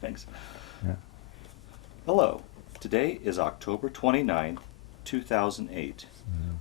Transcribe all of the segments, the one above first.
Thanks. Yeah. Hello. Today is October 29th, 2008.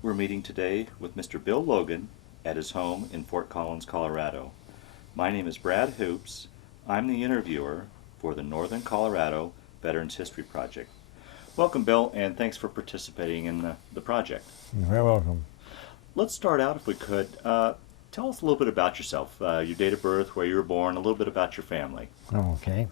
We're meeting today with Mr. Bill Logan at his home in Fort Collins, Colorado. My name is Brad Hoops. I'm the interviewer for the Northern Colorado Veterans History Project. Welcome, Bill, and thanks for participating in the project. You're very welcome. Let's start out, if we could. Tell us a little bit about yourself, your date of birth, where you were born, a little bit about your family. Okay.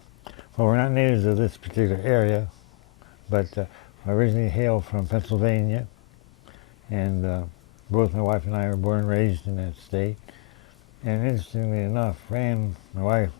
Well, we're not natives of this particular area, but I originally hail from Pennsylvania, and both my wife and I were born and raised in that state. And interestingly enough, Fran, my wife,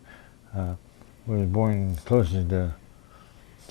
was born closer to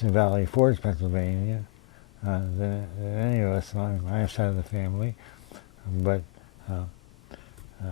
Valley Forge, Pennsylvania, than any of us on my side of the family. But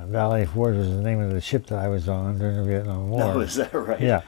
Valley Forge was the name of the ship that I was on during the Vietnam War. Oh, is that right? Yeah.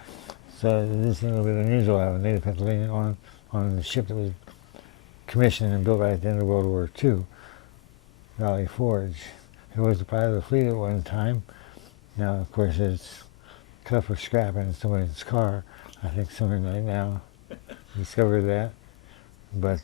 So this is a little bit unusual to have a native Pennsylvanian on the ship that was commissioned and built right at the end of World War II, Valley Forge. It was a part of the fleet at one time. Now, of course, it's cut for scrap in someone's car. I think someone right now discovered that. But,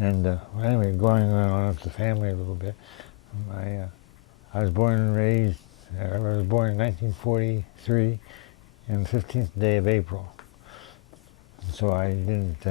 anyway, going on up the family a little bit, I was born and raised, I was born in 1943 on the 15th day of April. So I didn't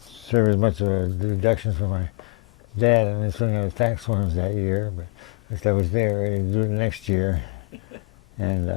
serve as much of a deduction for my dad and his filling out his tax forms that year, but at least I was there ready to do it next year. And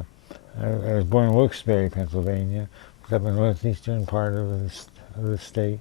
I was born in Wilke-Barre, Pennsylvania. It's up in the northeastern part of the state,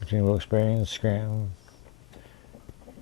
between Wilkes-Barre and Scranton.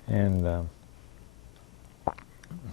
And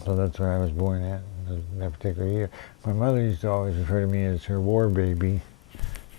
so that's where I was born at in that particular year. My mother used to always refer to me as her war baby,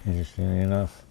interestingly enough,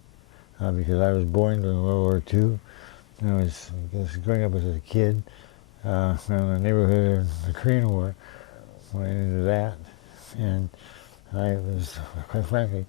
because I was born during World War II. I was growing up as a kid around the neighborhood of the Korean War, went into that, and I was, quite frankly,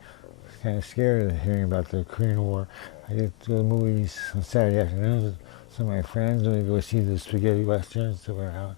kind of scared of hearing about the Korean War. I get to the movies on Saturday afternoons with some of my friends, and we'd go see the spaghetti westerns that were out.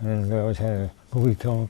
And then we always had a movie tone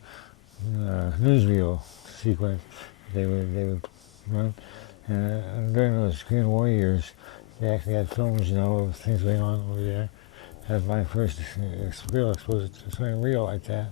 newsreel sequence they would run. And during those Korean War years, they actually had films, of things going on over there. That was my first real exposure to something real like that.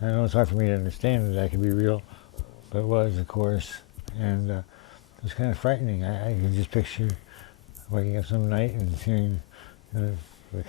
And I know it's hard for me to understand that could be real, but it was, of course. And it was kind of frightening. I could just picture waking up some night and hearing the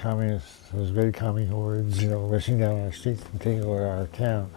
communists, those great commie hordes, rushing down our streets and taking over our town.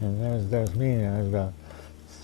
And that was me. I was about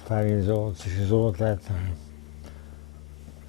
5 years old, 6 years old at that time.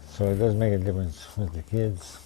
So it does make a difference with the kids.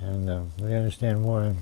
And they understand more.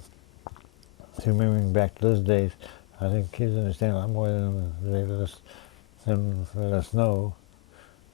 Remembering back to those days, I think kids understand a lot more than they let us know,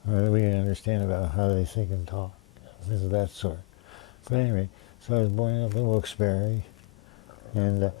or that we understand about how they think and talk, things of that sort. But anyway, so I was born up in Wilkes-Barre, and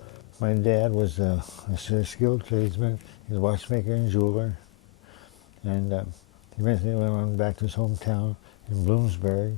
my dad was a skilled tradesman. He was a watchmaker and jeweler, and he eventually went on back to his hometown in Bloomsburg.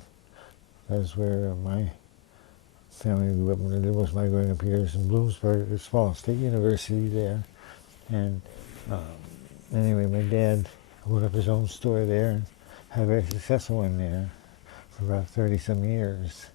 That's where my family grew up. Most of my growing up years in Bloomsburg, a small state university there. And anyway, my dad opened up his own store there and had a very successful one there for about 30-some years.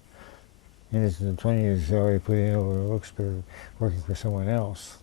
In addition to the 20 years he's already put in over in Wilkes-Barre working for someone else.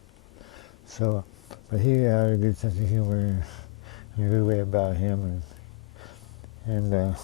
So, but he had a good sense of humor and a good way about him, and I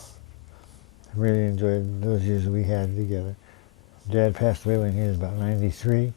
really enjoyed those years that we had together. Dad passed away when he was about 93,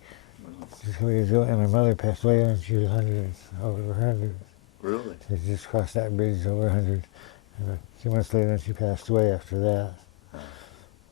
just a couple years ago, and my mother passed away when she was 100, over 100. Really? She just crossed that bridge over 100. And a few months later, she passed away after that.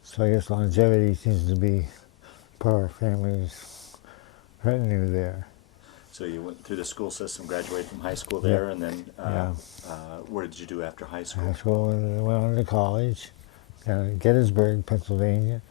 So I guess longevity seems to be part of our family's retinue there. So you went through the school system, graduated from high school there, Yeah. and then what did you do after high school? High school, and then went on to college down in Gettysburg, Pennsylvania.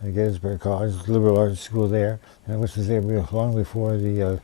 Gettysburg College, liberal arts school there, and which was there long before the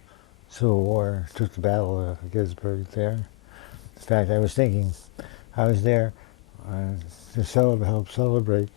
Civil War took the battle of Gettysburg there. In fact, I was thinking, I was there to help celebrate,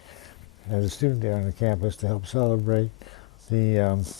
as a student there on the campus, to help celebrate the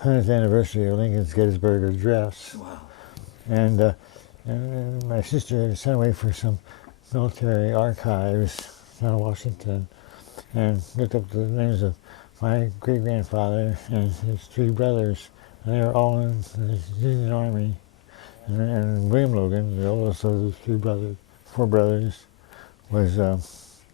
100th anniversary of Lincoln's Gettysburg Address. Wow. And my sister sent away for some military archives down in Washington and looked up the names of my great-grandfather and his 3 brothers. And they were all in the Union Army. And William Logan, the oldest of the 4 brothers, was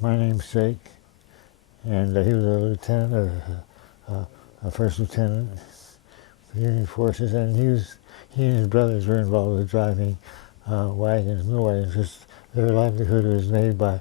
my namesake. And he was a lieutenant, a first lieutenant for the Union forces. And he and his brothers were involved with driving wagons, mill wagons, because their livelihood was made by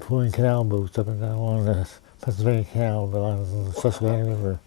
pulling canal boats up and down along the Pennsylvania Canal, along the Susquehanna River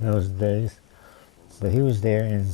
in those days. But he was there, and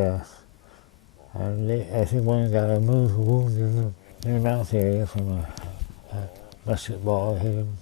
I think one got a wound in the mouth area from a musket ball that hit him.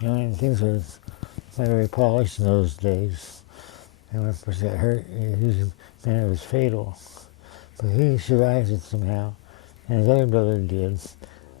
You know, and things were not very polished in those days. And when a person got hurt, it was fatal. But he survived it somehow, and his other brother did.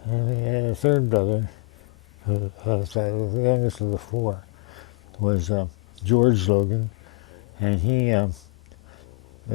And he had a 3rd brother, the youngest of the 4, was George Logan, and he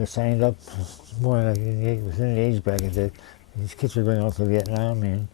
signed up more like within the age bracket that his kids were going off to Vietnam, and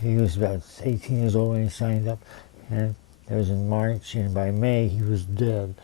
he was about 18 years old when he signed up, and that was in March, and by May he was dead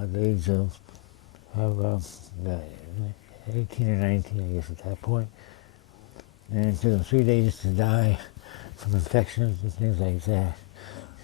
at the age of 18 or 19, I guess, at that point. And it took him 3 days to die from infections and things like that.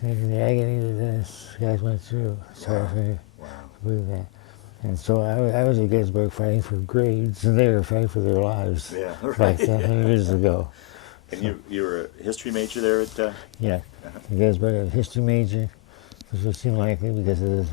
And the agony that these guys went through, it's hard for me to believe that. And so I was at Gettysburg fighting for grades, and they were fighting for their lives. Yeah, right. Back 100 years ago. And so, you were a history major there at? Yeah, at Gettysburg, I was a history major, which would seem likely because of the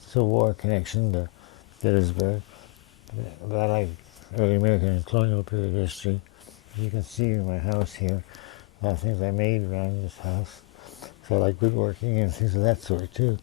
Civil War connection to Gettysburg. But I like early American and colonial period history. You can see in my house here, a lot of things I made around this house. So I like woodworking and things of that sort too.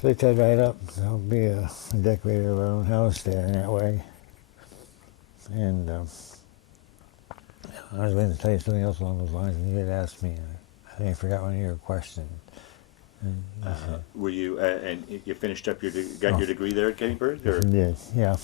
So they tied right up. I'll be a decorator of our own house there in that way. And I was going to tell you something else along those lines, and you had asked me. I think I forgot one of your questions. Were you, and you finished up your degree there at Gettysburg? Or? Yes, yeah.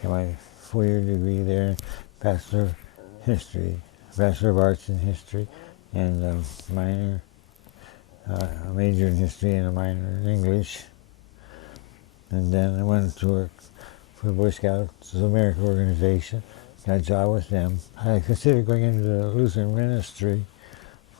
Got my 4-year degree there, Bachelor of History, Bachelor of Arts in History, and a major in History and a minor in English. And then I went to work for the Boy Scouts of America organization, got a job with them. I considered going into the Lutheran ministry,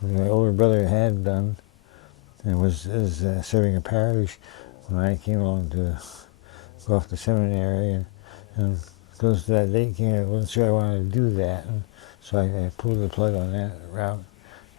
which my older brother had done, and was serving a parish when I came along to go off to seminary, and close to that date came, I wasn't sure I wanted to do that, and so I pulled the plug on that route,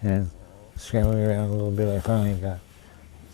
and scrambling around a little bit, I finally got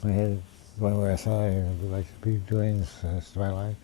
my head going where I thought I would like to be doing the rest of my life.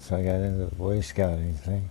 So I got into the Boy Scouting thing,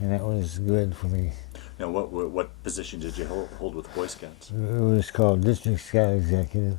and that was good for me. Now, what position did you hold with Boy Scouts? It was called District Scout Executive,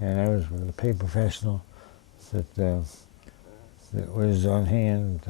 and I was a paid professional that was on hand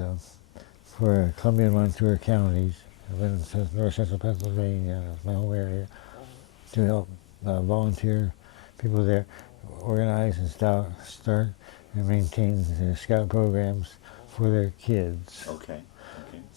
for Columbia and Montour counties. I lived in north central Pennsylvania, my home area, to help volunteer people there organize and start and maintain the scout programs for their kids. Okay.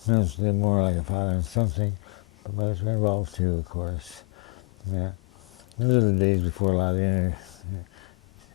Mothers did more like a father and son thing, but mothers were involved too, of course. Yeah. Those are the days before a lot of the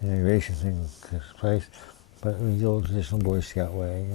integration thing took place, but it was the old traditional Boy Scout way,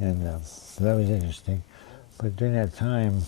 and so that was interesting. But during that time,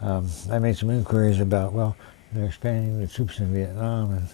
I made some inquiries about, well, they're expanding the troops in Vietnam,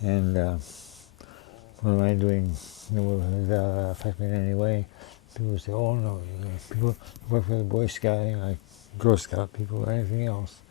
and what am I doing? Will it affect me in any way? People would say, oh no, people who work for the Boy Scouting, like Girl Scout people or anything else.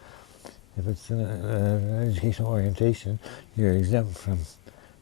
If it's an educational orientation, you're exempt from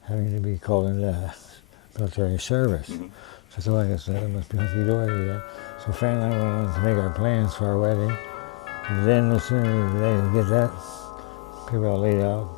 having to be called into military service. Mm-hmm. So I thought, I guess that must be hunky-dory then. So Fran and I went on to make our plans for our wedding. And then as soon as they get that paper all laid out,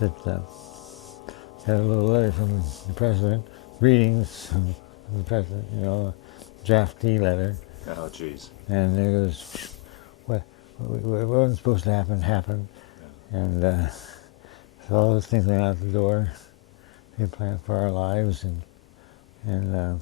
that had a little letter from the president, greetings from the president, you know, a draftee letter. Oh, jeez. And there goes, what wasn't supposed to happen, happened. Yeah. And So all those things went out the door. We planned for our lives, and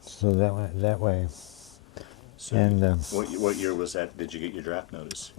so that went that way. So And what year was that? Did you get your draft notice?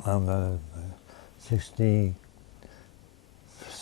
60,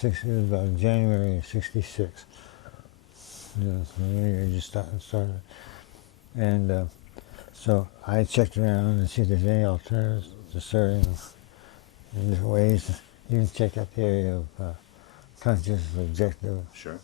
it was about January of '66. So the year just started. And so I checked around and see if there's any alternatives to serving in different ways. Even checked out the area of conscious, objective. Sure.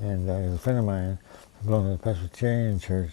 And there's a friend of mine who belonged to the Presbyterian Church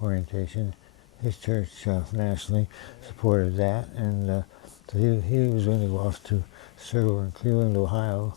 orientation. His church nationally supported that, and so he was going to go off to serve over in Cleveland, Ohio,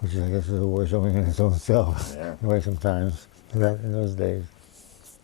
which I guess is a war zone in its own self, Yeah. in a way sometimes, in those days.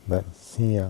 But he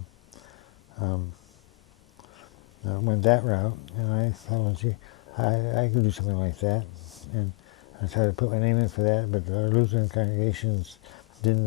went that route, and I thought, gee, I could do something like that. And I tried to put my name in for that, but our Lutheran congregations didn't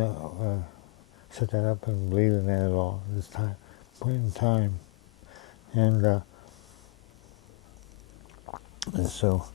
set that up and believe in that at all at this point in time. And so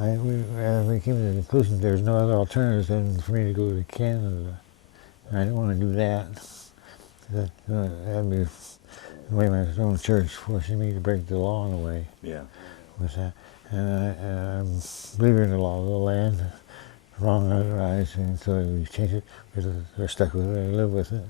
we came to the conclusion there's no other alternative than for me to go to Canada. And I didn't want to do that. That'd be the way my own church forcing me to break the law in a way. Yeah. With that. And I'm a believer in the law of the land, wrong otherwise, and so we change it because we're stuck with it and live with it.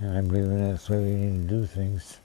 And I believe in that's the way we need to do things.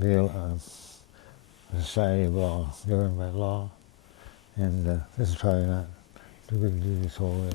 Be a society of law, governed by law. And this is probably not too good to do this whole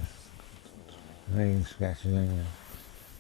making scratches anyway.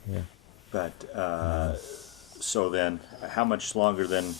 Yeah. But so then, how much longer then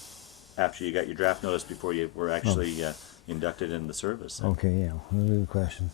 after you got your draft notice before you were actually inducted in the service? Then? Okay, yeah, good question.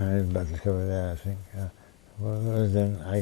I was about to cover that, I think. Then I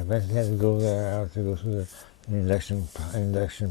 eventually had to go there out to go through the induction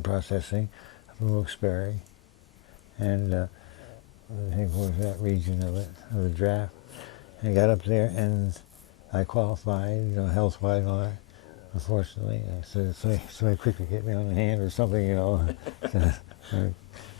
processing up in Wilke-Barre, and I think was that region of it, of the draft. And I got up there and I qualified, health-wise and all that. Unfortunately, so somebody quickly hit me on the hand or something,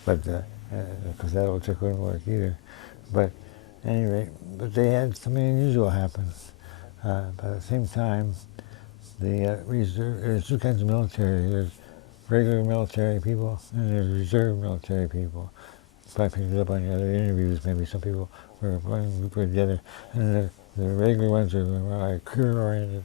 but because that old trick wouldn't work either. But at any rate, but they had something unusual happen. But at the same time, there's two kinds of military. There's regular military people and there's reserve military people. If I picked it up on the other interviews, maybe some people were one group or the other. And the regular ones are like career-oriented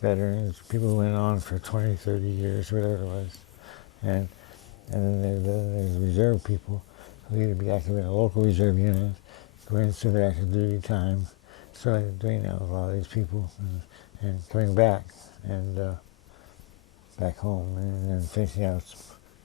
veterans, people who went on for 20, 30 years, whatever it was. And then there's reserve people who either be active in a local reserve unit, go into their active duty time, started doing that with a lot of these people, and coming back, and back home, and then finishing out a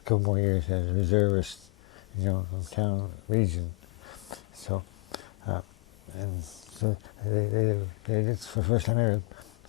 couple more years as a reservist, from town, region. So, and so they did, for the first time ever,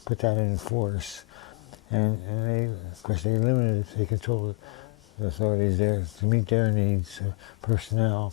put that in force, and they, of course, they controlled the authorities there to meet their needs, personnel,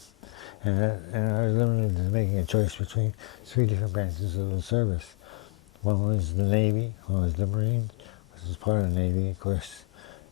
and I was limited to making a choice between three different branches of the service. One was the Navy, one was the Marines, which is part of the Navy, of course,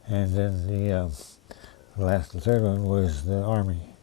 and then the third one was the Army.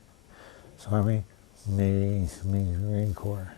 So Army, Navy, Marine Corps.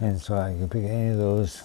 And so I could pick any of those,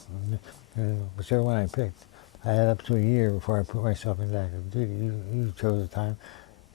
whichever one I picked. I had up to a year before I put myself into active duty. You chose a time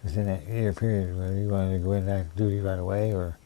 within that year period, whether you wanted to go into active duty right away, or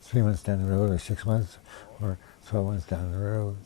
3 months down the road, or 6 months, or 12 months down the road.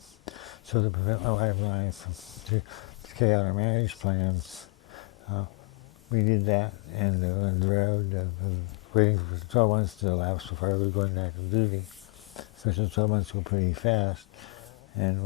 So to prevent my wife and I to carry out our marriage plans, we did that, and on the road, waiting for 12 months to elapse before I would go into active duty. So 12 months go pretty fast, and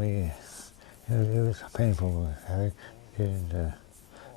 it was painful having to get into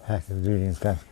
active duty. In fact,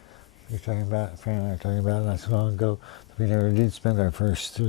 Fran and I were talking about not so long ago, we never did spend our first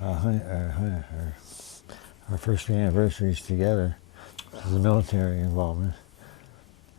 our first three anniversaries together because of the military involvement.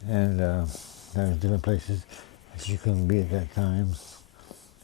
And there were different places that you couldn't be at that time.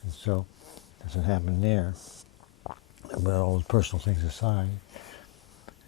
And so that's what happened there. But all those personal things aside.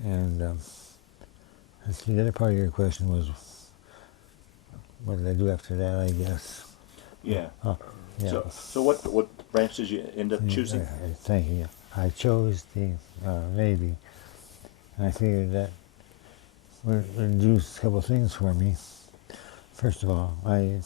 And the other part of your question was, what did I do after that, I guess? Yeah. Yeah. So what branch did you end up choosing? Thank you. I chose the Navy. And I figured that would do a couple of things for me. First of all, I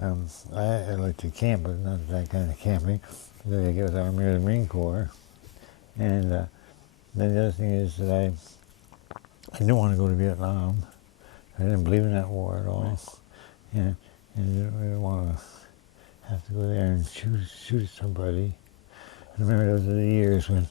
like to camp, but not that kind of camping. Then I get with the Army or the Marine Corps. And then the other thing is that I didn't want to go to Vietnam. I didn't believe in that war at all. And I didn't want to have to go there and shoot somebody. I remember those are the years when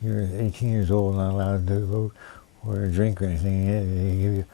you're 18 years old, not allowed to vote or drink or anything. They give you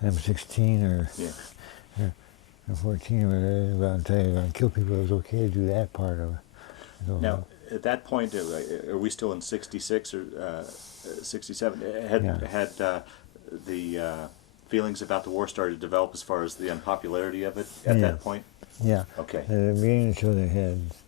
an M16 or 14 or whatever, about to tell you you're going to kill people. It was okay to do that part of it. So, now, at that point, are we still in 66 or 67? Had the feelings about the war started to develop as far as the unpopularity of it at that point? Yeah. Okay. They're beginning to show their heads.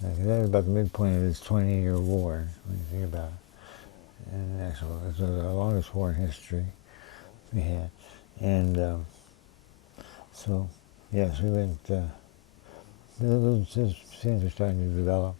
That was about the midpoint of this 20-year war, when you think about it. And actually, it's the longest war in history we had. And so, yes, we went, those things are starting to develop.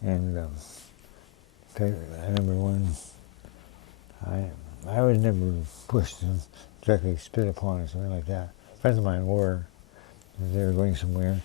And I remember when I was never pushed and directly spit upon or something like that. Friends of mine were. They were going somewhere.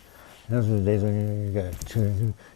And those were the days when you got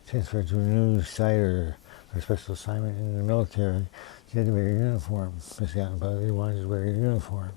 transferred to a new site or a special assignment in the military. You had to wear your uniform. Especially out in public, you wanted to wear your uniform.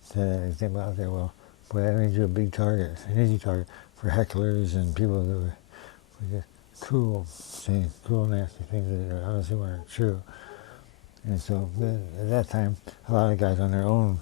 So I think out there, well, boy, that made you a big target, an easy target for hecklers and people that were just cruel, nasty things that honestly weren't true. And so at that time, a lot of guys on their own,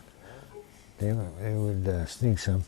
they would sneak some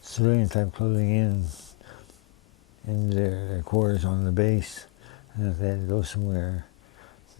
civilian type clothing in their quarters on the base, and if they had to go somewhere,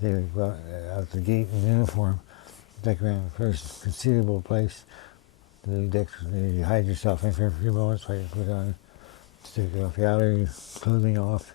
they would go out the gate in uniform, deck around the first conceivable place. You hide yourself in for a few moments while you put on, take off your outer clothing off,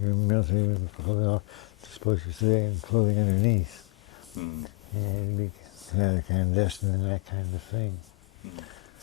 your military clothing off, expose your civilian clothing underneath. And it'd be kind of clandestine and that kind of thing.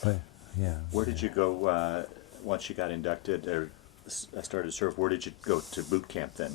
But yeah. Where did you go once you got inducted or started to serve? Where did you go to boot camp then?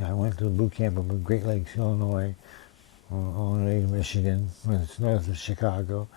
Yeah, I went to boot camp in Great Lakes, Illinois, on Lake Michigan, it's north of Chicago,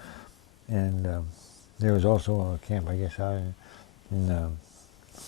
and there was also a camp, I guess, out in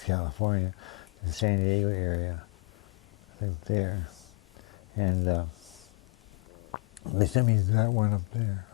California, in the San Diego area, I think there, and they sent me to that one up there,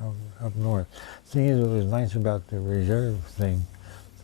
up north. The thing is, what was nice about the reserve thing,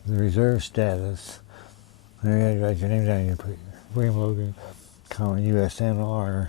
the reserve status, you had to write your name down, you put William Logan, USNR,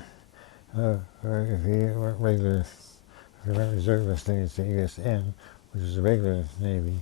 or if you weren't regular, if you weren't reservist, then it's the USN, which is the regular Navy.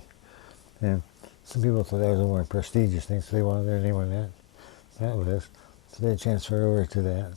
And some people thought that was a more prestigious thing, so they wanted their name on that list. So they transferred over to that.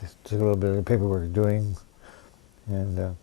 They took a little bit of paperwork doing, and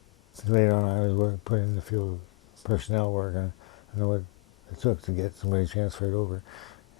later on I was put in the field of personnel work. I know what it took to get somebody transferred over,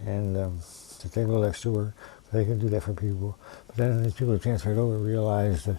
and to take a little extra work. But they could do that for people. But then these people who transferred over realized that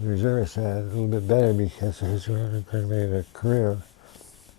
the reservists had a little bit better because they made a career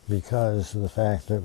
because of the fact that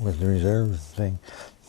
with the reserve thing,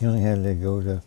you only had to go to,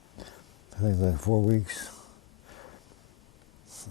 I think, like 4 weeks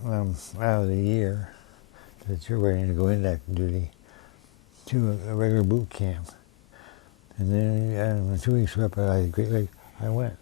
out of the year that you're ready to go in that duty to a regular boot camp. And then when 2 weeks were up at Great Lakes, I went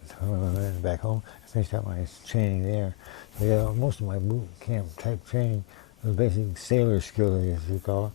back home. I finished out my training there. So yeah, most of my boot camp type training was basic sailor skills, I guess you call it,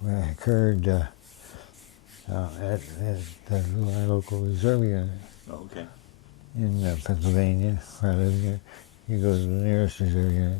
where I occurred at the local reserve unit. Oh, okay. In Pennsylvania, where I live here. You go to the nearest reserve unit.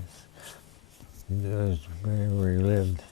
It was where you lived.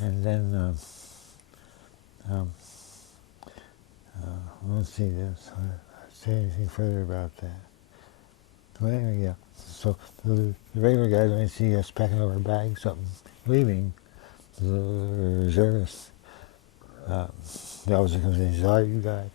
And then, let's see this. Say anything further about that. Well, anyway, yeah. So the regular guys, when they see us packing up our bags, something, leaving, the reservists, they always come and say, "Hi, you guys,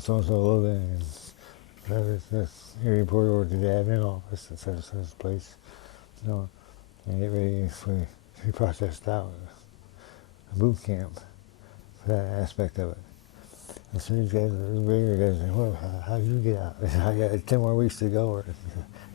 so-and-so Logan, and this, you report over to the admin office at such place, and get ready to be processed out, a boot camp, for that aspect of it." And so these guys, the regular guys, say, well, how did you get out? I got 10 more weeks to go, or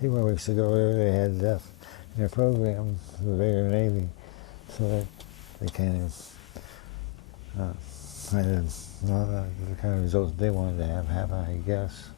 8 more weeks to go, whatever they had left in their program for the regular Navy. So that they kind of had not the kind of results they wanted to have, I guess.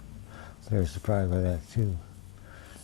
They were surprised by that too.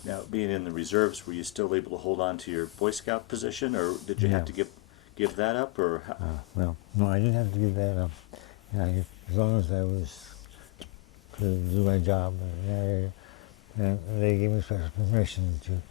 Now, being in the reserves, were you still able to hold on to your Boy Scout position, or did you have to give that up, or? Well, no, I didn't have to give that up. As long as I was to do my job, and they gave me special permission to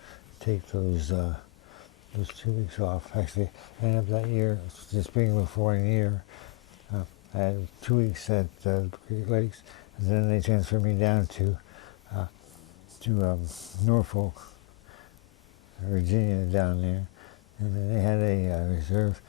take those 2 weeks off. Actually, I ended up that year, the spring before a year, I had 2 weeks at Great Lakes, and then they transferred me down to Norfolk, Virginia, down there, and then they had a reserve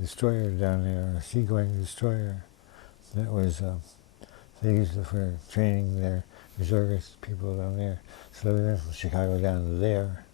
destroyer down there, a seagoing destroyer. That was they used it for training their reservist people down there. So we went from Chicago down to there.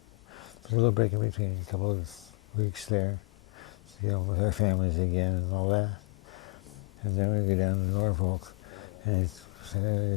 There's a little break in between, a couple of weeks there, with our families again and all that. And then we go down to Norfolk, and it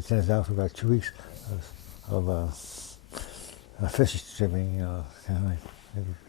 sent us out for about 2 weeks of fish stripping, kind of like,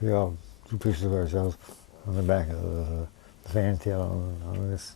we all drew pictures of ourselves on the back of the fantail on this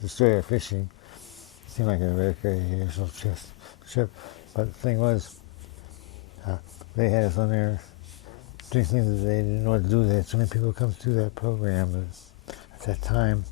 destroyer fishing. Seemed like a recreational trip, but the thing was, they had us on there doing things that they didn't know what to do. They had so many people come through that program at that time.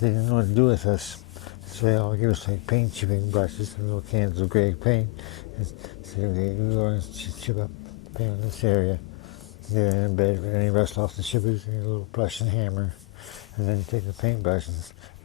They didn't know what to do with us, so they all gave us like paint chipping brushes and little cans of gray paint. And so we were going to chip up the paint in this area. Get in bed, any rust off the chippers, and a little brush and hammer, and then take the paintbrush and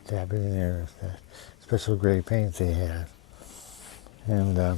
dab it in there with that special gray paint they had. And that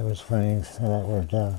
was funny how that worked out,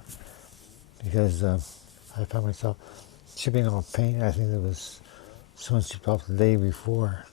because I found myself chipping off paint. I think it was someone chipped off the day before,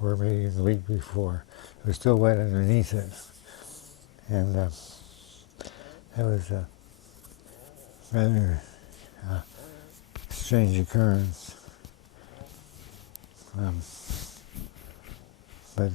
or maybe the week before. It was still wet underneath it. And that was a rather strange occurrence. But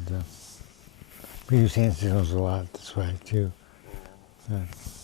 we use hand signals a lot this way too.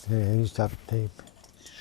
You stop the tape.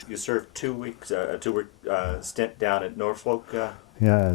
You served 2 weeks, a 2 week stint down at Norfolk. Yeah,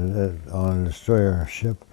on a destroyer ship.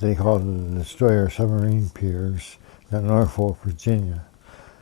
They called it the destroyer submarine piers at Norfolk, Virginia.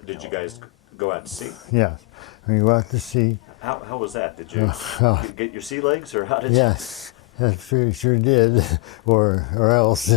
Did you guys go out to sea? Yes, we go out to sea. How was that? Did you get your sea legs, or how did Yes, that sure did, or else,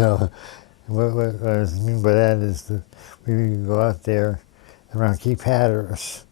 What I mean by that is that we go out there around Cape Hatteras.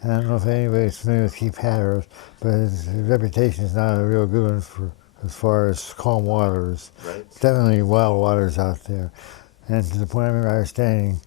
And I don't know if anybody's familiar with Cape Hatteras, but his reputation is not a real good one for as far as calm waters. Right. Definitely wild waters out there. And to the point I remember I was standing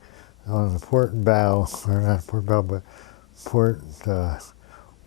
on the port bow, or not port bow, but port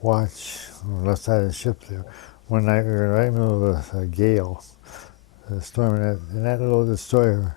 watch on the left side of the ship there. One night we were right in the middle of a gale, a storm, and that little destroyer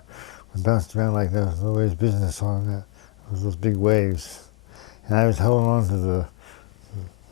bounced around like there was nobody's business on that. It was those big waves. And I was holding on to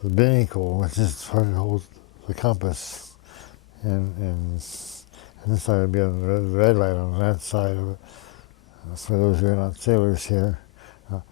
the binnacle, which is part of the whole the compass. And this side would be on the red light on that side of it. For those who are not sailors here. At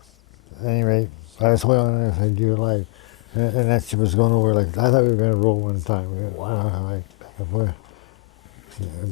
any rate, I was holding on there for dear life. And that ship was going over like, I thought we were going to roll one time. We went, wow, like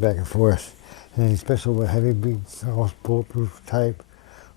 back and forth. And these special heavy, big, almost bulletproof type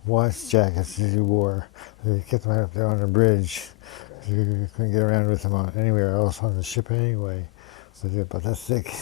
watch jackets that you wore. They kept them right up there on the bridge. You couldn't get around with them anywhere else on the ship anyway. So they're about that thick,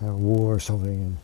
wool or something.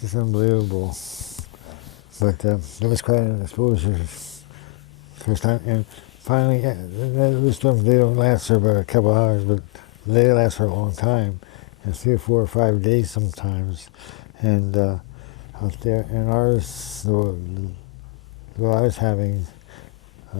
Just unbelievable. But it was quite an exposure first time. And finally, those storms, they don't last for about a couple hours, but they last for a long time. And 3 or 4 or 5 days sometimes. And out there, and ours, what I was having,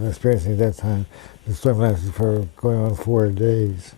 experiencing at that time, the storm lasted for going on 4 days.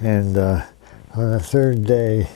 And on the 3rd day,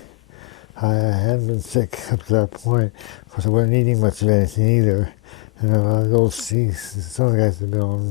I hadn't been sick up to that point. Of course, I wasn't eating much of anything either. And those some of the guys had been on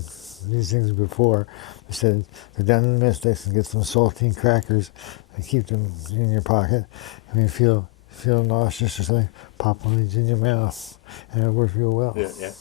these things before. They said, go down to the mess sticks and get some saltine crackers and keep them in your pocket. And you feel feel nauseous or something, pop one of these in your mouth, and it worked real well. Yeah.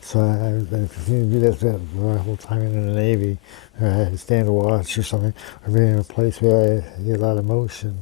So I continued to do that the whole time in the Navy. I had to stand a watch or something, or be in a place where I get a lot of motion,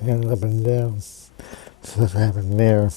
and up and down. So that happened there.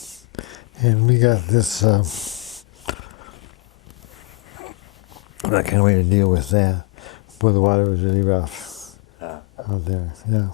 And we got this, that kind of way to deal with that. Boy, the water was really rough out there, yeah.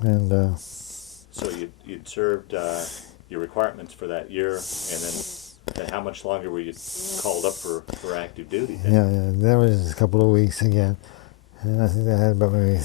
And so you'd served your requirements for that year, and then how much longer were you called up for active duty then? yeah, that was a couple of weeks again. And I think I had about maybe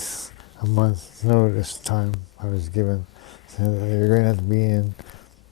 a month's notice time I was given. So they were going to have to be in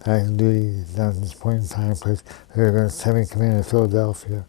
active duty down at this point in time, because they were going to have me come in Philadelphia.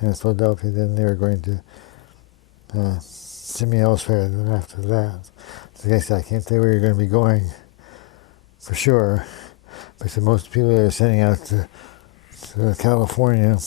And in Philadelphia, then they were going to send me elsewhere. And then after that, so I said, I can't tell you where you're going to be going for sure. But so most people are sending out to California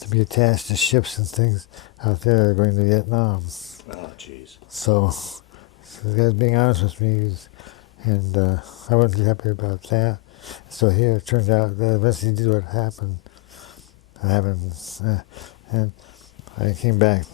to be attached to ships and things out there are going to Vietnam. Oh, jeez. So the guy's being honest with me, and I wasn't too happy about that. So here it turned out that eventually did what happened. And I came back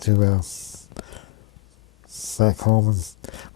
home, and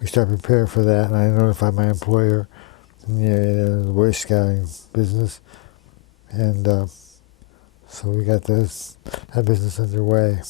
we started preparing for that, and I notified my employer in the Boy Scouting business, and so we got that business underway.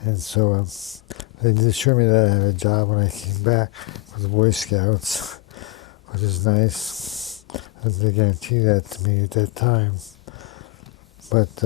And so they did assure me that I had a job when I came back with the Boy Scouts, which is nice. And they guaranteed that to me at that time. But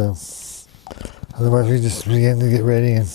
otherwise, we just began to get ready and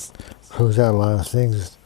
close out a lot of things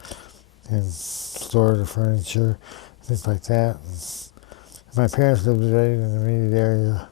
and store the furniture, things like that. And my parents lived right in the immediate area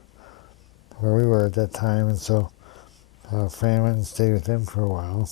where we were at that time, and so Fran went and stayed with them for a while.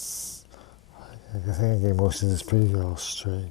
I think I gave most of this pretty well straight.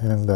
And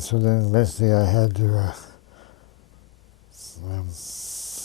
so then eventually I had to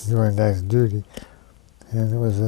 go into active duty. And it was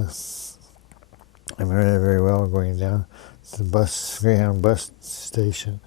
I remember that very well, going down to the Greyhound bus station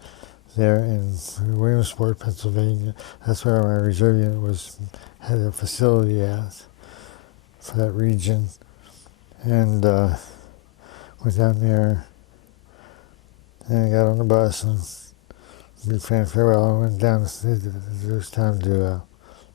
there in Williamsport, Pennsylvania. That's where my reserve unit had a facility at for that region. And went down there, and I got on the bus and bid Fran farewell. I went down the first time to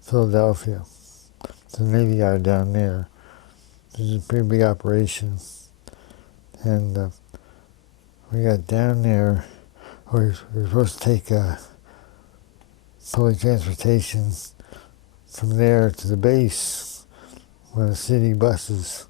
Philadelphia, to the Navy Yard down there. It was a pretty big operation. And we got down there, we were supposed to take public transportation from there to the base, one of the city buses.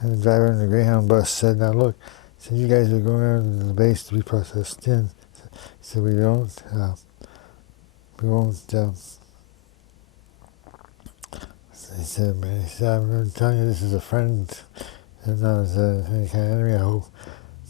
And the driver in the Greyhound bus said, "Now look," he said, "you guys are going on to the base to be processed in." He said, we won't, he said, "I'm telling you, this is a friend, and not as any kind of enemy, I hope."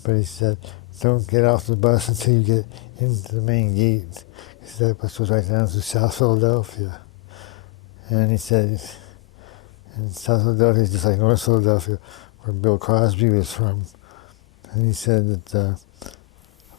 But he said, "Don't get off the bus until you get into the main gate." He said, "That bus was right down to South Philadelphia." And he said, and South Philadelphia is just like North Philadelphia, where Bill Crosby was from. And he said that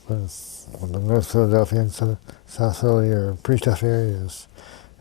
North Philadelphia and South Philly are pretty tough areas.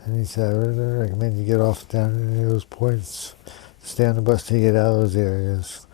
And he said, "I really recommend you get off down in any of those points. Stay on the bus till you get out of those areas."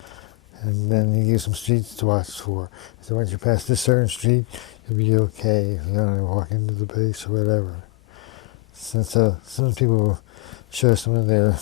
And then he gave some streets to watch for. He said, "Once you pass this certain street, you'll be okay if you don't walk into the base or whatever." So some people share some of their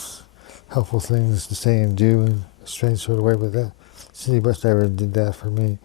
helpful things to say and do in a strange sort of way, but that city bus driver did that for me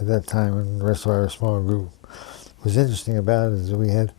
at that time, and the rest of our small group. What was interesting about it is that we had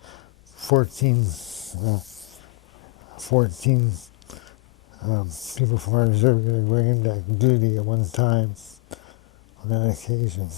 14 people from our reserve going into active duty at one time on that occasion.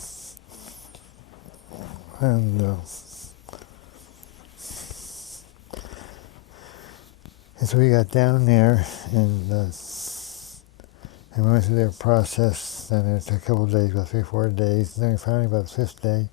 And so we got down there, and we went through their process, and it took a couple of days, about 3 or 4 days. And then we finally, about the 5th day,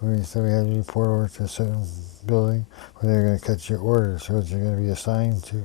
we said we had to report over to a certain building where they were going to cut your orders, so what you're going to be assigned to.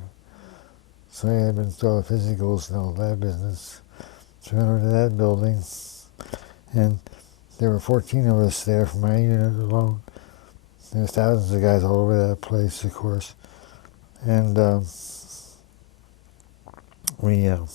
So we had been through all the physicals and all that business. So we went over to that building, and there were 14 of us there from my unit alone. There were thousands of guys all over that place, of course. And we went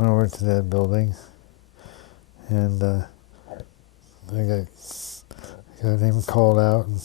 over to that building, and I got a name called out, and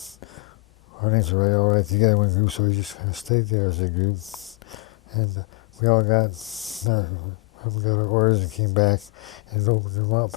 our names were right all right together in one group, so we just kind of stayed there as a group. And we all got our orders and came back and opened them up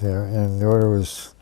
there. And the order was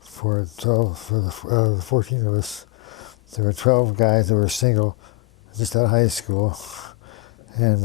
for 12, for the 14 of us. There were 12 guys that were single, just out of high school, and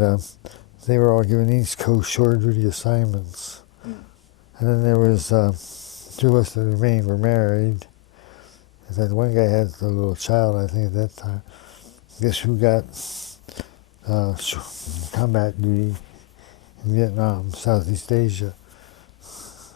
they were all given East Coast short duty assignments. And then there was 2 of us that remained were married. In fact, one guy had a little child, I think, at that time. Guess who got combat duty in Vietnam, Southeast Asia?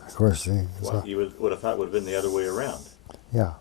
Of course, Well, you would have thought it would have been the other way around. Yeah,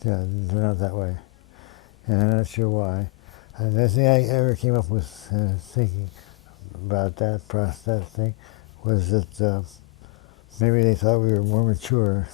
it didn't turn out that way. And I'm not sure why. And the thing I ever came up with thinking about that thing was that maybe they thought we were more mature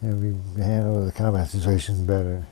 and we handled the combat situation better.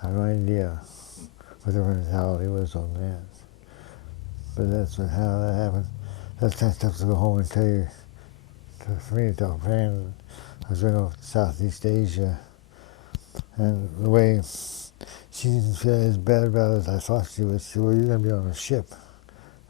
I have no idea what their mentality was on that. But that's how that happened. That's kind of stuff to go home and tell you. For me to tell Fran, I was going to Southeast Asia, and the way she didn't feel as bad about it as I thought she would. She said, well, you're going to be on a ship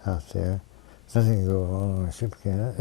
out there. Nothing can go wrong on a ship, can it?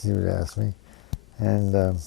She would ask me. And of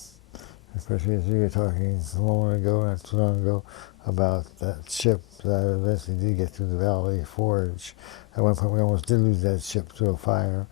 course, we were talking a moment ago, not too long ago, about that ship that I eventually did get to the Valley Forge. At one point, we almost did lose that ship to a fire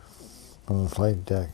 on the flight deck.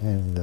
And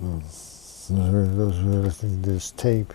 those who are listening to this tape,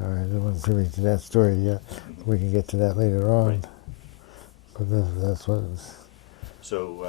I wasn't privy to that story yet. We can get to that later on. Right. But that's what. So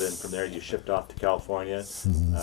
then from there you shipped off to California. Mm-hmm.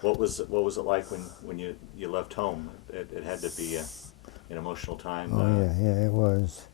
What was it like when you left home? It had to be an emotional time. Yeah, it was,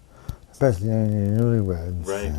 especially on your newlyweds. Right.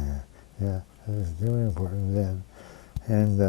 Yeah, it was really important then, and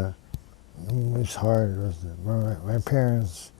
it was hard. My parents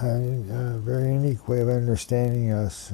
had a very unique way of understanding us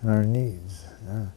and our needs, and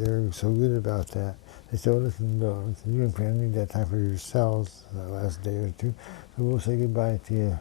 they're so good about that. They said, well, listen, you and Fran need that time for yourselves, that last day or two, so we'll say goodbye to you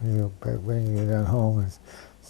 when you get down home, and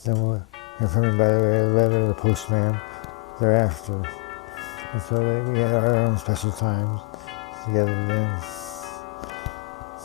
then we'll hear from you by the letter or the postman thereafter. And so we had our own special times together then.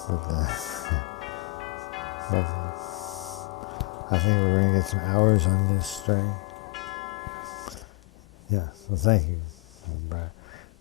But I think we're going to get some hours on this string. Yeah, so thank you, Brad.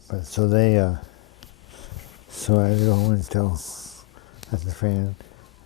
But so so I go home and tell Dr. Fran,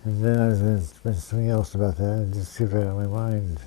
and then I was going to mention something else about that, and just get right out of my mind.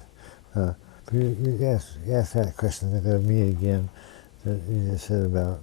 But you asked that question of me again, that you just said about.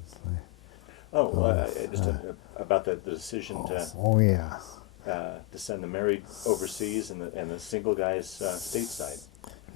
About the decision to. Oh yeah. To send the married overseas and the single guys stateside.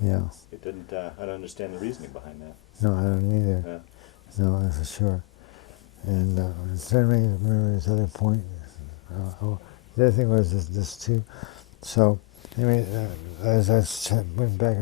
Yeah. It didn't. I don't understand the reasoning behind that. No, I don't either. Yeah. No, that's for sure. And I'm trying to remember this other point. The other thing was this too. So anyway, as I went back,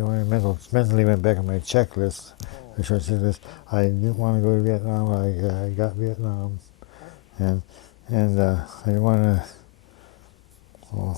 mentally went back on my checklist, my short checklist. I didn't want to go to Vietnam. I got Vietnam, and I didn't want to. I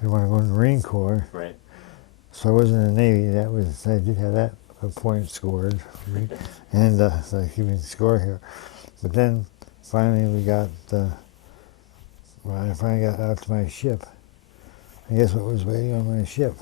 didn't want to go in the Marine Corps. Right. So I wasn't in the Navy. I did have that point scored for me, and so I keep score here. But then finally I finally got out to my ship. And guess what was waiting on my ship?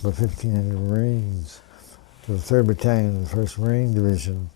About 1,500 Marines. So the 3rd Battalion, the 1st Marine Division,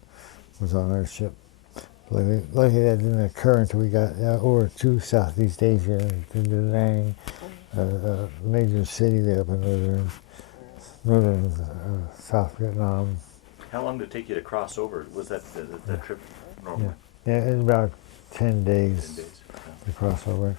was on our ship. Luckily that didn't occur until we got over to Southeast Asia, to Da Nang, a major city there up in northern South Vietnam. How long did it take you to cross over? Was that the trip normal? Yeah, it was about 10 days. 10 days. To cross over.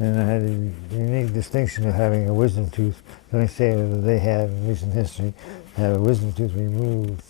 And I had a unique distinction of having a wisdom tooth. The only sailor that they had in recent history had a wisdom tooth removed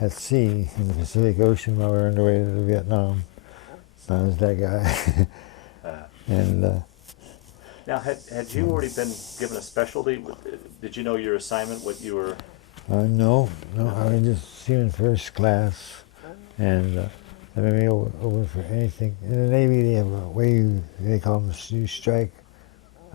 at sea in the Pacific Ocean while we were underway to Vietnam. I was that guy. And Now, had you already been given a specialty? Did you know your assignment, what you were? no, I was just seaman first class, and they made me over for anything. In the Navy, they have a way they call them you strike.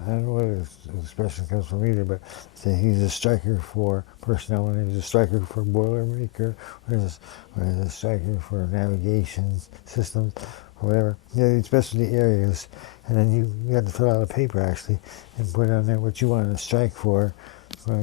I don't know where the expression comes from either, but say he's a striker for personnel, and he's a striker for boilermaker, or he's a striker for navigation systems, or whatever. Yeah, these specialty areas, and then you have to fill out a paper actually, and put on there what you want to strike for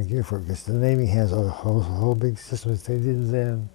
gear for. Because the Navy has a whole big system that they did then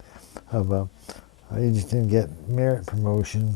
of you just didn't get merit promotion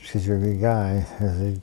because you're a good guy, as they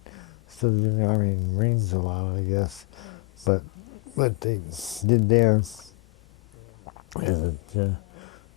still did in the Army and Marines a while, I guess. But what they did there is that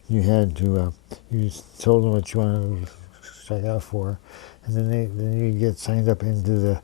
you had to, you told them what you wanted to strike out for, and then you get signed up into the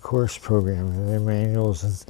course program, and their manuals and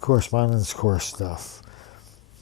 correspondence course stuff.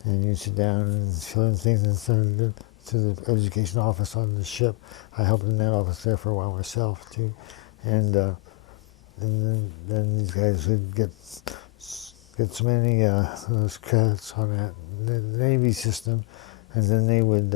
And you sit down and fill in things and send it to the education office on the ship. I helped in that office there for a while myself too, and then these guys would get so many those credits on that the Navy system, and then they would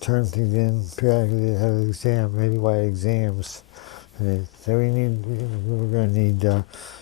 turn things in periodically. They'd have an exam, maybe wide exams, and they say we're going to need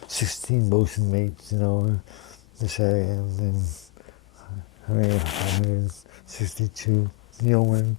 16 bosun mates, this area, and then 162 yeomen,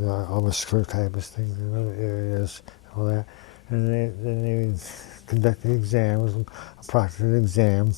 all the skirt type of things in other areas, all that. And then they would conduct the exams, a proctored exam.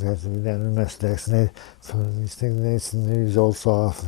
They have to be down in the mess decks, and they fill these things, they send the results off,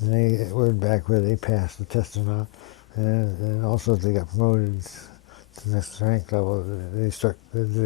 and they get word back whether they passed the test or not. And also if they got promoted to the next rank level, they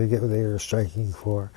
get what they were striking for.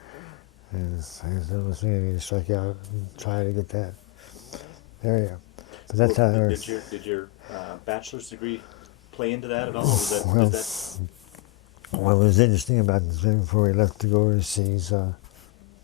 And that was me to strike out and try to get that area. But that's how it works. Did your bachelor's degree play into that at all? What was interesting about this before we left to go overseas,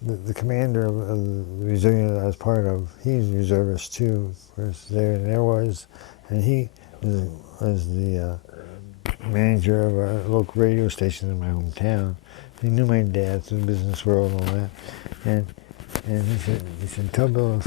the commander of the reserve unit I was part of, he's a reservist too, of course, there was, and he was the manager of our local radio station in my hometown. He knew my dad through the business world and all that, and he said, tell Bill,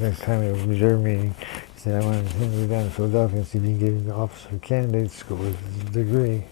next time we have a reserve meeting, he said, I want him to go down to Philadelphia and see if he can get into officer candidate school with his degree.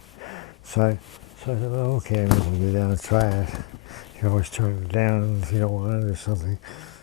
So I said, well, okay, I'm going to go down and try it. You can always turn it down if you don't want it or something.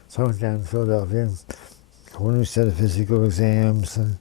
So I went down to Philadelphia, and a whole new set of physical exams and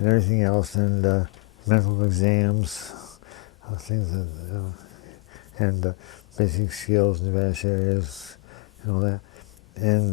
everything else, and mental exams, things that, and basic skills in various areas and all that. And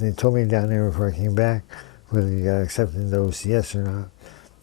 they told me down there before I came back whether you got accepted into OCS or not.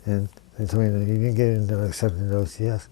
And they told me that you didn't get into accepted into OCS.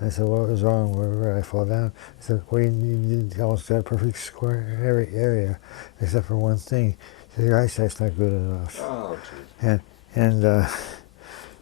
I said, what was wrong? Where did I fall down? I said, well, you almost got a perfect score in every area except for one thing. So your eyesight's not good enough. Oh, geez.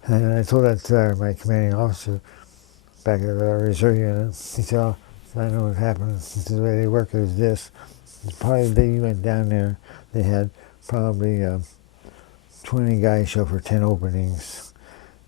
And I told that to my commanding officer back at our reserve unit. He said, oh, I know what happened. He said, the way they work is this. Probably the day you went down there, they had probably 20 guys show for 10 openings.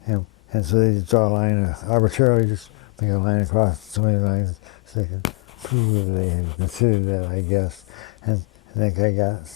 And so they just draw a line, arbitrarily just make a line across so many lines so they can prove that they had considered that, I guess. And that guy got,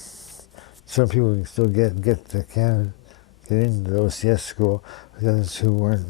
some people can still get to Canada, get into the OCS school, the others who weren't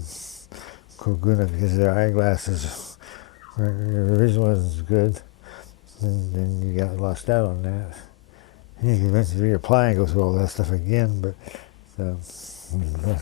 good enough because their eyeglasses, their vision wasn't as good, then you got lost out on that. And you can eventually reapply and go through all that stuff again, but I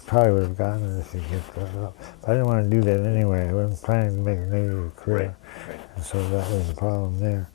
probably would have gotten it if you get that up. But I didn't want to do that anyway. I wasn't planning to make a Navy a career. Right. And so that was the problem there.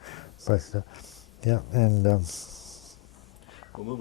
But, yeah, and... well, we'll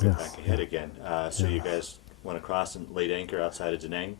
get back ahead again. So you guys went across and laid anchor outside of Da Nang?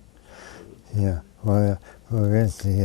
Yeah, well, eventually,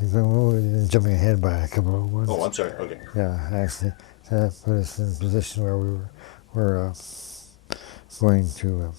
we're jumping ahead by a couple of months. Oh, I'm sorry, okay. Yeah, actually, that put us in a position where we were going to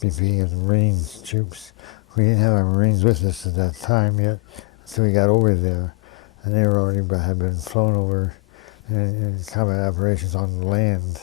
be being the Marines troops. We didn't have our Marines with us at that time yet, until we got over there, and they were already had been flown over in combat operations on the land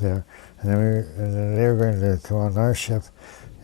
there. And then they were going to come on our ship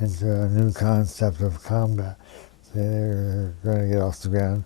into a new concept of combat. They're going to get off the ground.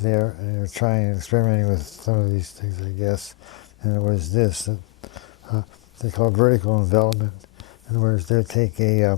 They're trying, experimenting with some of these things, I guess. And it was this, they call it vertical envelopment. In other words, they'll take a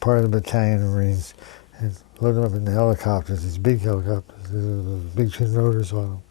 part of the battalion of Marines and load them up in the helicopters, these big helicopters, with big twin rotors on them.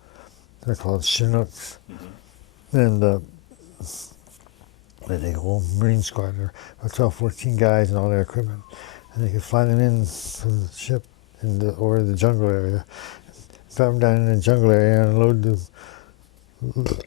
They're called Chinooks. Mm-hmm. And they take a whole Marine squad, there about 12, 14 guys and all their equipment. And they could fly them in from the ship or the jungle area, drop them down in the jungle area and load the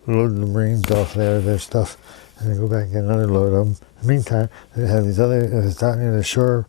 Marines off there, their stuff, and then go back and get another load of them. In the meantime, they have these other, if it's out near the shore,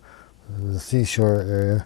the seashore area,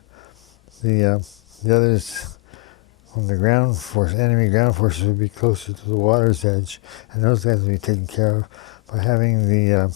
the others on the ground force, enemy ground forces would be closer to the water's edge, and those guys would be taken care of by having the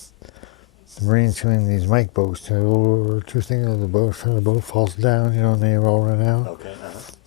Marines come in these mike boats. Two things on the boat, the boat falls down, and they all run out. Okay.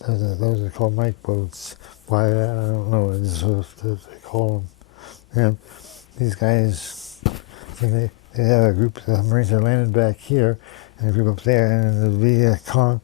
Those are called mike boats. Why, I don't know, it's what they call them. And these guys, they have a group, the Marines are landed back here, and a group up there, and the Viet Cong,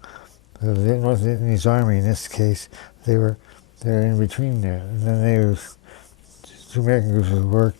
the North Vietnamese Army in this case, they're in between there. And then two American groups would work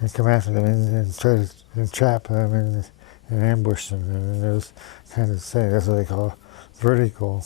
and come after them and try to entrap them and ambush them. And it was kind of saying, that's what they call vertical,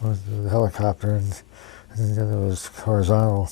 the helicopter, and the other was horizontal.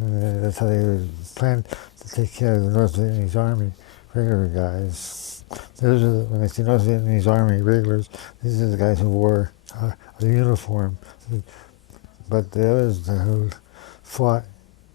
And that's how they would plan to take care of the North Vietnamese Army regular guys. Those are when they say North Vietnamese Army regulars, these are the guys who wore a uniform. But the others who fought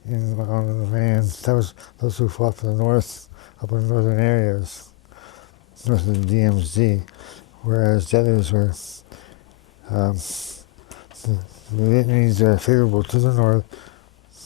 on the land, that was those who fought for the North, up in the northern areas, north of the DMZ, whereas the others were, the Vietnamese are favorable to the North.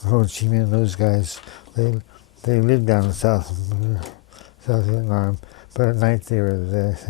Ho Chi Minh, those guys, they lived down in South Vietnam, but at night they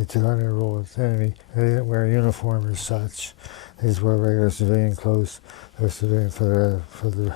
took on their role as enemy. They didn't wear a uniform or such. They just wore regular civilian clothes. They were civilian for the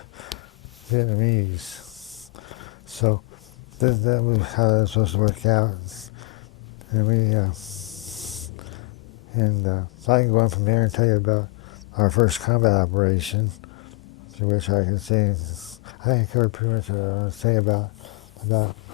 Vietnamese. So that was how that was supposed to work out. And so I can go on from there and tell you about our first combat operation, to which I can say, I think I covered pretty much what I want to say about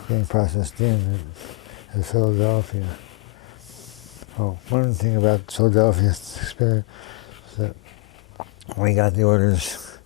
being processed in at Philadelphia. Oh, one thing about Philadelphia's experience is that when we got the orders,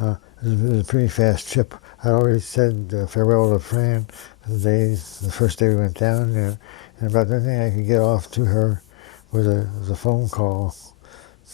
it was a pretty fast trip. I already said farewell to Fran the first day we went down there, and about the only thing I could get off to her was a phone call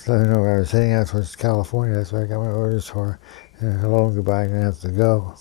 to let her know I was heading out towards California. That's what I got my orders for. And hello and goodbye, I'm going to have to go.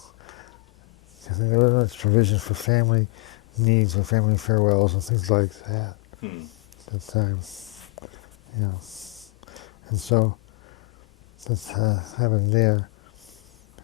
Because there wasn't much provision for family needs or family farewells and things like that at the time. And so that's happened there.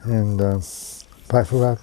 And I flew out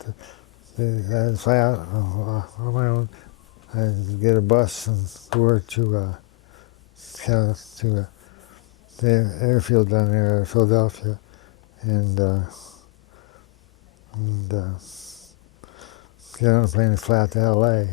I'd fly out on my own. I'd get a bus and go over to the airfield down there in Philadelphia, and get on a plane and fly out to L.A.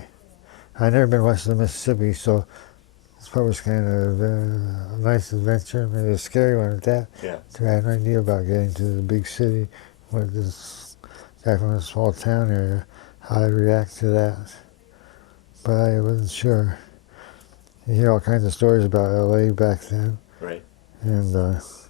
I'd never been west of the Mississippi, so this part was kind of a nice adventure, maybe a scary one at that. Yeah. I had no idea about getting to the big city with this guy from a small town area, how I'd react to that. But I wasn't sure. You hear all kinds of stories about L.A. back then. Right. And those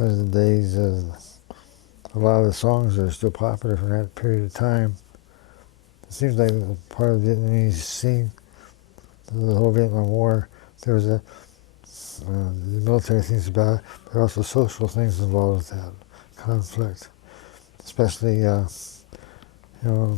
are the days a lot of the songs that are still popular from that period of time. It seems like part of the Vietnamese scene, the whole Vietnam War, there was the military things about it, but also social things involved with that conflict, especially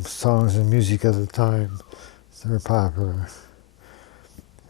songs and music of the time that were popular.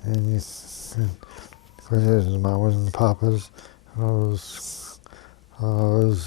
And of course, there's the Mamas and the Papas, and all those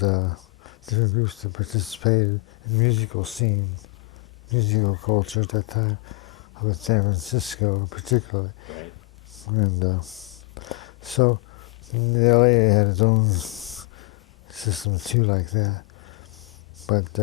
different groups that participated in the musical scene, musical culture at that time, up in San Francisco particularly. Right. And so the LA had its own system too like that. But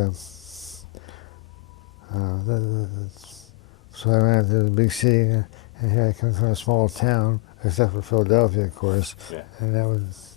So I went out to the big city, and here I come from a small town, except for Philadelphia, of course. Yeah. And that was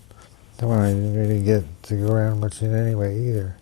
the one I didn't really get to go around much in anyway either.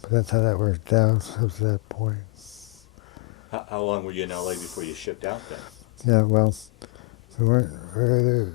But that's how that worked out up to that point. How long were you in LA before you shipped out then? Yeah, well, we weren't really,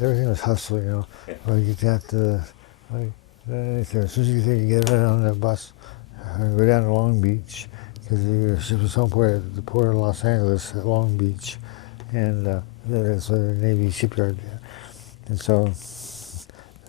everything was hustle, you know. Yeah. Like you got to, like, as soon as you get right on the bus, go down to Long Beach, because your ship was somewhere at the port of Los Angeles at Long Beach, and that's where the Navy shipyard. And so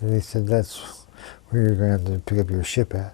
they said that's where you're going to have to pick up your ship at,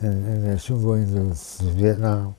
and they're soon going to Vietnam.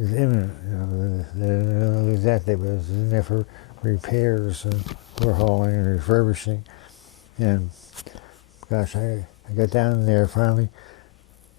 It's imminent, you know. They don't know exactly, but it's in there for repairs and overhauling and refurbishing. And gosh, I got down there finally.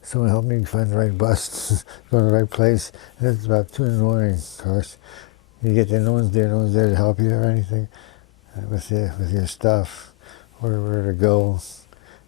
Someone helped me find the right bus, go to the right place. And it's about 2 in the morning, of course. You get there, no one's there to help you or anything with your stuff, where to go.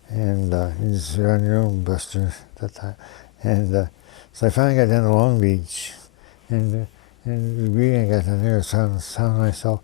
And you just are on your own, Buster, at that time. And so I finally got down to Long Beach. And the greeting I got down there found myself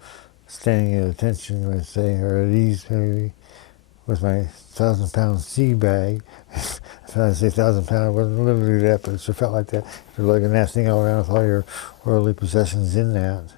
standing at attention, let's say, or at ease maybe, with my 1,000-pound sea bag. If I say 1,000 pounds, it wasn't literally that, but it sure felt like that. You're lugging that thing all around with all your worldly possessions in that,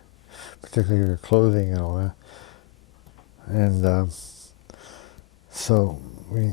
particularly your clothing and all that. And so we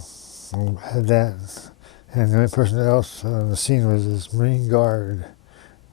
had that, and the only person else on the scene was this Marine guard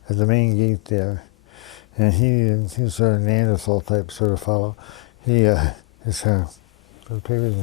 at the main gate there, and he was sort of a Neanderthal type sort of fellow. He just kind of the papers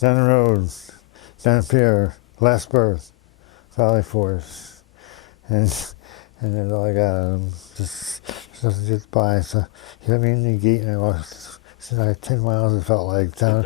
down the road, down Pier, last berth, Valley Forge, and then all I got just get by. So he let me in the gate, and I walked. Like 10 miles, it felt like down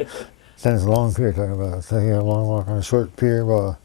this long pier talking about. So a long walk on a short pier, well,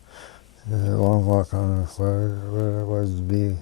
a long walk on where it was to be.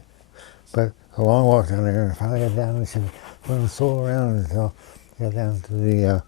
But a long walk down there, and I finally got down, and I said, went so around until I got down to the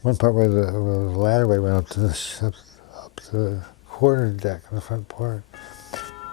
one part where the ladderway went up to the quarter deck on the front part.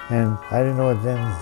And I didn't know it then,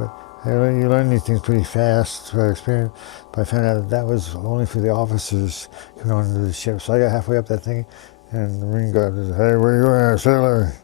but you learn these things pretty fast by experience. But I found out that was only for the officers coming onto the ship. So I got halfway up that thing, and the Marine guard said, "Hey, where you at, sailor?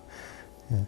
You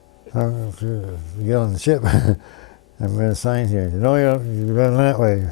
get on the ship. I'm going to sign here." He said, "No, you're going that way."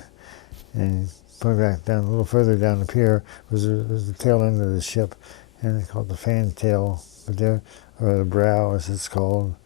And he put back down a little further down the pier was the tail end of the ship, and it's called the fan tail, but there, or the brow as it's called.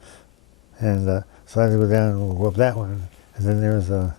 And so I had to go down and go up that one. And then there was a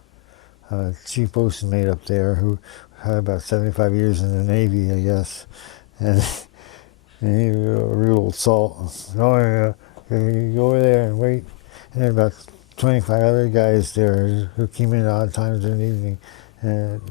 chief boatswain mate up there who had about 75 years in the Navy, I guess. And he was a real old salt. "Oh, yeah, you go over there and wait." And there were about 25 other guys there who came in at odd times in the evening. And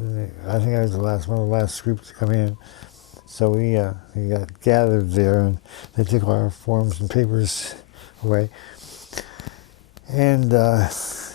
I think I was one of the last group to come in. So we got gathered there, and they took our forms and papers away. And this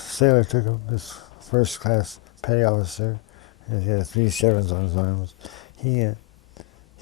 sailor took him, this first class petty officer, and he had 3 chevrons on his arms. He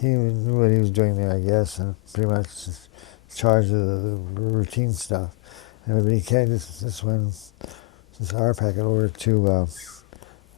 knew what he was doing there, I guess, and pretty much in charge of the routine stuff. And he carried this R packet over to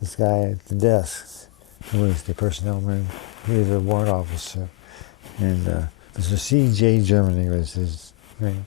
this guy at the desk, who was the personnel man. He was a warrant officer, and Mr. C.J. Germany was his name.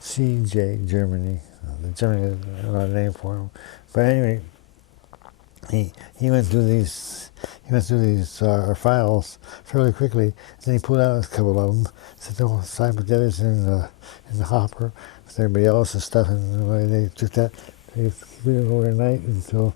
C.J. Germany. Germany is not a name for him. But anyway, he went through these files fairly quickly. Then he pulled out a couple of them, said, "Don't sign with the others in the hopper with everybody else's stuff." And the way they took that, they did it overnight until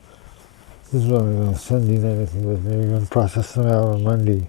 this was on Sunday night. I think they were going to process them out on Monday.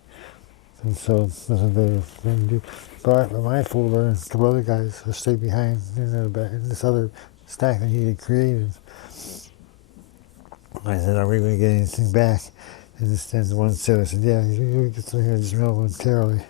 And so that's what they were going to do. But my folder and a couple other guys stayed behind in this other stack that he had created. I said, "Are we going to get anything back?" And then one sailor said, "Yeah, you get some here just momentarily."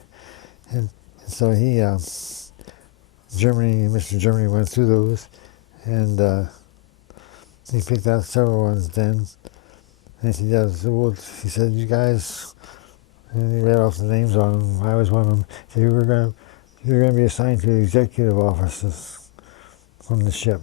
And so Mr. Germany went through those, and he picked out several ones then. And he said, "You guys," and he read off the names on them. I was one of them. He said, you're going to be assigned to the executive offices on the ship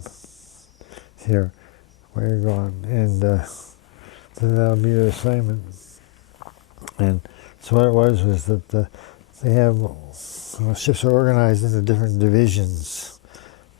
here where you're going, and then that'll be the assignment. And so what it was that they have ships are organized into different divisions,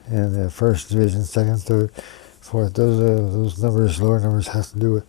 and the first division, second, third, fourth. Those numbers, lower numbers, have to do with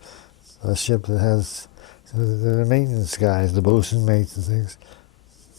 a ship that has the maintenance guys, the bosun mates and things.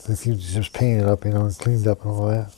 They keep the ships painted up, and cleaned up and all that.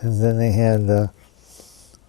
And then they had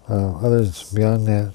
others beyond that.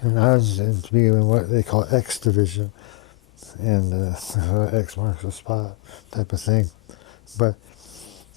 And I was to be in what they call X division, and X marks the spot type of thing. But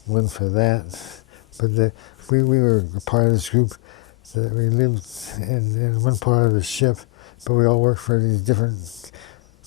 wasn't for that. But we were a part of this group that we lived in one part of the ship, but we all worked for these different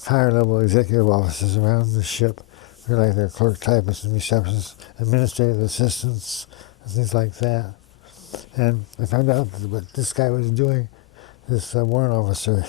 higher level executive offices around the ship. We were like their clerk, typists, and receptionists, administrative assistants, and things like that. And I found out that what this guy was doing, this warrant officer,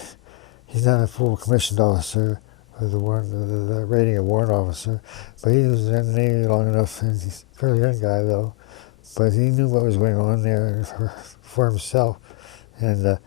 he's not a full commissioned officer with the rating of warrant officer, but he was in the Navy long enough, and he's a fairly young guy though, but he knew what was going on there for himself. And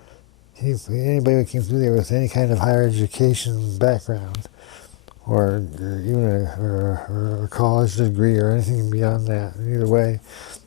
anybody who came through there with any kind of higher education background, or even a college degree or anything beyond that, either way,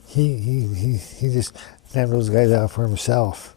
he just nabbed those guys out for himself.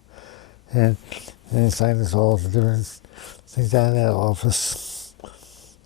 And he assigned us all to different things out of that office.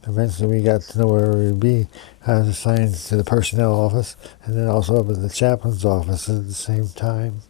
Eventually we got to know where we'd be. I was assigned to the personnel office, and then also up at the chaplain's office at the same time.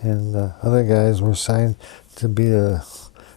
And other guys were assigned to be the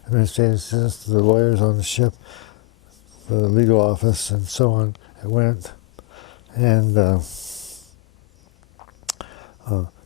administrative assistants to the lawyers on the ship, the legal office, and so on. It went. And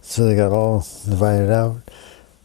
so they got all divided out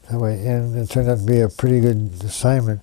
that way. And it turned out to be a pretty good assignment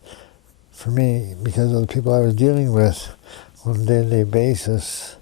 for me because of the people I was dealing with on a day-to-day basis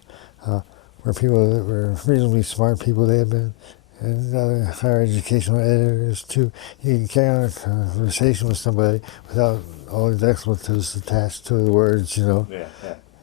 were people that were reasonably smart people. They had been and other higher educational editors too. You can carry on a conversation with somebody without all these expletives attached to the words, Yeah.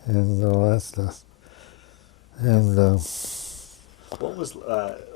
And all that stuff. And what was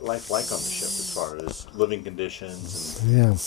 life like on the ship as far as living conditions and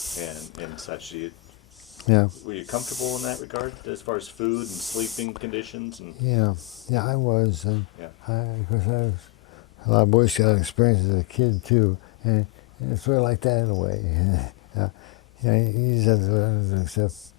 such? Were you comfortable in that regard as far as food and sleeping conditions? And yeah, I was. And of course, I was a lot of Boy Scout experience as a kid too, and it's sort of like that in a way. You just have to accept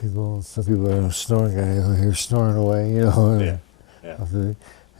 people. Some people are snoring. I hear snoring away, and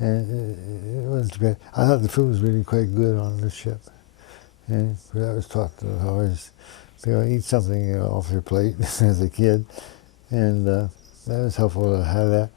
it wasn't too bad. I thought the food was really quite good on the ship, and I was taught to always eat something off your plate as a kid, and that was helpful to have that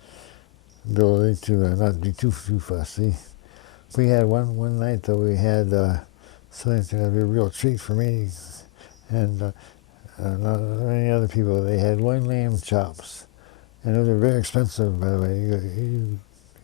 ability to not be too fussy. We had one night though. We had something that's going to be a real treat for me, and not many other people. They had 1 lamb chops, and those are very expensive, by the way.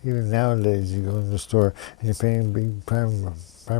Even nowadays, you go in the store and you're paying big prime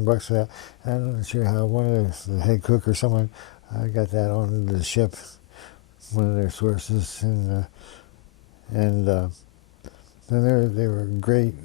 bucks for that. I'm not sure how one of the head cook or someone got that on the ship, one of their sources, and then they were great.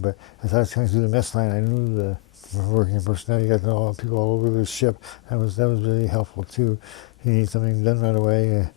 But as I was coming through the mess line, I knew the working personnel. You got to know all people all over the ship. That was really helpful too. You need something done right away,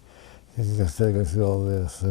instead of going through all this.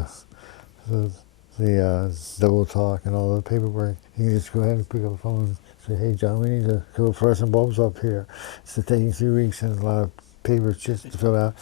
The double talk and all the paperwork. You can just go ahead and pick up the phone and say, "Hey, John, we need a couple of fluorescent bulbs up here. It's taking 3 weeks and a lot of paper just to fill out."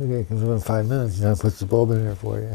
Okay, it comes in 5 minutes, puts the bulb in there for you.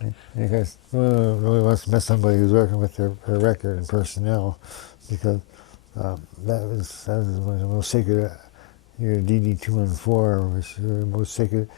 And because nobody wants to mess somebody who's working with their record and personnel, because that was one of the most sacred, your DD-214, which is the most sacred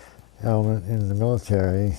element in the military,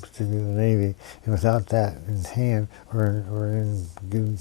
particularly the Navy, and without that in hand or in good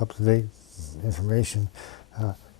up-to-date information,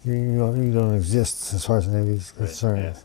you don't exist as far as the Navy is concerned. Right,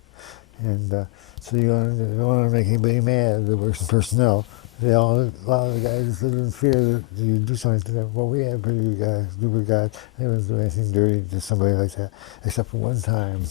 yeah. And so you don't want to make anybody mad that works in personnel. A lot of the guys live in fear that you do something to them. Well, we had a pretty good guys, group of guys. They wouldn't do anything dirty to somebody like that, except for one time.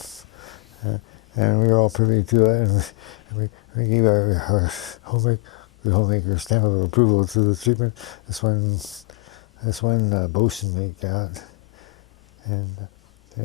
And we were all privy to it, and we gave our homemaker stamp of approval to the treatment. This one bosun mate got, And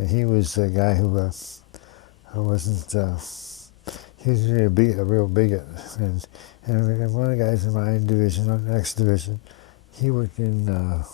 he was a guy who wasn't. He was really a real bigot, and one of the guys in my division, the next division, he worked in the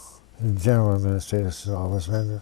general administrator's office, ran the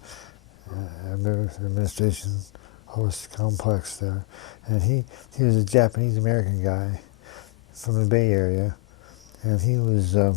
administration office complex there, and he was a Japanese American guy from the Bay Area, and he was a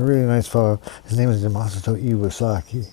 really nice fellow. His name was Masato Iwasaki,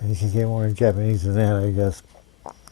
and you can get more Japanese than that, I guess.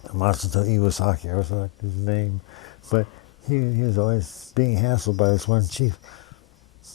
Masato Iwasaki, I always liked his name, but he was always being hassled by this one chief,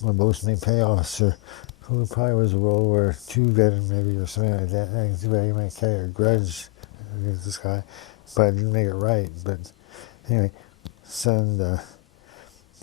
my boatswain pay officer, who probably was a World War II veteran maybe or something like that. I can see why he might carry a grudge against this guy, but I didn't make it right. But anyway,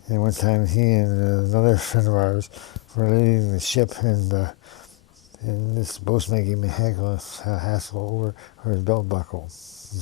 and one time he and another friend of ours were leading the ship, and this boatswain gave me a heck of a hassle over his belt buckle.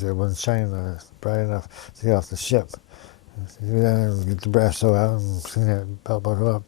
It wasn't shining bright enough to get off the ship. So go down and get the brass sew out and clean that belt buckle up.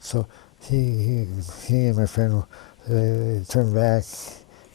So he and my friend, they turned back,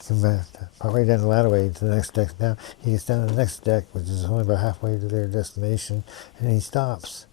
come back, partway down the ladderway to the next deck down. He gets down to the next deck, which is only about halfway to their destination, and he stops.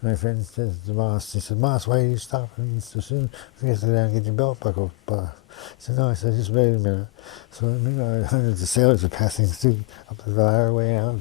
And my friend says to Moss, he said, "Moss, why are you stopping so soon? We have to go down and get your belt buckle." I said, "No," I said, "just wait a minute." So meanwhile, hundreds of sailors are passing through up the ladderway out,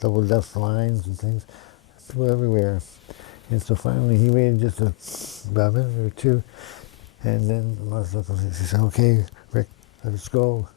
double depth lines and things, people everywhere. And so finally he waited just about a minute or two, and then he said, "Okay, Rick, let's go."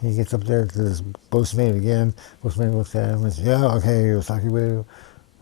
He gets up there to this boatswain again. Boatswain looks at him and says, "Yeah, okay, Yosaki, wait."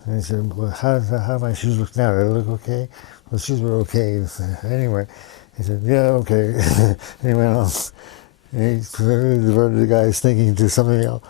And he said, "Well, how do my shoes look now? Do they look okay?" Well, the shoes were okay. Anyway, he said, "Yeah, okay." And he went off. And he diverted the guy's thinking to something else.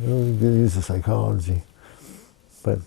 Really good use of psychology. But,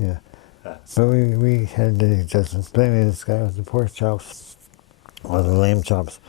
yeah. But we had the adjustments. But anyway, this guy with the pork chops, or the lamb chops,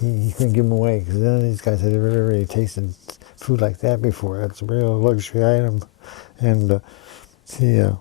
he couldn't give them away, because none of these guys had ever really tasted food like that before. That's a real luxury item. And he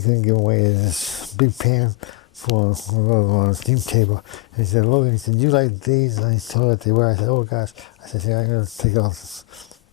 couldn't give away this big pan full on a steam table. And he said, "Logan," he said, "do you like these?" And I told him what they were. I said, "Oh gosh." I said, "Yeah, I'm going to take off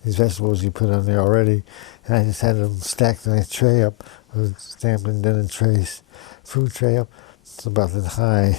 these vegetables you put on there already." And I just had them stacked in a tray up, with stamped indented trays, food tray up. It's about that high.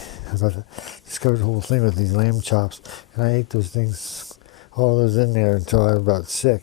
Discovered the whole thing with these lamb chops. And I ate those things, all those in there, until I was about sick.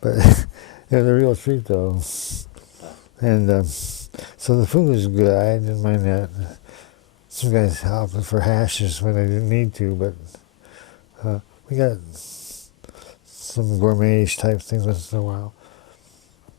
But it was a real treat, though. And so the food was good. I didn't mind that. Some guys opted for hashes when they didn't need to, but we got some gourmet-ish type things once in a while.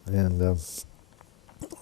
And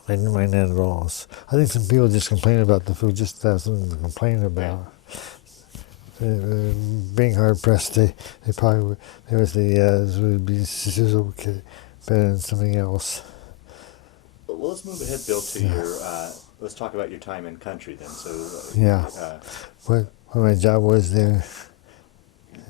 I didn't mind that at all. So I think some people just complain about the food, just to have something to complain about. Being hard-pressed, they probably would. They would say, "Yeah, this is okay, better than something else." Well, let's move ahead, Bill, to your. Let's talk about your time in country then. So. Yeah. What my job was there.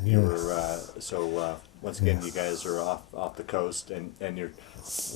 You were once again, you guys are off the coast, and you're.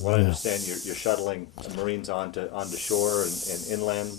What I understand, you're shuttling Marines onto shore and inland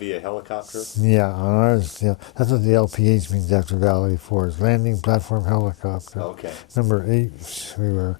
via helicopter. Yeah, on ours. Yeah, that's what the LPH means after Valley Forge, landing platform helicopter. Okay. Number 8, we were,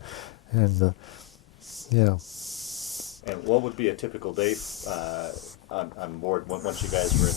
and yeah. And what would be a typical day on board once you guys were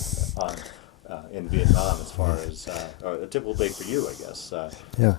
in Vietnam, as far as or a typical day for you, I guess? Yeah.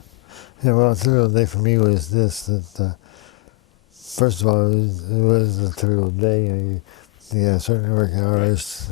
Well, a typical day for me was this: that first of all, it was a typical day. You had certain working hours.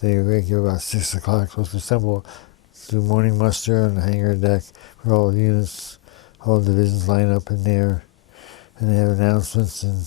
They wake you about 6 o'clock, supposed to assemble, do morning muster on the hangar deck, where all the units, all the divisions line up in there, and they have announcements and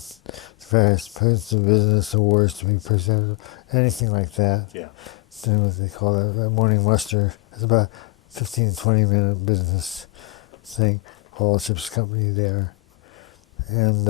various points of business, awards to be presented, anything like that. Yeah. Then what they call that morning muster. It's about 15 to 20 minute business thing. All the ship's company there. And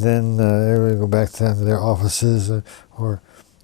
then everybody go back to their offices or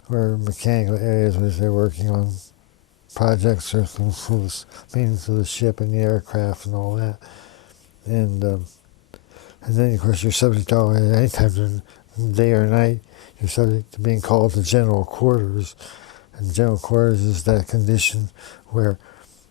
mechanical areas where they're working on projects or things for the maintenance of the ship and the aircraft and all that. And then, of course, you're subject to any time during the day or night, you're subject to being called to general quarters. And general quarters is that condition where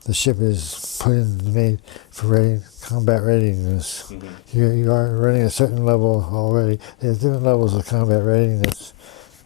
the ship is made for combat readiness. You are running a certain level already. There's different levels of combat readiness.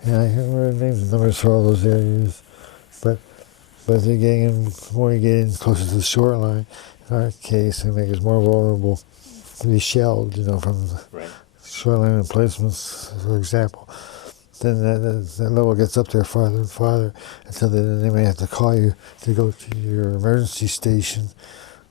And I can't remember the names and numbers for all those areas. But as you're getting in, the more you get in closer to the shoreline, in our case, it makes us more vulnerable to be shelled, from the shoreline emplacements, for example. Then that level gets up there farther and farther until then they may have to call you to go to your emergency station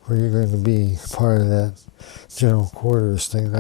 where you're going to be part of that general quarters thing.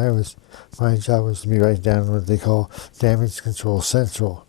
My job was to be right down what they call damage control central.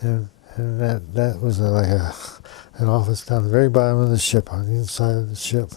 And that was like an office down the very bottom of the ship, on the inside of the ship,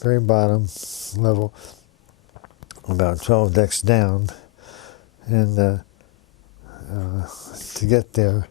very bottom level, about 12 decks down. And to get there,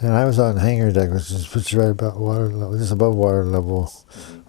and I was on hangar deck, which is right about water level, just above water level,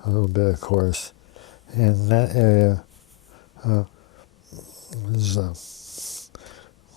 a little bit, of course. And that area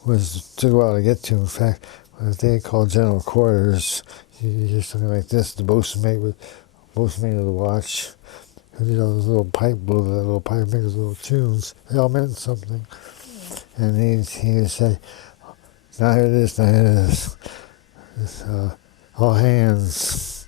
was took a while to get to. In fact, what they call general quarters, you hear something like this: the boatswain of the watch, who did all those little pipe blow, that little pipe makes those little tunes. They all meant something, and he would say, now hear this, now hear this. All hands,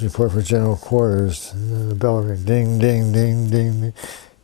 report for general quarters. And the bell ring, ding, ding, ding, ding, ding.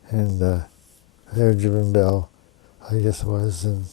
And their driven bell, I guess it was. And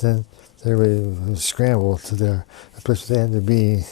then everybody would scramble to the place they had to be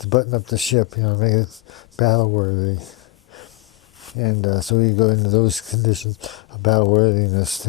to button up the ship, make it battle-worthy. And so we go into those conditions of battle-worthiness.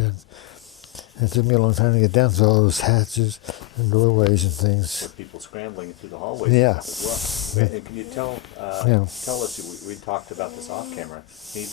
It took me a long time to get down to all those hatches and doorways and things. With people scrambling through the hallways as well. And can you tell us, we talked about this off camera, can you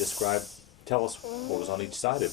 tell us what was on each side of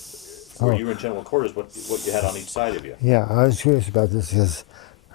where you were in general quarters, what you had on each side of you? Yeah, I was curious about this because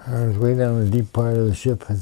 I was way down in the deep part of the ship and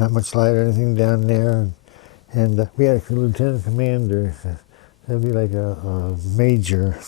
not much light or anything down there. And we had a lieutenant commander, that'd be like a major,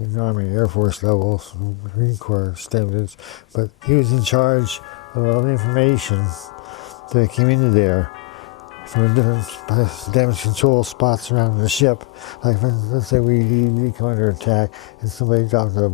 in Army, Air Force levels, Marine Corps standards, but he was in charge of all the information that came into there from different damage control spots around the ship. Like, let's say we come under attack and somebody dropped a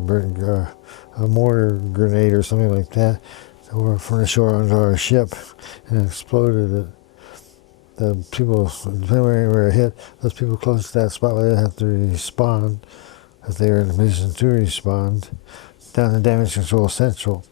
mortar grenade or something like that from the shore onto our ship and exploded it. The people, depending where we were hit, those people close to that spot where they have to respond, if they were in a position to respond, down to Damage Control Central.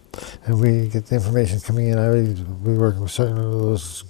And we get the information coming in. We work with certain of those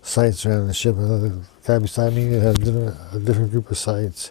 sites around the ship. Another guy beside me had a different group of sites.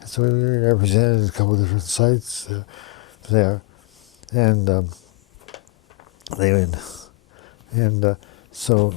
And so we represented a couple of different sites there. And so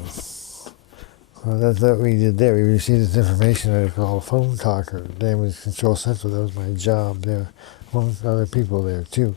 that's what we did there. We received this information that I call a phone talker, Damage Control Central. That was my job there, among other people there too.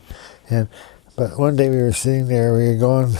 But one day we were sitting there, we were going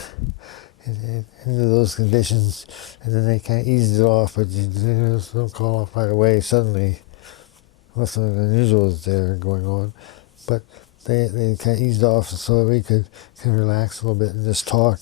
into those conditions, and then they kind of eased it off, but you just don't call off right away suddenly, unless something unusual is there going on. But they kind of eased off so that we could relax a little bit and just talk.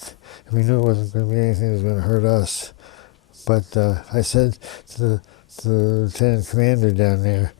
And we knew it wasn't going to be anything that was going to hurt us. But I said to the lieutenant commander down there,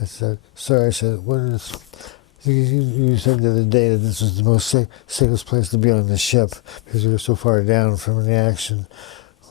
I said, sir, I said, what is, you said the other day that this was the most safest place to be on the ship because we were so far down from the action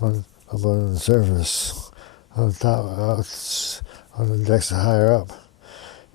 up on the surface, on the top, on the decks higher up.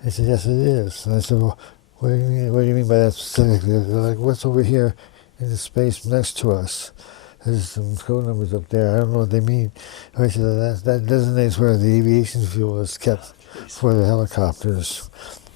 He said, yes, it is. And I said, well, what do you mean by that specifically? They're like, what's over here in the space next to us? There's some code numbers up there. I don't know what they mean. I said, that designates where the aviation fuel is kept for the helicopters.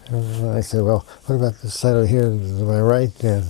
And I said, well, what about this side over here to my right then?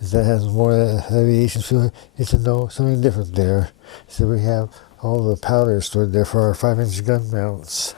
Does that have more aviation fuel? He said, no, something different there. He said, we have all the powder stored there for our 5-inch gun mounts.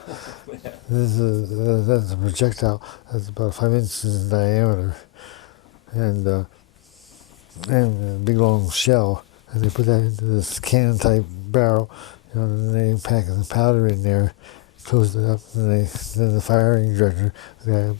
That's a projectile that's about 5 inches in diameter. And a big long shell. And they put that into this cannon-type barrel, and they pack the powder in there, closed it up, and then the firing director, and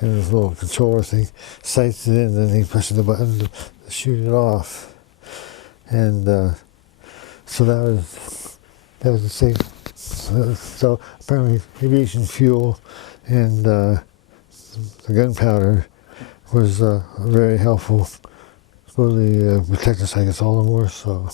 this little controller thing, sights it in, and then he pushes the button to shoot it off. And so that was the same. So apparently aviation fuel and the gunpowder was very helpful. Supposedly protect us against all the war, so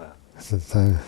at the time.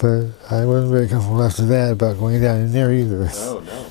But I wasn't very comfortable after that about going down in there either. Oh, no.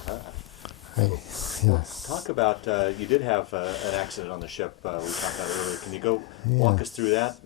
Yeah. Well, talk about, you did have an accident on the ship we talked about earlier. Can you go walk us through that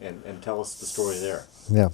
and tell us the story there? Yeah.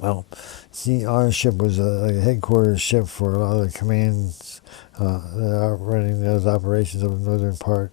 Well, see, our ship was like a headquarters ship for a lot of the commands that are running those operations of the northern part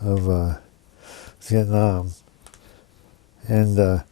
of Vietnam. And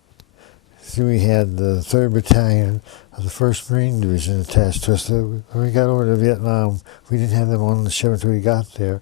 see, we had the 3rd Battalion of the 1st Marine Division attached to us. So when we got over to Vietnam, we didn't have them on the ship until we got there.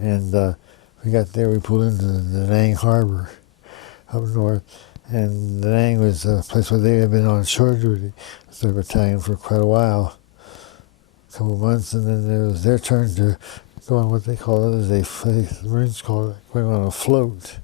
And we got there, we pulled into the Da Nang Harbor up north. And Da Nang was a place where they had been on shore duty, the 3rd Battalion, for quite a while, a couple of months. And then it was their turn to go on what they call it, the Marines call it, going on a float.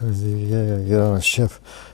You gotta get on a ship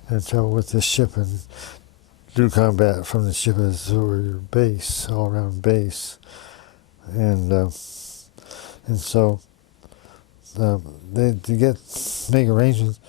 and travel with this ship and do combat from the ship as your base, all-around base. And so they make arrangements.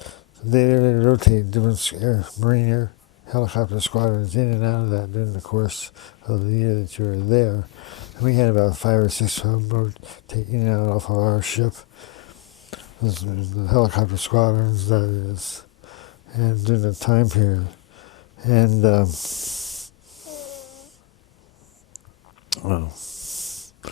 They rotate different Marine air helicopter squadrons in and out of that during the course of the year that you were there. And we had about 5 or 6 of them rotating in and out off of our ship. The helicopter squadrons, that is, and during the time period. And let's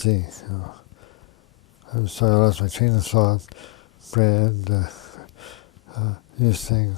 see. I'm sorry, I lost my train of thought. Brad, you were saying,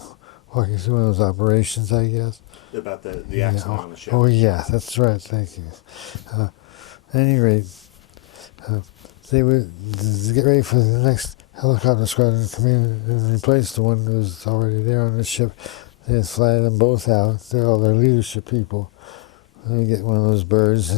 walking through one of those operations, I guess. About the accident on the ship. Oh, yeah, that's right, thank you. At any rate, they would get ready for the next helicopter squadron to come in and replace the one who was already there on the ship. They'd fly them both out. They're all their leadership people. They get one of those birds,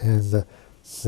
and they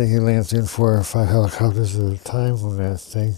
can land 3 and 4 or 5 helicopters at a time on that thing.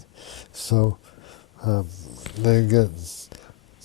So they get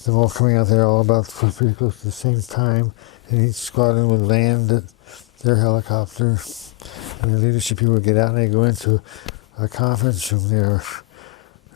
them all coming out there all about pretty close to the same time, and each squadron would land at their helicopter, and the leadership people would get out and they go into a conference room there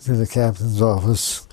near the captain's office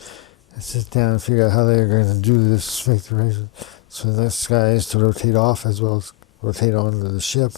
and sit down and figure out how they're going to do this, make the arrangements. So the next guy is to rotate off as well as rotate onto the ship.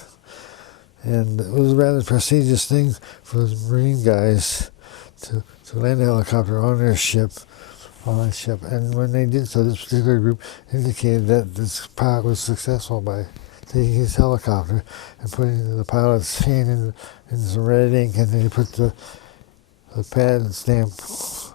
And it was a rather prestigious thing for those Marine guys to land a helicopter on their ship, on that ship. And when they did so, this particular group indicated that this pilot was successful by taking his helicopter and putting the pilot's hand in some red ink, and then he put the pad and stamp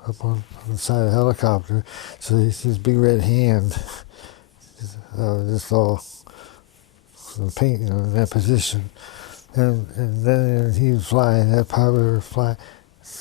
up on the side of the helicopter. So he sees his big red hand, just all paint, in that position. And then he would fly, and that pilot would fly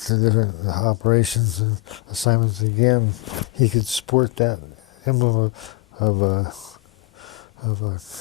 to different operations and assignments again. He could sport that emblem of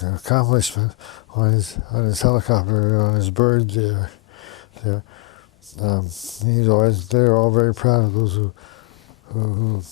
accomplishment on his helicopter, on his bird there. They're all very proud of those who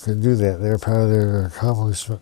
could do that. They're proud of their accomplishment.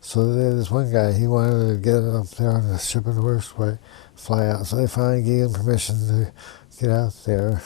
So there's this one guy, he wanted to get up there on the ship in the worst way, fly out. So they finally gave him permission to get out there.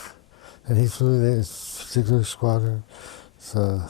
And he flew this particular squadron. So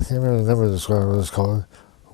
I can't remember the number of the squadron, what it was called.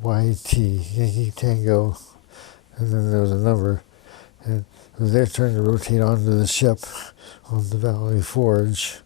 YT, Yankee Tango. And then there was a number. And it was their turn to rotate onto the ship on the Valley Forge.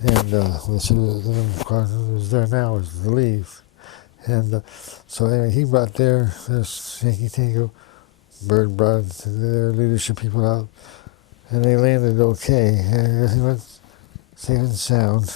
And the squadron was there now, was to leave. And so anyway, he brought this Yankee Tango bird brought their leadership people out, and they landed okay. And everything went safe and sound.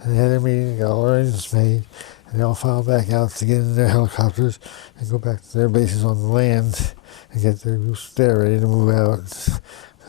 And they had their meeting, got all arrangements made, and they all filed back out to get in their helicopters and go back to their bases on the land and get their groups there ready to move out.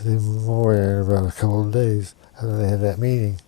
They moved over there in about a couple of days after they had that meeting.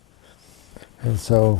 And so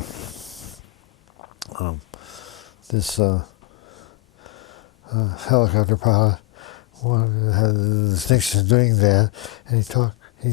this helicopter pilot had the distinction of doing that, and he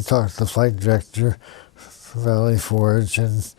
talked to the flight director for Valley Forge, and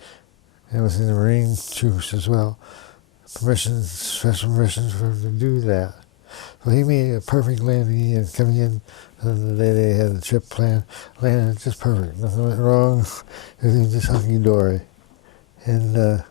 and was in the Marine troops as well. Special permissions for him to do that. So he made a perfect landing and coming in on the day they had the trip planned, landed just perfect. Nothing went wrong. Everything was just hunky-dory. And then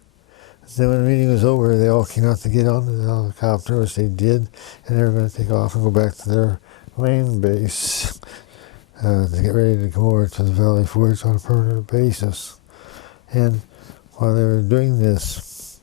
when the meeting was over, they all came out to get on the helicopter, which they did, and they were going to take off and go back to their land base to get ready to come over to the Valley Forge on a permanent basis. And while they were doing this,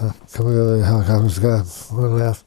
a couple of other helicopters got one left,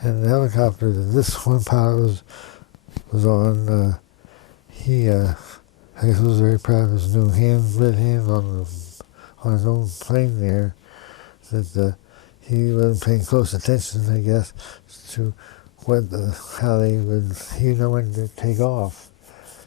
and the helicopter that this one pilot was on, he I guess was very proud of his new red hand on his own plane there. That he wasn't paying close attention, I guess, to how he know when to take off.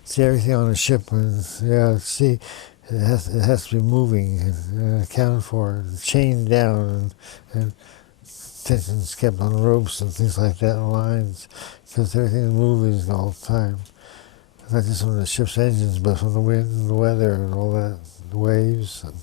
See, everything on a ship when you're out at sea, it has to be moving and accounted for, and chained down, and tensions kept on ropes and things like that and lines, because everything's moving all the time. Not just from the ship's engines, but from the wind and the weather and all that, the waves. And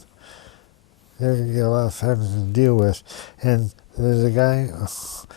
there you get a lot of factors to deal with. And there's a guy,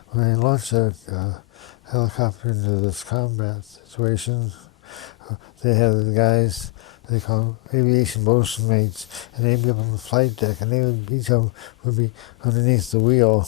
when they launched a helicopter into this combat situation, they had the guys, they call them aviation bosun mates, and they'd be up on the flight deck, and each of them would be underneath the wheel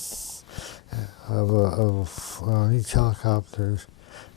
of each helicopter.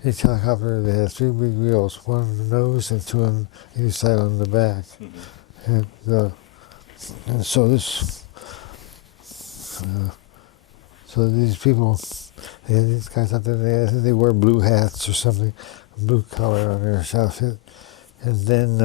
Each helicopter, they had 3 big wheels, one on the nose and 2 on each side on the back. Mm-hmm. And so these people, they had these guys out there, they wear blue hats or something, blue collar on their outfit, and then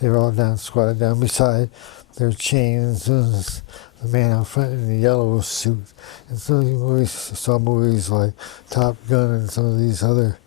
they were all squatted down beside their chains. The man out front in the yellow suit. And so you saw movies like Top Gun and some of these other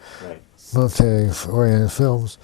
military-oriented films.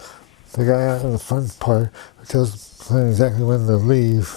The guy out in the front part tells the plane exactly when to leave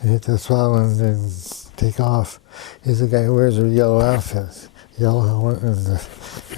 and hit the throttle and then take off is the guy who wears a yellow outfit, yellow helmet and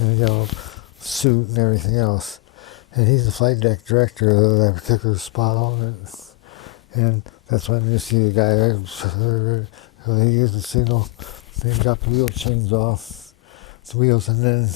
a yellow suit and everything else. And he's the flight deck director of that particular spot on it. And that's when you see the guy, he gives the signal, they got the wheel chains off, the wheels, and then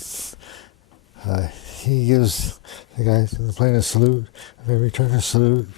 he gives the guys in the plane a salute, and they return a salute,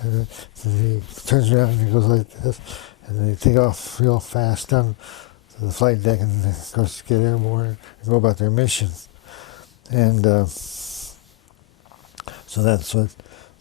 and then he turns around and he goes like this, and they take off real fast down to the flight deck, and of course get airborne and go about their mission. And so that's what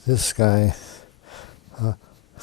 this guy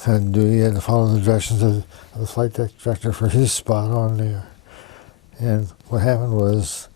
had to do. He had to follow the directions of the flight deck director for his spot on there. And what happened was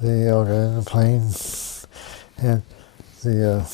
they all got in the plane, and the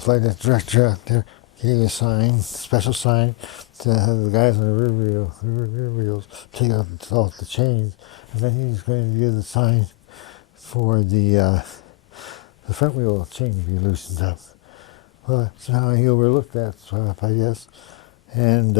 flight deck director out there gave a sign, special sign, to have the guys on the rear wheels take off the chains, and then he was going to give the sign for the front wheel chain to be loosened up. Well, somehow he overlooked that stuff, I guess, and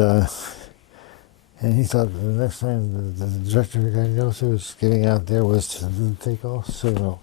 he thought the next time the director who was getting out there was to do the takeoff signal,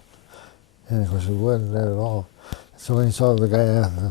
and of course it wasn't that at all. So when he saw the guy,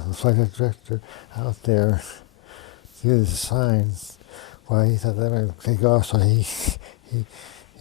the flight director, out there give the sign, well, he thought that might take off, so he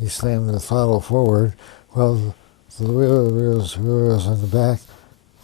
slammed the throttle forward. Well, the wheels on the back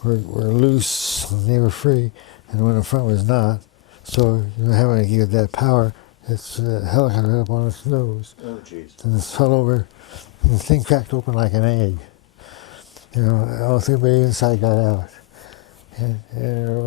were loose and they were free, and the one in front was not. So having to give that power, it's helicopter right up on its nose. Oh, jeez. And it fell over, and the thing cracked open like an egg. Almost everybody inside got out. And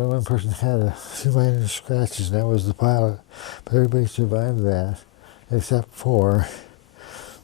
one person had a few minor scratches, and that was the pilot. But everybody survived that, except for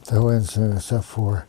the whole incident, except for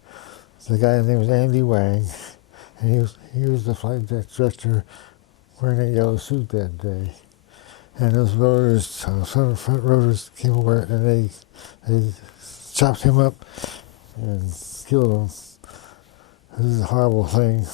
the guy's name was Andy Wang. And he was the flight deck director wearing a yellow suit that day. And those rotors, front rotors came over and they chopped him up and killed him. This is a horrible thing.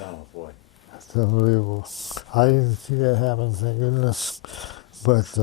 Oh, boy. It's unbelievable. I didn't see that happen, thank goodness. But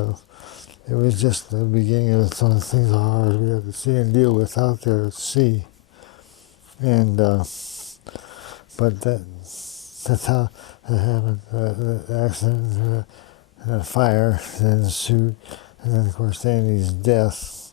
it was just the beginning of some of the things we had to see and deal with out there at sea. And but that's how it happened. The accident and a fire that ensued, And then, of course, Sandy's death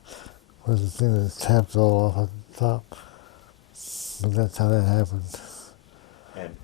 was the thing that tapped it all off at the top. But that's how that happened. And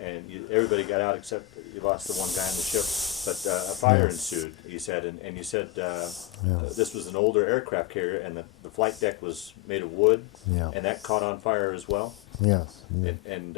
everybody got out except you lost the one guy on the ship. But a fire ensued, you said, and you said this was an older aircraft carrier, and the flight deck was made of wood, and that caught on fire as well. Yes. And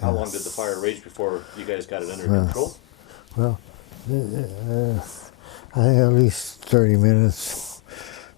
how long did the fire rage before you guys got it under control? Well, I think at least 30 minutes,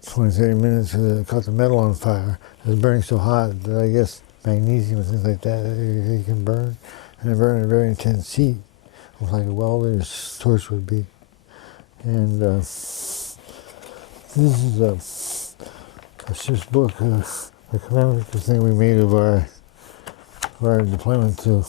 20, 30 minutes, it caught the metal on fire. It was burning so hot that I guess magnesium and things like that, it can burn. And it burned at a very intense heat, almost like a welder's torch would be. And this is a ship's book, a commemorative thing we made of our deployment to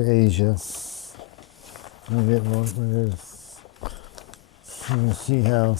Asia. And you can see how.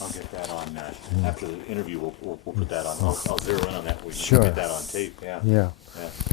I'll get that on after the interview. We'll put that on. I'll zero in on that. We can get that on tape. Yeah.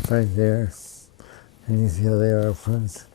Right there, and you see how they are up front.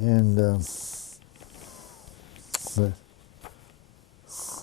And but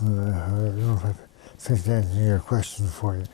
I don't know if I finished answering your question for you,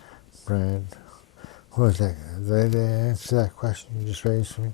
Brad. What was that? Did I answer that question you just raised for me?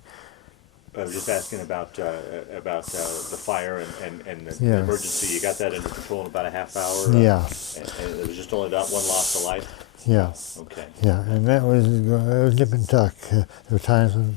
I was just asking about the fire and the emergency. You got that under control in about a half hour? Yeah. And it was just only that one loss of life? Yeah. Okay. Yeah, and that was nip and tuck. There were times when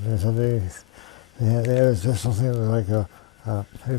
there was just something like a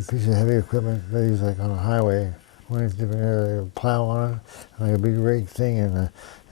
piece of heavy equipment they use like on a highway. When it's different area, a plow on it, like a big rake thing,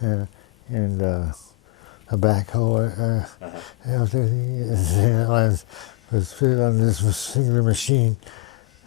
and a backhoe. Everything was fitted on this singular machine,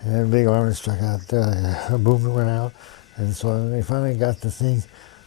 and a big arm struck out there, like a boom that went out, and so they finally got the thing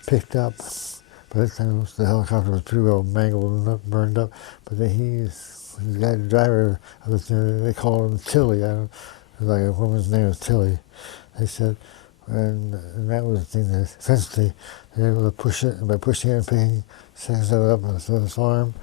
picked up. But this time the helicopter was pretty well mangled and burned up. But the guy, the driver of the thing, they called him Tilly. Like a woman's name was Tilly. They said, and that was the thing that eventually they were able to push it, and by pushing it and picking seconds of it up with this arm,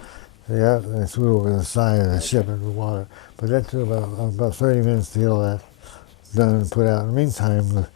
they threw it over the side of the ship into the water. But that took about 30 minutes to get all that done and put out. In the meantime,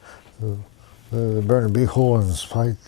they burned a big hole in the flight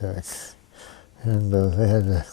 deck, and they had to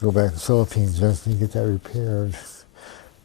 go back to the Philippines eventually to get that repaired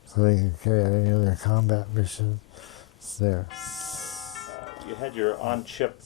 so they could carry out any other combat mission there. You had your on-ship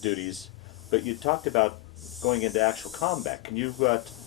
duties, but you talked about going into actual combat. Can you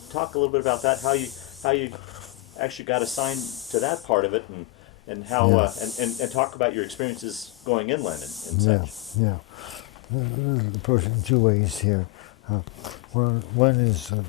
talk a little bit about that? How you actually got assigned to that part of it, and how and talk about your experiences going inland and such. Yeah. Approach it in two ways here. One is trying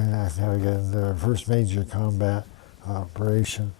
to navigate the first major combat operation,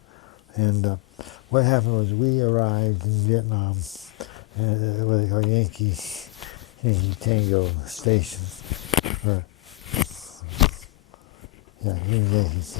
and what happened was we arrived in Vietnam at what they call Yankee Tango Station. Yankees,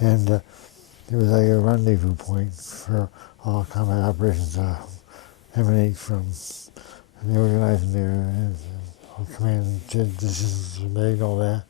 and it was like a rendezvous point for all combat operations emanate from. And they organized them there, and command decisions were made, all that,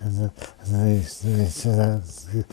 and then they sent out the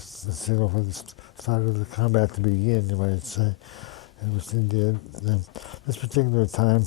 signal for the start of the combat to begin, you might say, and which they did. And this particular time,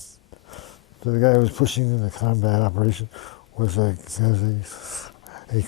the guy who was pushing in the combat operation was a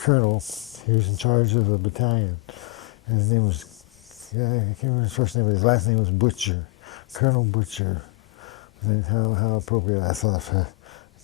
colonel. He was in charge of the battalion, and his name was, I can't remember his first name, but his last name was Butcher, Colonel Butcher. And how appropriate I thought for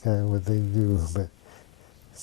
what they do, but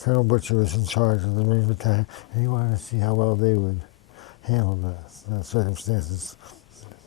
Colonel Butcher was in charge of the Marine Battalion, and he wanted to see how well they would handle the circumstances.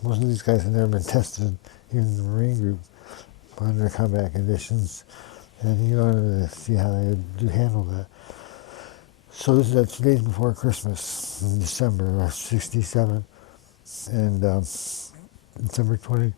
Most of these guys had never been tested, even in the Marine group, under combat conditions, and he wanted to see how they would handle that. So this is 2 days before Christmas, in December of '67, and December 22nd,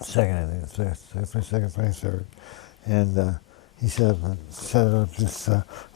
I think, it's my second, 23rd, and he set up this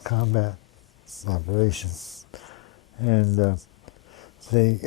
combat operation, and they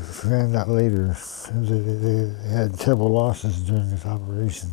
found out later that they had terrible losses during this operation,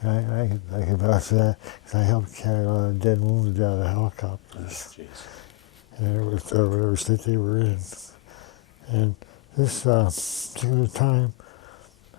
and I could vouch for that because I helped carry a lot of dead wounded out of the helicopters, and it was whatever state they were in, and this particular time.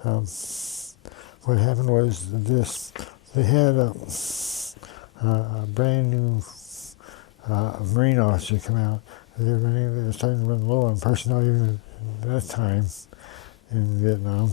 what happened was this: they had a brand new Marine officer come out. They were starting to run low on personnel even at that time in Vietnam.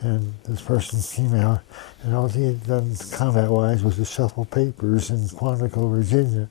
And this person came out, and all he had done combat-wise was to shuffle papers in Quantico, Virginia,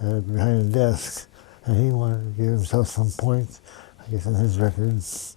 behind a desk. And he wanted to give himself some points, I guess, on his records.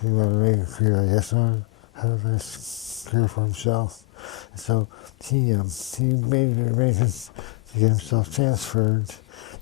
He wanted to make a career, I guess, on how a nice career for himself. And so he made arrangements to get himself transferred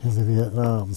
into Vietnam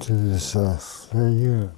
to this very unit.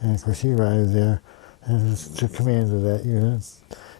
And of course he arrived there and took command of that unit.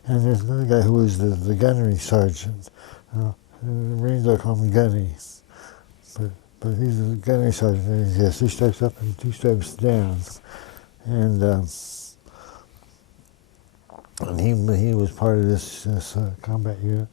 And there's another guy who was the gunnery sergeant. The Marines all call him Gunny. But he's a gunnery sergeant, and he has 3 steps up and 2 steps down. And he was part of this combat unit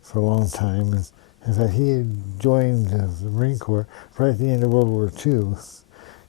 for a long time. And in fact, he had joined the Marine Corps right at the end of World War II.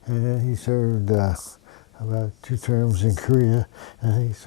And then he served about 2 terms in Korea. And he's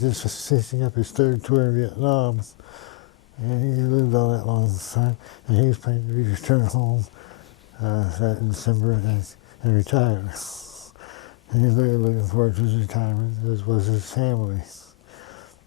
just finishing up his 3rd tour in Vietnam. And he lived all that long time. And he was planning to return home that in December and retire. And he was looking forward to his retirement, as was his family.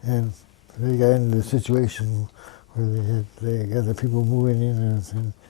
And they got into the situation where they got the people moving in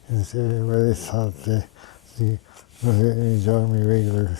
this area where they thought the Vietnamese Army regular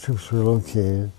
troops were located.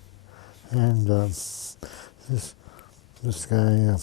And this guy,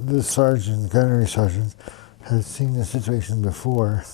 this sergeant, gunnery sergeant, had seen the situation before,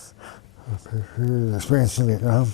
experiencing Vietnam.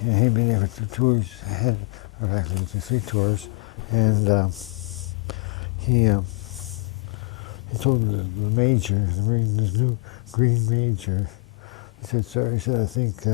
And he'd been there for 2 tours ahead, or actually 3 tours, and he told the major, this new Green Major, he said, "Sir," he said, "I think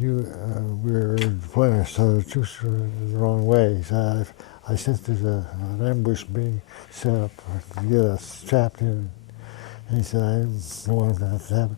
we're deploying our troops the wrong way." He said, I sense there's an ambush being set up to get us trapped in. And he said, "I don't want that to happen."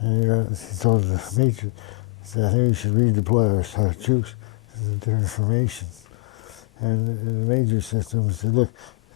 And he told the major, he said, "I think we should redeploy our troops to different information." And the major said to him, "Look,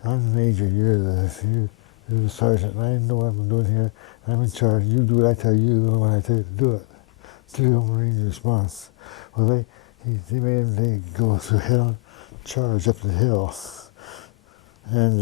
I'm the major, you're the sergeant, and I know what I'm doing here. I'm in charge. You do what I tell you when I tell you to do it." Typical Marine response. Well, they made him go through head-on charge up the hill, and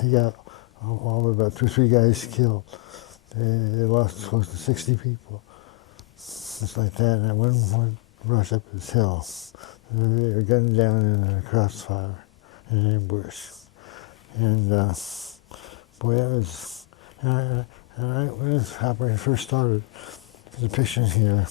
he got all about 2 or 3 guys killed. They lost close to 60 people, just like that. And that one rush up this hill, they were gunned down in a crossfire, in an ambush. And boy, that was. When this operation first started, there's a picture here.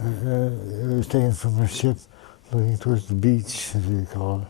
It was taken from a ship looking towards the beach, as you call it.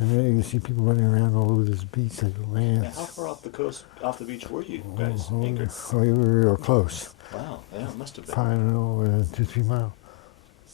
And then you can see people running around all over this beach like land. How far off the beach were you guys anchored? We were real close. Wow, yeah, it must have been. Probably, I don't know, 2-3 miles,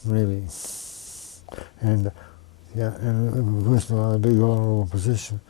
maybe. And it was a big vulnerable position.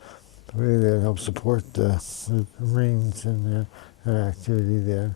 Really, that helped support the Marines and their activity there.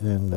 And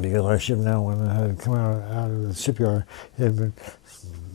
because our ship now, when it had come out of the shipyard, it had been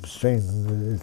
strengthened.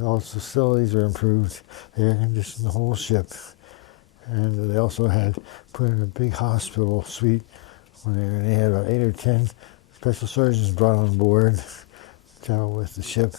All its facilities were improved. They air conditioned the whole ship. And they also had put in a big hospital suite when they had about 8 or 10 special surgeons brought on board to travel with the ship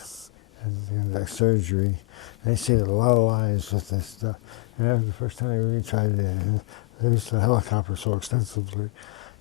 and conduct surgery. They saved a lot of lives with this stuff. And that was the first time they really tried to use the helicopter so extensively.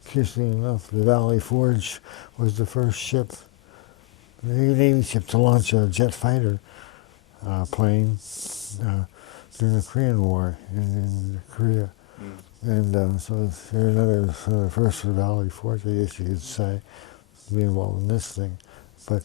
Curiously enough, the Valley Forge was the first ship, the Navy ship, to launch a jet fighter plane during the Korean War in Korea. And so there's another first for the Valley Forge, I guess you could say, to be involved in this thing. But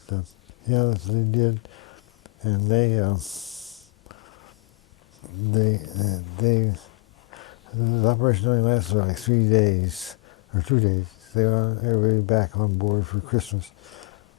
yeah, they did. And the operation only lasted like 3 days, or 2 days. They got everybody back on board for Christmas.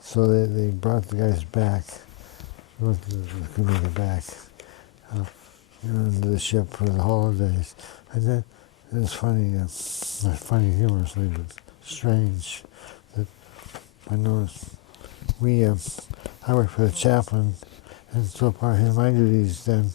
So they brought the guys back, could make it back, into the ship for the holidays. And then it was funny, not funny humorously, but strange, that I noticed I worked for the chaplain, and so part of my duties then,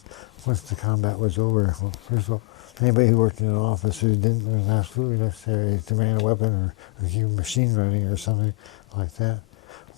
once the combat was over, well, first of all, anybody who worked in an office who didn't, it was absolutely necessary to man a weapon or keep a machine running or something like that.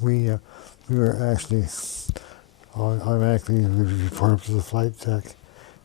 We were actually automatically reported to the flight tech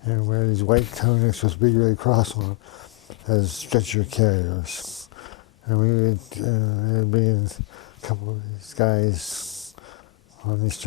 and wear these white tunics with big red cross on them as stretcher carriers. And we would be in a couple of these guys on these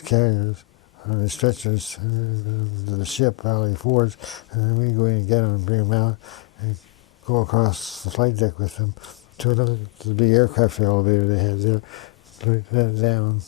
carriers, on the stretchers, to the ship, Valley Forge, and then we go in and get them and bring them out and go across the flight deck with them to the big aircraft elevator they had there, put that down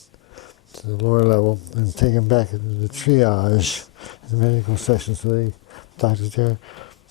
to the lower level and take them back into the triage in the medical section. So they, doctors there,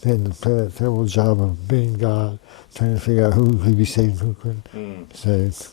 they had to play that terrible job of being God, trying to figure out who could be saved and who couldn't be saved.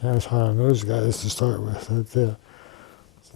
And that was hard on those guys to start with, right there.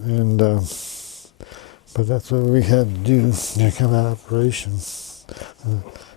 And, but that's what we had to do in combat operations.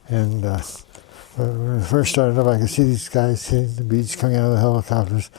When I first started up, I could see these guys hitting the beach, coming out of the helicopters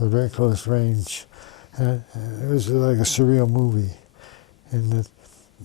at very close range. And it was like a surreal movie. And that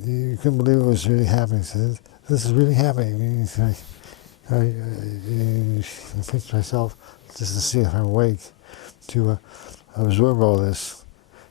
you couldn't believe it was really happening. So this is really happening. I pinched myself just to see if I'm awake to absorb all this.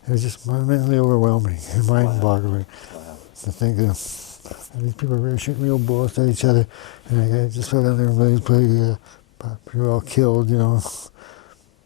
It was just mentally overwhelming and mind-boggling. Wow. To think of these people were shooting real bullets at each other, and I just felt like everybody was pretty well killed, you know.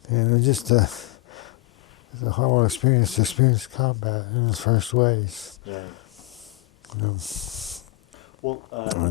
And it was just a horrible experience to experience combat in its first ways. Yeah. You know. Well,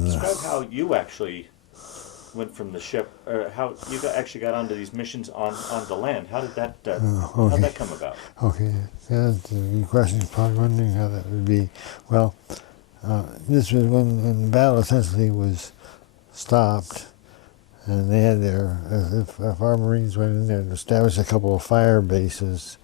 describe how you actually went from the ship, or how you actually got onto these missions on the land. How did that how did that come about? Okay, that's a good question. You're probably wondering how that would be. Well, this was when the battle essentially was stopped, and they had if our Marines went in there and established a couple of fire bases.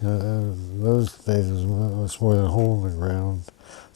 You know, those days was much more than a hole in the ground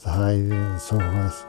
to hide in and so forth.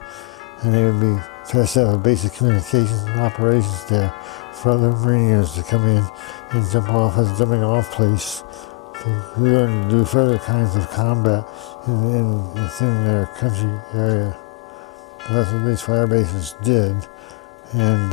And they would be trying to set up basic communications and operations there for other Marines to come in and jump off as a jumping off place to learn to do further kinds of combat within their country area. And that's what these fire bases did. And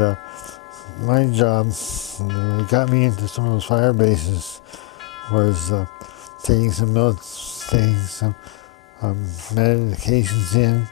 my job, that got me into some of those fire bases, was taking some medications in,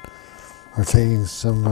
or taking some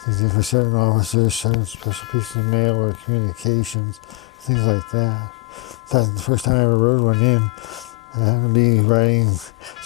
things in for certain officers, certain special pieces of mail or communications, things like that. That's the first time I ever rode one in. I happened to be riding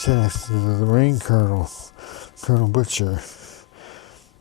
next to the Marine Colonel, Colonel Butcher.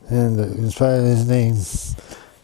And in spite of his name,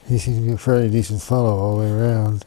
he seemed to be a fairly decent fellow all the way around,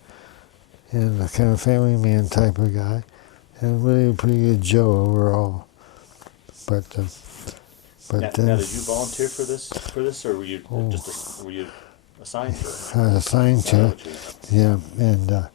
and a kind of family man type of guy, and really a pretty good Joe overall. But now, did you volunteer for this, or were you were you assigned to it? I was assigned to it. Yeah, and I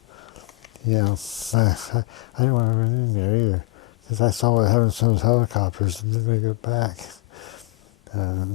didn't want to run in there either, because I saw what happened to some of those helicopters and didn't make it back.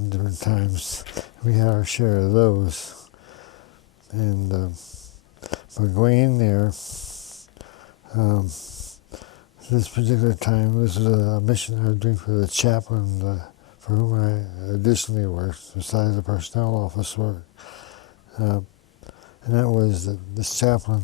Different times we had our share of those, and but going in there, this particular time, this was a mission I was doing for the chaplain, for whom I additionally worked besides the personnel office work, and that was that this chaplain,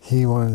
he was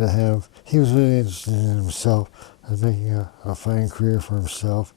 really interested in himself, as making a fine career for himself,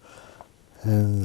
and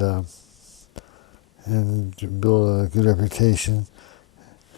to build a good reputation.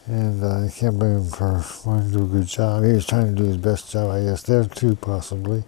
And I can't blame him for wanting to do a good job. He was trying to do his best job, I guess, there too, possibly.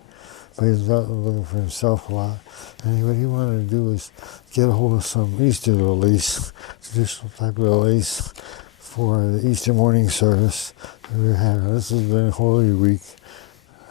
But he was looking for himself a lot. And what he wanted to do was get a hold of some Easter release, traditional type of release, for the Easter morning service that we were having. This was during Holy Week,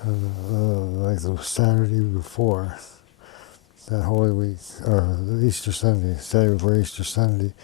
like the Saturday before that Holy Week, or Easter Sunday, Saturday before Easter Sunday.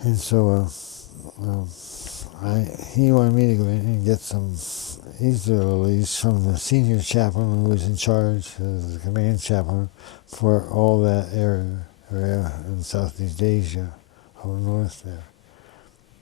And so he wanted me to go in and get some Easter release from the senior chaplain who was in charge, as the command chaplain, for all that area in Southeast Asia, over north there.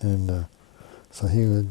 And so he would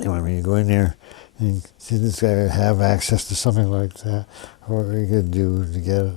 He wanted me to go in there and see this guy have access to something like that, or what he could do to get it.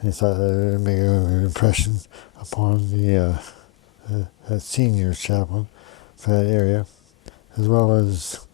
And he thought that it would make a good impression upon the senior chaplain for that area, as well as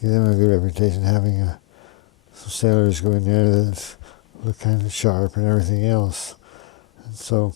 give them a good reputation, having some sailors go in there that look kind of sharp and everything else. And so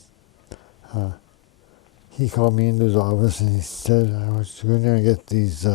he called me into his office and he said, I want you to go in there and get these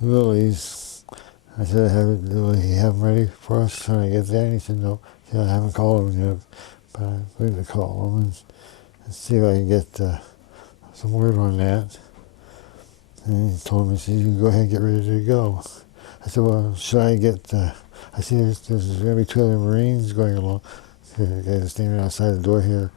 lilies. I said, will he have them ready for us when I get there? And he said, no. He said, I haven't called him yet, but I'm going to call him and see if I can get some word on that. And he told me, he said, you can go ahead and get ready to go. I said, well, should I get, I see there's going to be 2 other Marines going along. The guy's standing outside the door here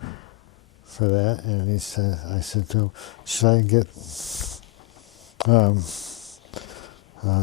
for that. And he said, I said to him, should I get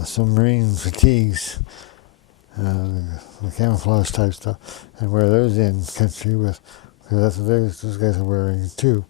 some Marine fatigues, the camouflage type stuff, and wear those in country with, because that's what those guys are wearing too.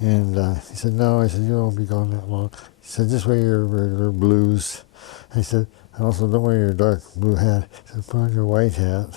And he said, no. I said, you won't be gone that long. He said, just wear your blues. And he said, and also don't wear your dark blue hat. He said, put on your white hat.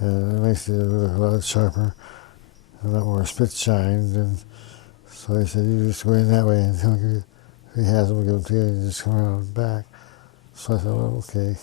It makes it look a lot sharper, a lot more spit shined. And so he said, you just go in that way and tell him if he has them, we'll give them to you and just come around back. So I said, well, okay.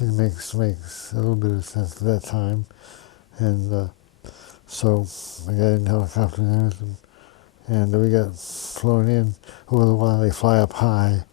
It makes a little bit of sense at that time. And so I got in the helicopter and we got flown in over the while. They fly up high,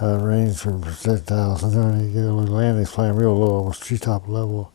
range for projectiles, and then when they get over the land, they fly real low, almost treetop level.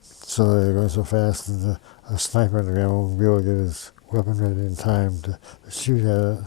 So they're going so fast that a sniper on the ground won't be able to get his weapon ready in time to shoot at it.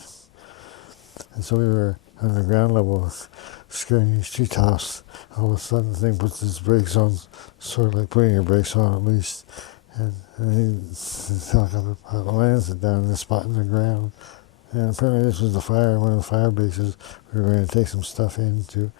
And so we were on the ground level, scaring these treetops. All of a sudden, the thing puts its brakes on, sort of like putting your brakes on at least. And the helicopter pilot lands it down in the spot in the ground. And apparently this was one of the fire bases we were going to take some stuff into.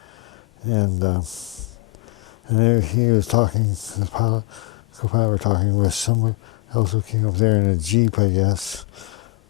And there he was talking, the co-pilot were talking with someone else who came up there in a Jeep, I guess.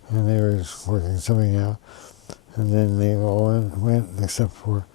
And they were working something out. And then they all went except for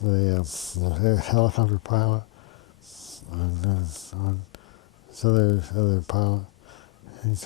the helicopter pilot and this other pilot. And he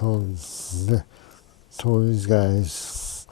told these guys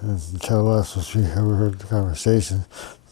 and tell us, which we overheard the conversation,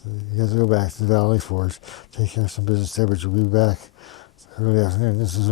you guys go back to the Valley Forge, take care of some business there, but you'll be back early afternoon. This is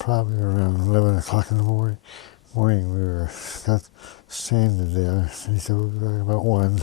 probably around 11 o'clock in the morning. We got stranded there. And he said, we'll be back about 1.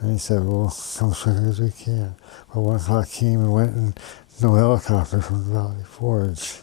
And he said, well, come as quickly as we can. Well, 1 o'clock came and went, and no helicopter from the Valley Forge.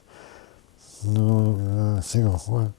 No single one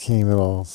came at all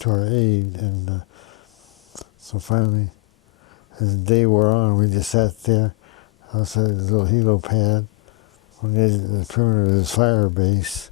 to our aid. And so finally, as the day wore on, we just sat there outside this little helo pad on the edge of the perimeter of this fire base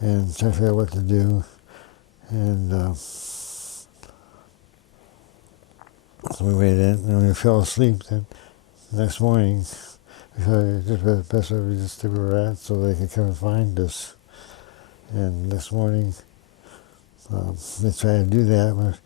and trying to figure out what to do. And so we waited, and we fell asleep. Then the next morning, we thought it was just best if we just stay where we were at so they could come and find us. And next morning, they tried to do that, but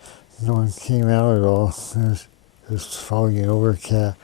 no one came out at all. It was foggy and overcast,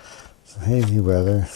some hazy weather,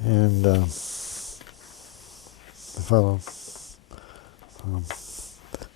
and the fellow,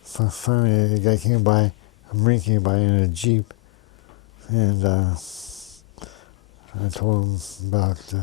finally, a guy came by, a Marine came by in a Jeep, and I told him about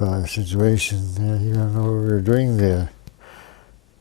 our situation. Yeah, he didn't know what we were doing there.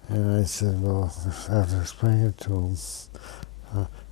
And I said, well, after explaining it to him,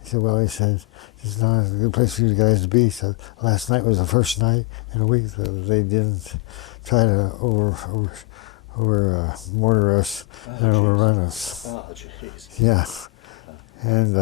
he said, well, he said, it's not a good place for you guys to be. He said, last night was the first night in a week that they didn't try to mortar us and overrun us. Oh, jeez. Yeah. And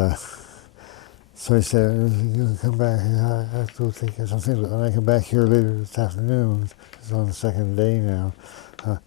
so he said, you can come back. I have to go take care of some things. And I come back here later this afternoon. It's on the second day now.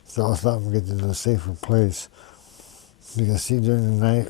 So I'll stop and get to a safer place. Because see, during the night,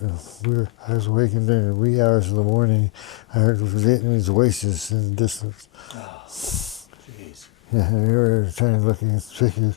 I was awakened during the wee hours of the morning. I heard Vietnamese voices in the distance. Oh, jeez. Yeah, and they were trying to look at tricky.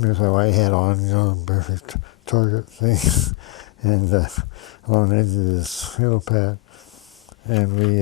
With my white hat on, perfect target thing. And along the edge of this hill pad. And we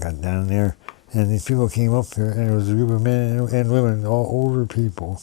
got down there, and these people came up there, and it was a group of men and women, all older people.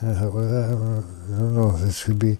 And I thought, well, I don't know if this could be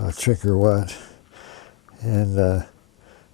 a trick or what. And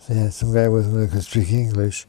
they had some guy with them that could speak English,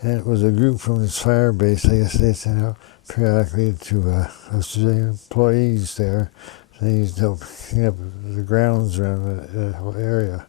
and it was a group from this fire base. I guess they sent out periodically to civilian employees there. They used to help clean up the grounds around the whole area.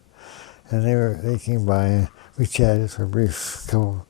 And they came by, and we chatted for a brief couple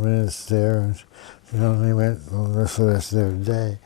minutes there, and they went on the rest of their day.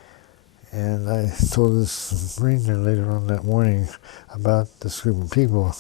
And I told this Marine there later on that morning about this group of people.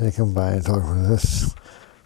They come by and talk with us.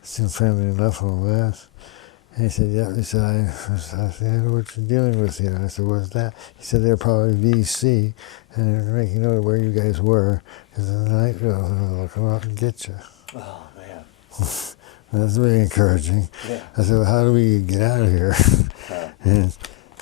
Seemed friendly enough and all that. And he said, yeah. He said, I said, I know what you're dealing with here. And I said, what's that? He said, they're probably VC, and they're making note of where you guys were, because in the night they'll come out and get you. Oh, man. That's really encouraging. Yeah. I said, well, how do we get out of here? And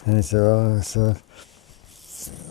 he said,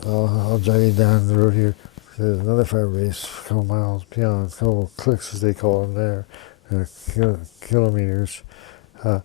I'll drive you down the road here. There's another fire base a couple miles beyond, a couple of clicks as they call them there, kilometers to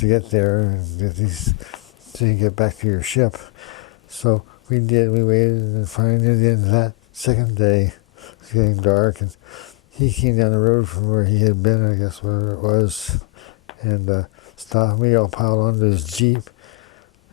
get there and get these, so you can get back to your ship. So we did, we waited, and finally near the end of that second day, it was getting dark, and he came down the road from where he had been, I guess, wherever it was, and stopped me, all piled onto his Jeep,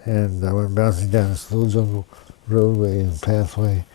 and I went bouncing down this little jungle roadway and pathway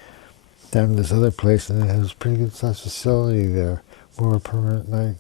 down to this other place, and it has a pretty good sized facility there, more permanent night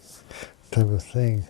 type of thing.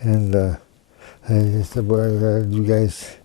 And I said, well, you guys,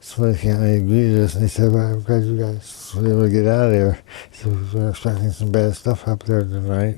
somebody can't agree to this, and he said, well, I'm glad you guys were able to get out of there. He said, we were expecting some bad stuff up there tonight.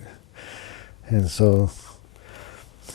And so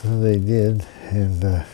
they did, and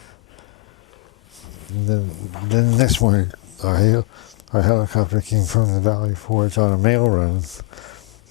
then the next morning, our helicopter came from the Valley Forge on a mail run.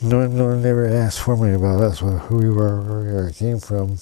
No one ever asked formally about us, who we were, where we came from.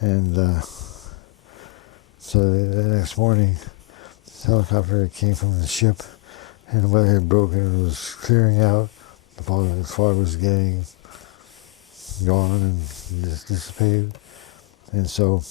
And so the next morning, this helicopter came from the ship, and the weather had broken. It was clearing out. The fog was getting gone and just dissipated. And so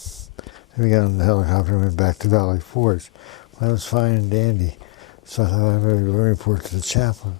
we got on the helicopter and went back to Valley Forge. Well, that was fine and dandy. So I thought I'd better go report to the chaplain.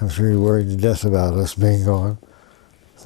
I'm sure he worried to death about us being gone.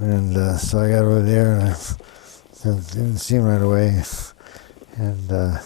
And so I got over there, and I didn't see him right away. And I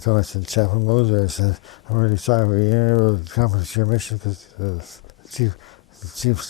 told him, I said, Chaplain Moser, I said, I'm really sorry, but you're able to accomplish your mission because the chief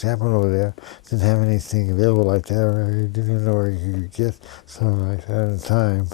chaplain over there didn't have anything available like that, or he didn't even know where you could get something like that in time.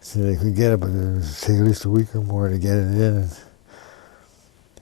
So they could get it, but it would take at least a week or more to get it in.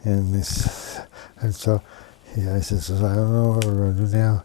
And so I said, so I don't know what we're going to do now.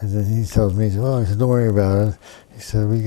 And then he tells me, he said, don't worry about it. He said, I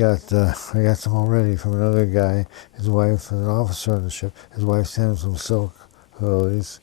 got some already from another guy, his wife, an officer on the ship. His wife sent him some silk lilies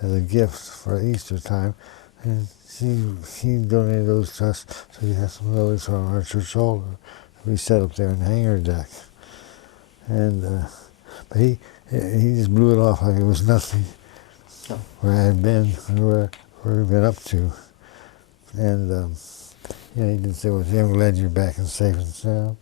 as a gift for Easter time. And he donated those to us, so he has some lilies from our church altar. We set up there in the hangar deck. And but he just blew it off like it was nothing. Where I had been, where we've been up to. And he didn't say, well, I'm glad you're back and safe and sound.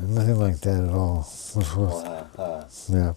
Nothing like that at all. Yeah.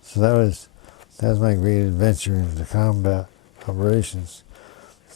So that was my great adventure into combat operations.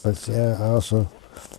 But yeah, I also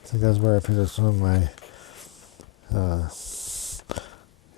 think that's where I picked up some of my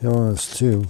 illness too,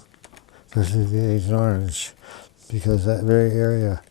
especially the Agent Orange, because that very area,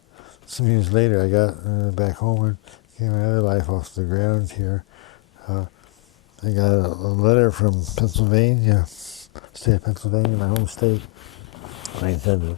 some years later, I got back home and came my other life off the ground here. I got a letter from Pennsylvania, state of Pennsylvania, my home state. I said that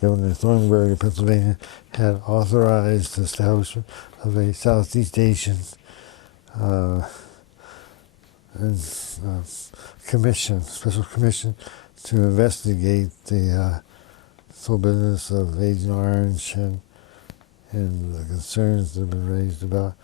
Governor Thornburg of Pennsylvania had authorized the establishment of a Southeast Asian special commission to investigate the whole business of Agent Orange and the concerns that have been raised about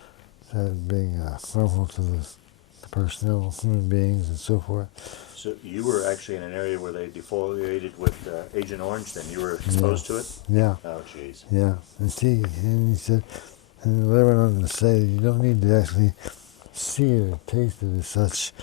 that being harmful to the personnel, human beings, and so forth. So you were actually in an area where they defoliated with Agent Orange, then you were exposed to it? Yeah. Oh, jeez. Yeah. And he said, and they went on to say, you don't need to actually see it or taste it as such.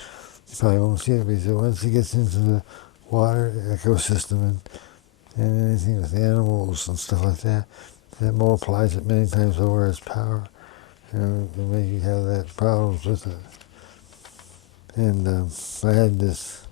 you probably won't see it, but he said once it gets into the water ecosystem and anything with animals and stuff like that, that multiplies it many times over its power. You know, to make you have that problems with it. And I had this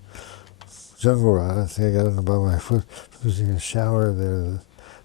jungle rod. I think I got it above my foot. Using a shower there.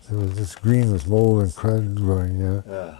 There was this green with mold and crud growing out. Yeah.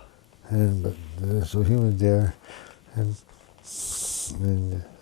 And but it was so humid there, and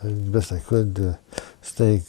I did the best I could to stay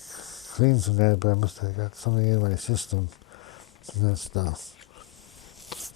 clean from that. But I must have got something in my system and that stuff.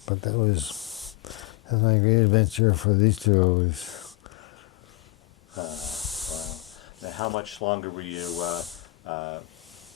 But that was my great adventure for these 2 always. Wow. Now, how much longer were you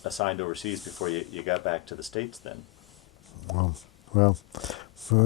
assigned overseas before you got back to the States then? Well, so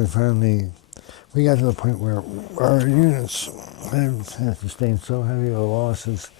we got to the point where our units had sustained so heavy of losses,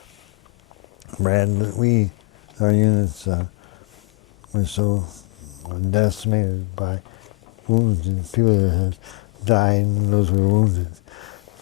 Brad, that our units were so decimated by wounds and people that had died and those who were wounded,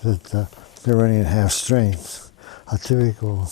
that they're running at half strength. A typical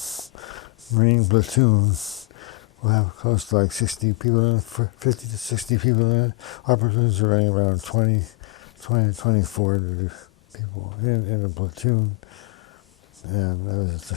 Marine platoon will have close to like 60 people in it, 50 to 60 people in it. Our platoons are running around 20 to 24 people in a platoon. And that's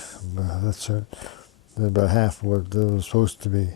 about half of what it was supposed to be.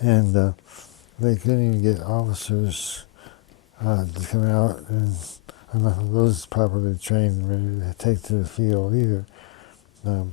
And they couldn't even get officers to come out, and enough of those properly trained and ready to take to the field either. I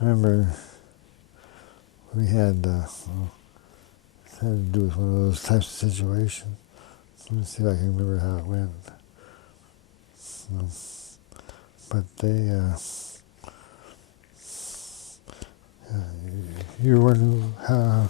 remember we had to do with one of those types of situations. Let me see if I can remember how it went. But they, you were wondering how,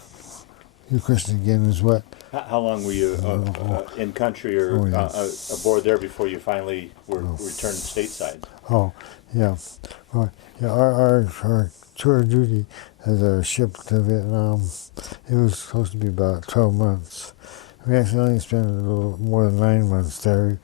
your question again is what? How long were you in country or aboard there before you finally were returned stateside? Oh, yeah. Well, yeah, our tour of duty as our ship to Vietnam, it was supposed to be about 12 months. We actually only spent a little more than 9 months there.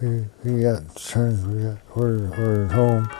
We got ordered home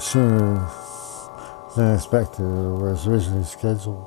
sooner than expected, or was originally scheduled.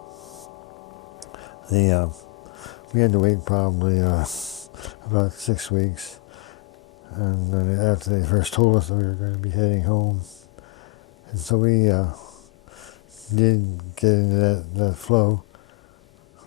We had to wait probably about 6 weeks, and then after they first told us that we were going to be heading home, and so we did get into that flow.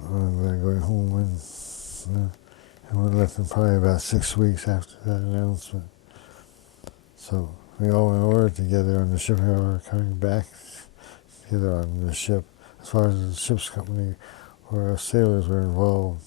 We were going home, and we left in probably about 6 weeks after that announcement. So we all went over together on the ship, and we were coming back together on the ship. As far as the ship's company or our sailors were involved.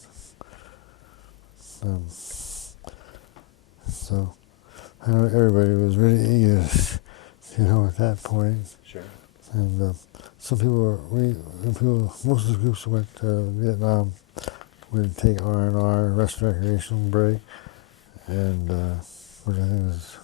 So I know everybody was really eager, at that point. Sure. And some people most of the groups went to Vietnam would take R&R, rest and recreational break, and which I think was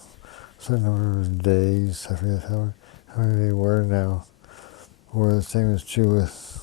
a certain number of days. I forget how many they were now. Or the same is true with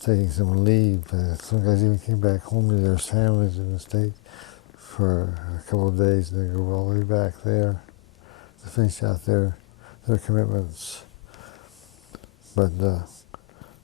taking some leave. Some guys even came back home to their families in the States for a couple of days, and they go all the way back there to finish out their commitments. But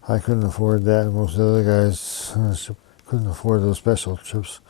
I couldn't afford that, and most of the other guys on the ship couldn't afford those special trips.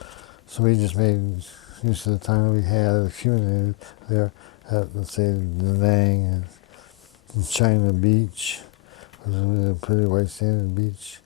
So we just made use of the time that we had accumulated there at, let's say, Da Nang and China Beach. It was a pretty white sanded beach.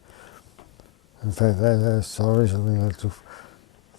In fact, I saw recently that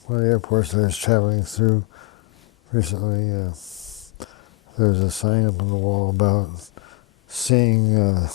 one of the airports that I was traveling through recently, there was a sign up on the wall about seeing a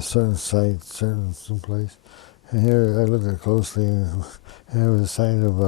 certain site, someplace. And here I looked at it closely, and it was a site of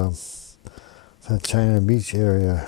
that China Beach area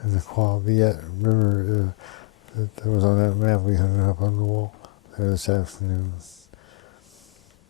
and the Qua Viet River that was on that map we hung up on the wall there this afternoon.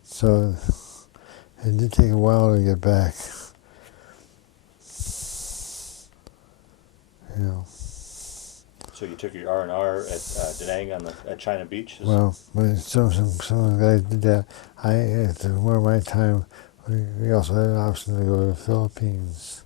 So it did take a while to get back. So you took your R&R at Da Nang at China Beach? Well, when some of the guys did that, at one of my time, we also had an option to go to the Philippines.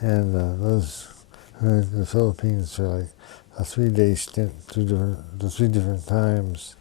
And the Philippines are like a 3-day stint through the 3 different times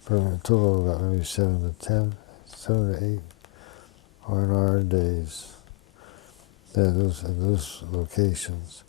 for a total of about maybe 7 to 8 R&R days at those locations.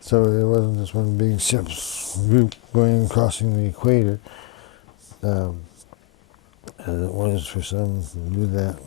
So it wasn't just one big ship's group going crossing the equator, as it was for some to do that.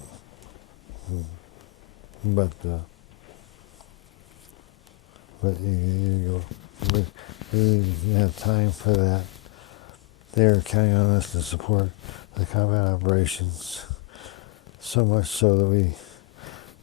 But we didn't have time for that. They were counting on us to support the combat operations, so much so that we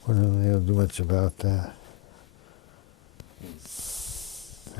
weren't able to do much about that.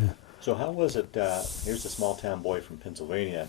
Yeah. So how was it, here's a small town boy from Pennsylvania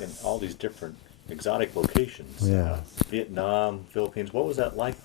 in all these different exotic locations. Yeah. Vietnam, Philippines, what was that like?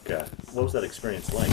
What was that experience like?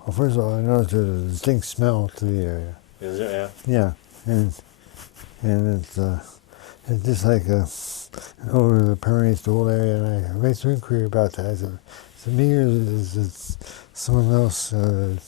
Well, first of all, I noticed there's a distinct smell to the area. Is there, Yeah, and it's just like an odor that permeates the whole area, and I made some inquiry about that. I said, is it me or is it someone else? I'm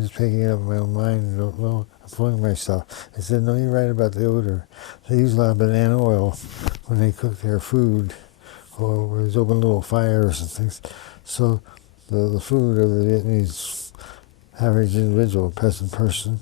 just picking it up in my own mind and don't know. I'm fooling myself. I said, no, you're right about the odor. They use a lot of banana oil when they cook their food, or when there's open little fires and things. So the food of the Vietnamese average individual, peasant person,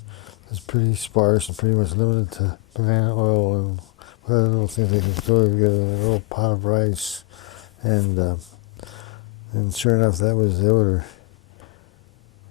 is pretty sparse and pretty much limited to banana oil and other little things they can throw together in a little pot of rice. And sure enough, that was the odor.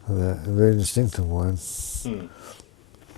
A very distinctive one.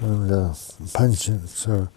And pungent sort of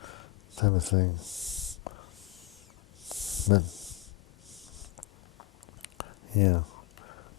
type of thing. But, yeah.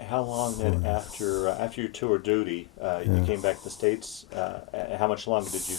How long then after your tour of duty, you came back to the States? How much longer did you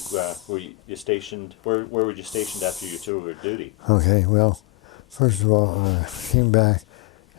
were you stationed? Where were you stationed after your tour of duty? Okay, well, first of all, I came back,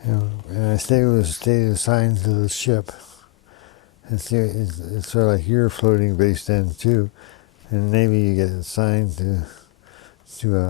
and I stayed assigned to the ship. It's sort of like your floating base then too. In the Navy, you get assigned to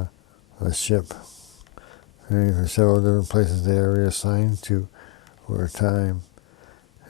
a ship. And for several different places they are reassigned to over time.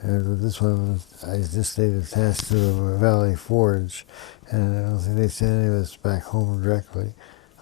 And with this one, I just stayed attached to the Valley Forge, and I don't think they sent any of us back home directly.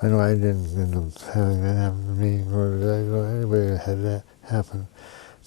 I know I didn't end up having that happen to me, nor did I know anybody that had that happen.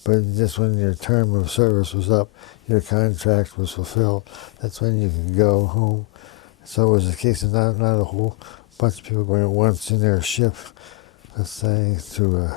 But just when your term of service was up, your contract was fulfilled, that's when you could go home. So it was a case of not a whole bunch of people going at once in their ship, let's say, to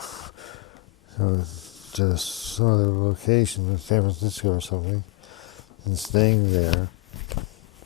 some other location in San Francisco or something, and staying there.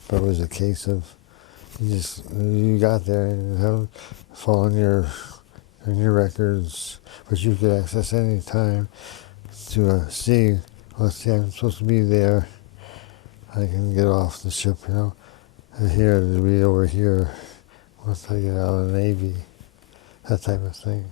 But it was a case of you got there and you have fall in your records, but you could access any time to see. Let's see, I'm supposed to be there. I can get off the ship, here to be over here once I get out of the Navy, that type of thing.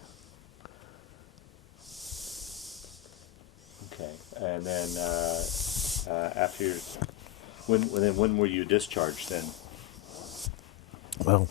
Okay, and then after when were you discharged then? Well,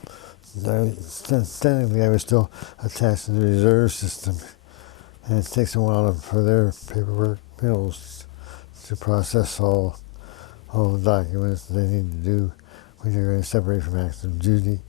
technically I was still attached to the reserve system, and it takes a while for their paperwork bills to process all the documents that they need to do when you're going to separate from active duty.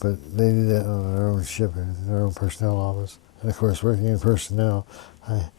But they do that on their own ship and their own personnel office. And of course, working in personnel, I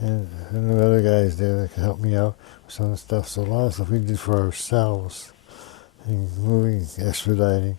knew other guys there that could help me out with some of the stuff. So a lot of stuff we did for ourselves, and moving, expediting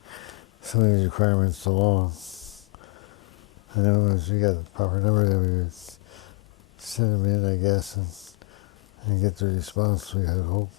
some of these requirements along. I know as we got the proper number, then we would send them in, I guess, and get the response we had hoped.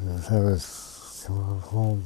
And have us come on home.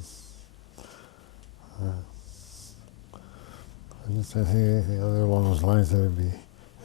I think anything other along those lines that would be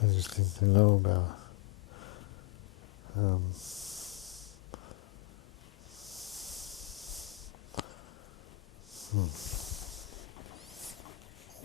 interesting to know about.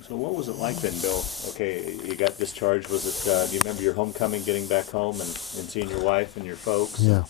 So what was it like then, Bill? Okay, you got discharged. Was it? Do you remember your homecoming, getting back home and seeing your wife and your folks? Yeah.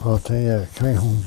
Well, I'll tell you, coming home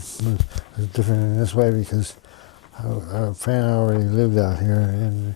was different in this way because Fran already lived out here in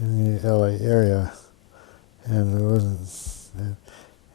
the LA area, and it wasn't.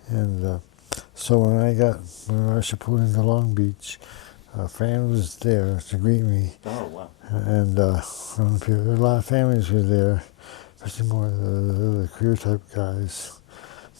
And so when our ship pulled into Long Beach, Fran was there to greet me. Oh, wow. And a lot of families were there, especially more the career type guys.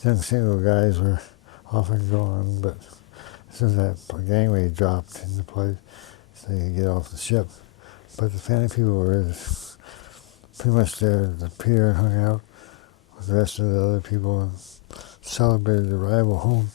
Young single guys were often gone, but as soon as that gangway dropped into place, so they could get off the ship. But the family people were pretty much there at the pier and hung out with the rest of the other people and celebrated the arrival home.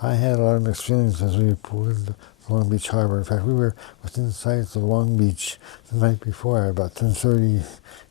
I had a lot of mixed feelings as we pulled into Long Beach Harbor. In fact, we were within sight of Long Beach the night before, about 10:30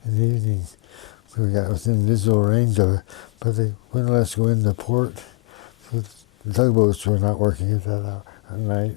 in the evening. We got within visual range of it, but they wouldn't let us go into port. So the tugboats were not working at that hour at night.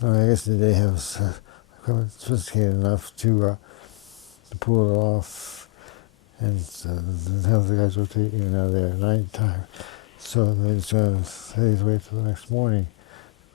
No, I guess they have equipment sophisticated enough to pull it off and have the guys rotate in and out of there at night time. So they just wait till the next morning.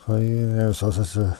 So you never saw such a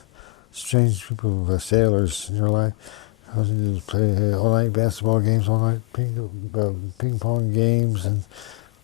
strange group of sailors in your life. I was to play all-night basketball games, all-night ping pong games, and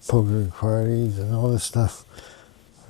poker parties, and all this stuff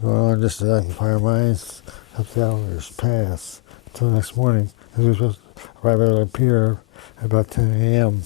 going on just to occupy our minds. Help the hours pass until the next morning. We were supposed to arrive at our pier at about 10 a.m.,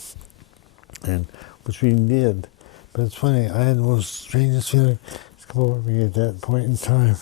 and which we did. But it's funny, I had the most strangest feeling to come over me at that point in time.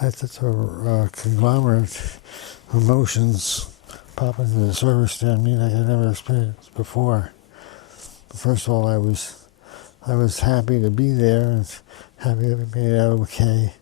I had such a conglomerate of emotions pop into the service stand me like I never experienced before. First of all, I was happy to be there and happy that we made it out okay.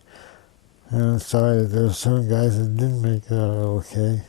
And I'm sorry that there were certain guys that didn't make it out okay.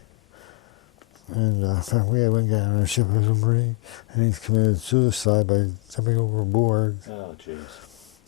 And in fact, we had one guy on our ship who was a Marine, and he's committed suicide by jumping overboard. Oh, jeez.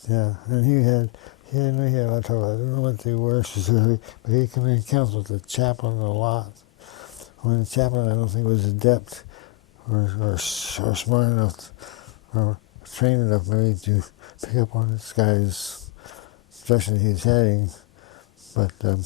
Yeah, and he had a lot of trouble. I don't know what they were specifically, but he came in counsel with the chaplain a lot. When the chaplain, I don't think, was adept or smart enough or trained enough maybe to pick up on this guy's direction he's heading. But a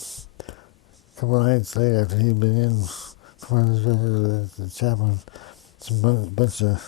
couple of nights later, after he'd been in for his visit, the chaplain, a bunch of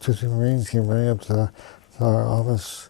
2 Marines came running up to our office.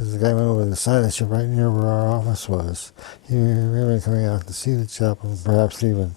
The guy went over the side of the ship right near where our office was. He remembered coming out to see the chaplain, perhaps even.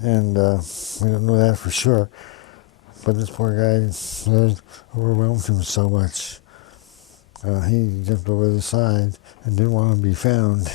And we don't know that for sure. But this poor guy overwhelmed him so much. He jumped over the side and didn't want to be found.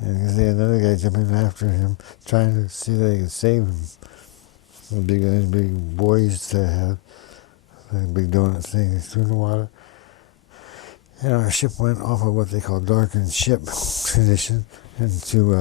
And they had another guy jumping after him, trying to see if they could save him. The big buoys to have, the big donut thing through the water. And our ship went off of what they call darkened ship condition into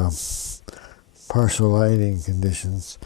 partial lighting conditions.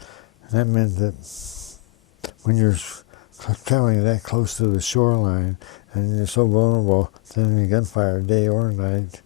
And that meant that when you're traveling that close to the shoreline and you're so vulnerable to enemy gunfire day or night,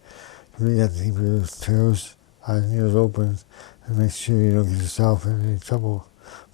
you really have to keep your toes, eyes and ears open and make sure you don't get yourself in any trouble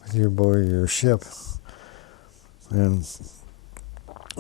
with your boat or your ship. And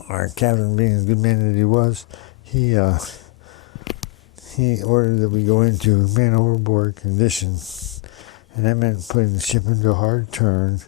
our captain, being a good man that he was, he ordered that we go into man overboard conditions, and that meant putting the ship into a hard turn,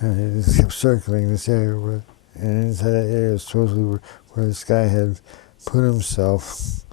and it just kept circling this area, and inside that area was supposedly where this guy had put himself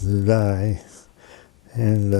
to die, and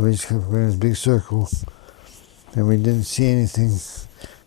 we just kept going in this big circle, and we didn't see anything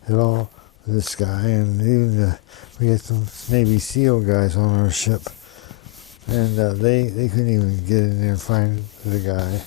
at all with this guy, and even we had some Navy SEAL guys on our ship, and they couldn't even get in there and find the guy.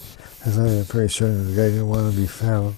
I'm pretty certain the guy didn't want to be found.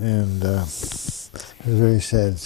And it was a very sad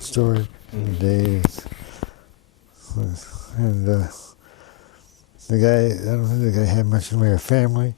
story in the day. And the guy, I don't think the guy had much in the way of family.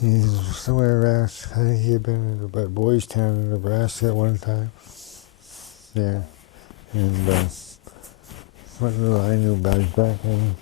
He's somewhere around, I think he had been in about Boys Town in Nebraska at one time. There. And what little I knew about his back end,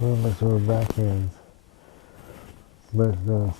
not much of a back end. But no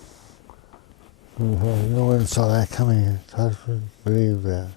one saw that coming. It's hard to believe that.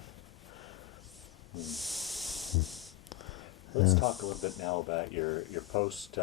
Let's talk a little bit now about your post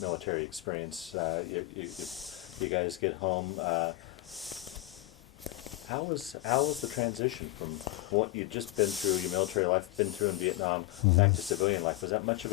military experience. You guys get home. How was the transition from what you'd just been through, your military life, been through in Vietnam, back to civilian life? Was that much of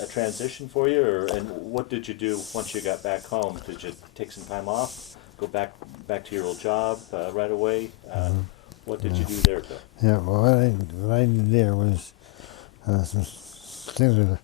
a transition for you, and what did you do once you got back home? Did you take some time off, go back to your old job right away? What did you do there, Bill? Yeah, well, what I did there was some things were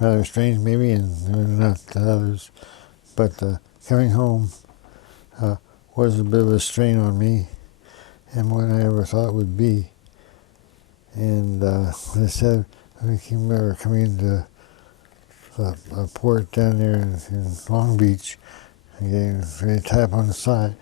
rather strange, maybe, and not to others. But coming home was a bit of a strain on me, and more than I ever thought it would be. And like I said, I remember coming into a port down there in Long Beach and getting ready to tap on the side.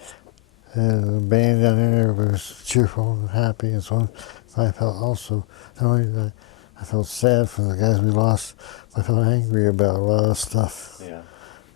And the band down there was cheerful and happy, and so on. I felt also, not only that I felt sad for the guys we lost, but I felt angry about a lot of stuff. Yeah.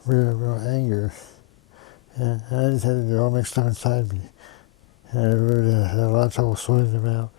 Real anger. And I just had it all mixed up inside me. And I really had a lot of trouble sorting them out.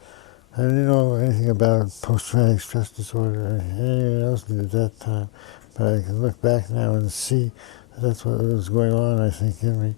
I didn't know anything about post-traumatic stress disorder or anything else did at that time, but I can look back now and see that's what was going on, I think, in me.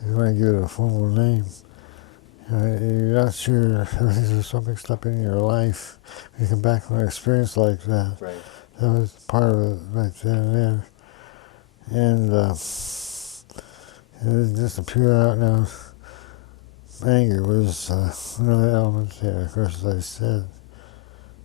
If you want to give it a formal name. You're not sure, everything's so mixed up in your life. When you come back from an experience like that, Right. that was part of it right then and there. And it just a pure out now. Anger was another element there, of course, as I said.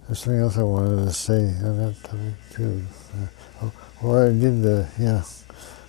There's something else I wanted to say on that topic, too. Well, I did yeah.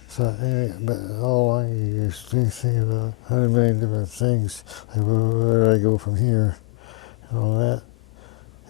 So anyway, but all along you're thinking about 100 million different things, like where do I go from here, and all that.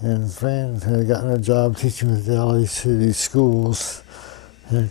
And Fran had gotten a job teaching at the LA City schools, and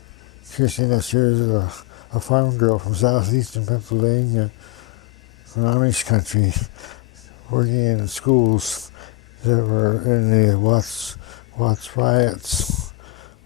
Christine, she was a farm girl from southeastern Pennsylvania, from Amish country, working in schools that were in the Watts riots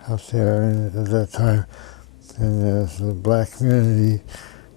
out there at that time, and the black community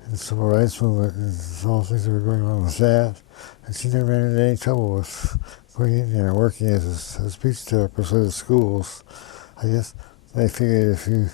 and the civil rights movement and all the things that were going on with that. And she never ran into any trouble with going in there and working as a speech therapist for the schools. I guess they figured if you're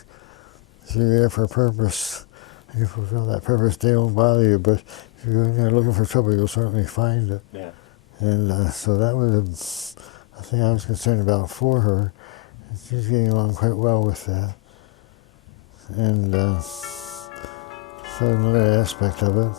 there for a purpose and you fulfill that purpose, they won't bother you. But if you're in there looking for trouble, you'll certainly find it. Yeah. And so that was a thing I was concerned about for her. And she's getting along quite well with that. And so another aspect of it.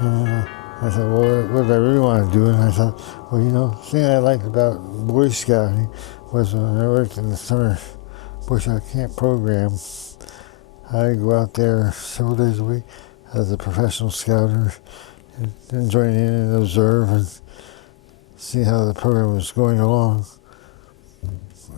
I thought, well, what do I really want to do? And I thought, well, the thing I liked about Boy Scouting was when I worked in the summer Boy Scout camp program, I'd go out there several days a week as a professional scouter and join in and observe and see how the program was going along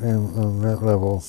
and on that level.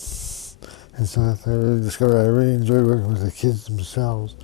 And so I really discovered I really enjoyed working with the kids themselves.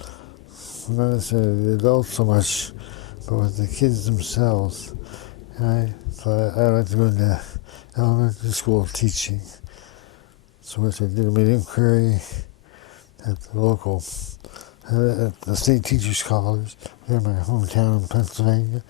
Not necessarily the adults so much, but with the kids themselves. And I thought I'd like to go into elementary school teaching. So which I did a inquiry at the local, at the State Teachers College, there in my hometown in Pennsylvania.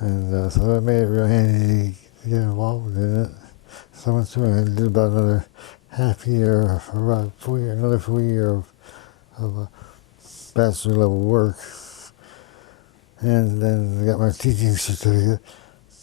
And so that made it real handy to get involved in it. So I went through and I did about another half year, or about another full year of bachelor level work. And then I got my teaching certificate,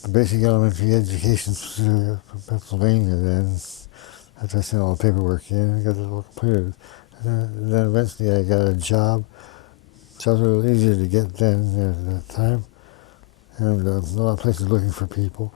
the basic elementary education certificate from Pennsylvania then. After I sent all the paperwork in and got it all completed. And then eventually I got a job. Jobs were a little easier to get then at that time. And a lot of places looking for people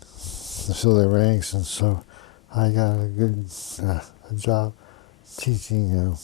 to fill their ranks, and so I got a good a job teaching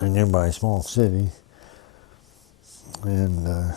a nearby small city, and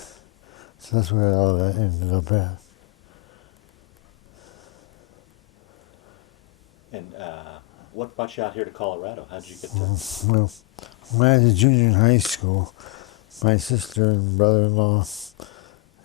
so that's where all that ended up at. And what brought you out here to Colorado? How did you get to? Well, when I was a junior in high school, my sister and brother-in-law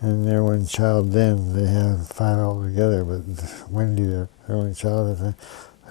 and their one child then, they had 5 altogether, but Wendy, their only child at the time,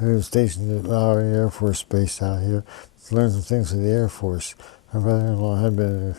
they were stationed at Lowry Air Force Base out here to learn some things of the Air Force. My brother-in-law had been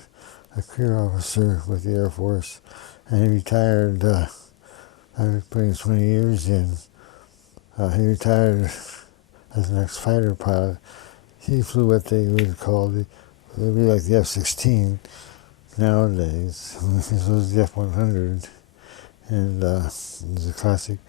a career officer with the Air Force, and he retired, after putting 20 years in. He retired as an ex-fighter pilot. He flew what they would call it would be like the F-16 nowadays. This was the F-100, and it was a classic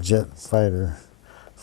jet fighter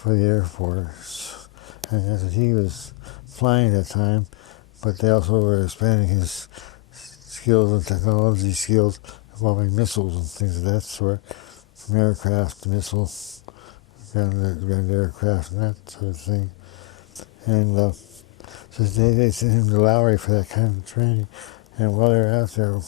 for the Air Force. And that's what he was flying at that time, but they also were expanding his skills and technology skills involving missiles and things of that sort, from aircraft to missiles, ground aircraft and that sort of thing. And so they sent him to Lowry for that kind of training. And while they were out there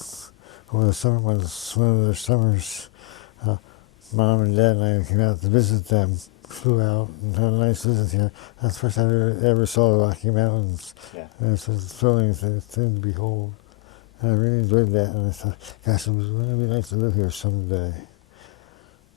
over the summer, one of their summers, Mom and Dad and I came out to visit them, flew out and had a nice visit here. That's the first time I ever saw the Rocky Mountains. Yeah. And it's a thrilling thing to behold. And I really enjoyed that, and I thought, gosh, it was going to be nice to live here someday.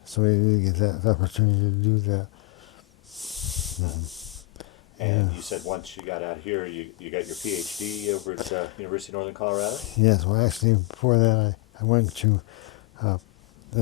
So we did get that opportunity to do that. And you said once you got out here, you got your PhD over at University of Northern Colorado? Yes, well actually before that I went to, as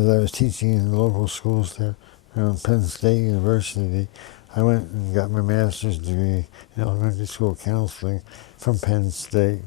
I was teaching in the local schools there around Penn State University, I went and got my master's degree in elementary school counseling from Penn State.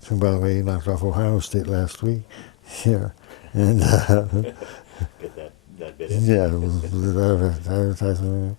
So by the way, he knocked off Ohio State last week here. And Get that bit in. yeah, it was a little bit of advertisement.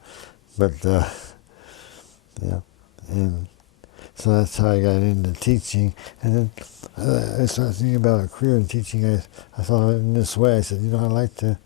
But yeah, and so that's how I got into teaching. And then I started thinking about a career in teaching. I thought in this way. I said, I'd like to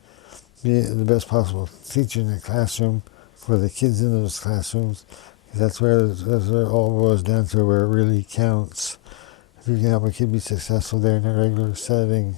be the best possible teacher in the classroom for the kids in those classrooms. That's where it all boils down to, where it really counts. If you can help a kid be successful there in a regular setting,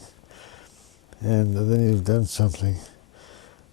and then you've done something.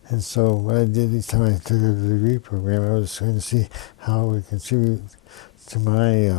And so what I did each time I took a degree program, I was trying to see how it would contribute to my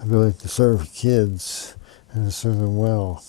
ability to serve kids and to serve them well.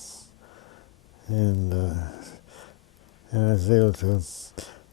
And I was able to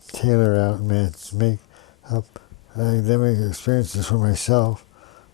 tailor out and make up academic experiences for myself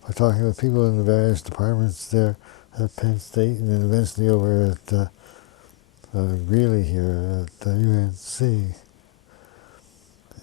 by talking with people in the various departments there at Penn State, and then eventually over at Greeley here at UNC.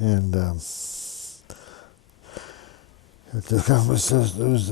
And to accomplish those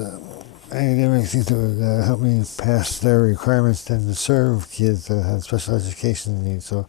academic things that would help me pass their requirements then to serve kids that had special education needs. So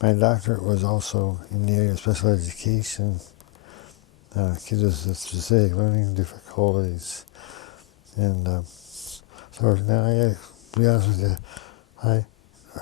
my doctorate was also in the area of special education, kids with specific learning difficulties. And so now, to be honest with you, I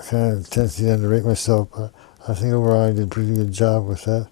kind of tend to underrate myself, but I think overall I did a pretty good job with that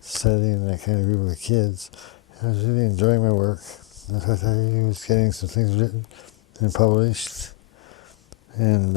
setting and that kind of group of kids. I was really enjoying my work. In fact, I was getting some things written and published, and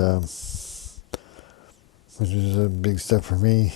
which was a big step for me.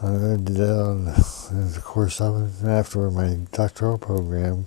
I did that on the course of it, and afterward my doctoral program,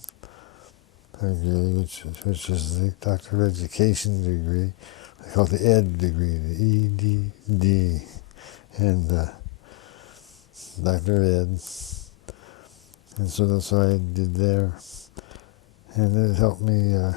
which was the Doctor of Education degree. I call it the ED degree, the EDD, and Dr. Ed. And so that's what I did there. And it helped me to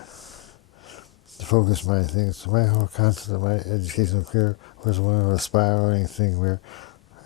focus my things. So my whole concept of my educational career was one of a spiraling thing where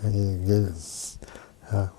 when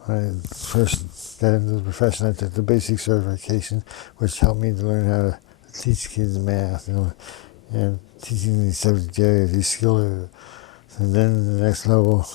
I first got into the profession, I took the basic certification, which helped me to learn how to teach kids math, and teaching these subject areas, these skill areas. And then the next level,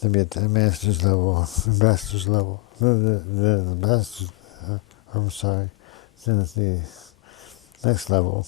to be at the master's level, bachelor's level. The master's, I'm sorry, then at the next level,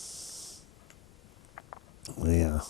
the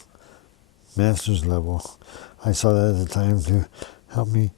master's level, I saw that at the time to help me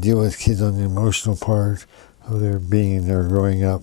deal with kids on the emotional part of their being and their growing up.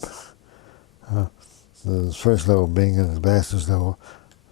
The first level being at the bachelor's level,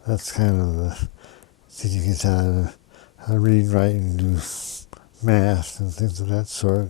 that's kind of the teaching kids how to read, write, and do math and things of that sort.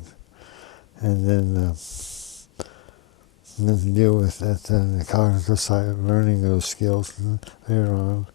And then to deal with that the cognitive side of learning those skills. And later on,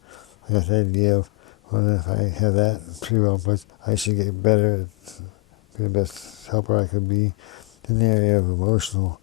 I got the idea of, well, if I have that pretty well, but I should get better at be the best helper I could be in the area of emotional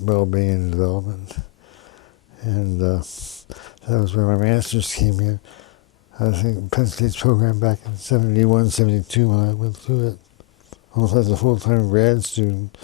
well-being and development. And that was where my master's came in. I think Penn State's program back in 71, 72 when I went through it. Almost as a full-time grad student,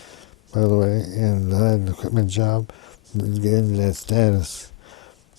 by the way, and I had an equipment job to get into that status.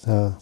It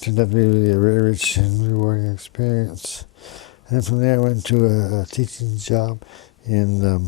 turned out to be really a very rich and rewarding experience. And then from there I went to a teaching job in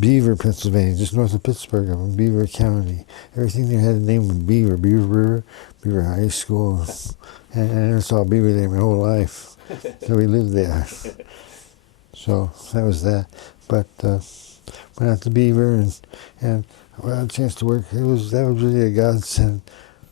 Beaver, Pennsylvania, just north of Pittsburgh, up in Beaver County. Everything there had a name of Beaver, Beaver River, Beaver High School, and I never saw Beaver there my whole life, so we lived there. So that was that. But went out to Beaver, and I had a chance to work. That was really a godsend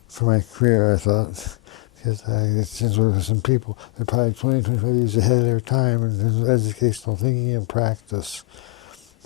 for my career, I thought, because I had a chance to work with some people. They're probably 20, 25 years ahead of their time in terms of educational thinking and practice.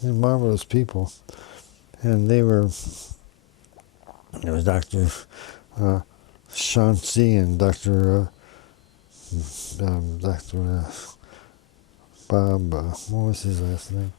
They're marvelous people. And there was Dr. Chauncey and Dr. Bob, what was his last name?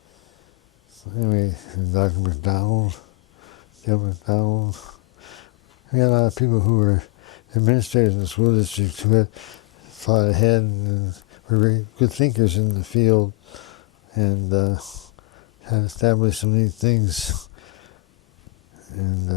Anyway, Dr. McDonald, Dale McDonald. We had a lot of people who were administrators in the school district who had thought ahead and were very good thinkers in the field and had established some neat things. And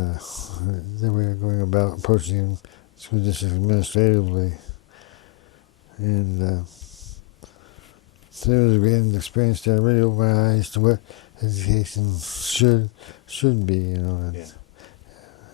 then we were going about approaching the school district administratively. And so it was a great experience that really opened my eyes to what education should be, you know,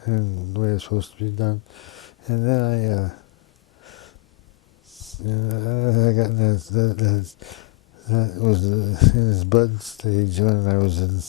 and the way it's supposed to be done. And then I got that was in its bud stage when I was in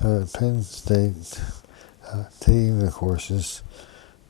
Penn State taking the courses.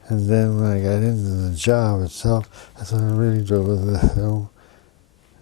And then when I got into the job itself, that's when I really drove it home.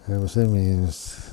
It was in me, it was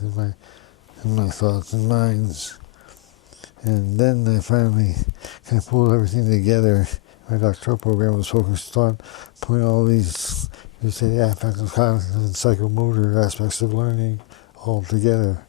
in my thoughts and minds. And then I finally kind of pulled everything together. My doctoral program was focused on putting all these, you say, the affective, cognitive, and psychomotor aspects of learning all together.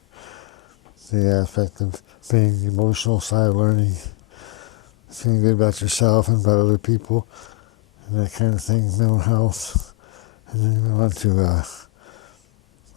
The affective being the emotional side of learning, feeling good about yourself and about other people, and that kind of thing, mental health. And then we went on to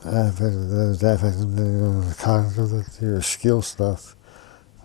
affective, the cognitive, your skill stuff.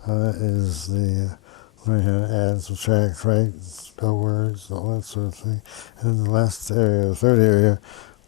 That is the learning how to add and subtract, write, spell words, all that sort of thing. And then the last area, the third area,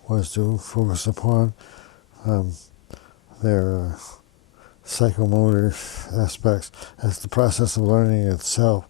was to focus upon their psychomotor aspects. That's the process of learning itself.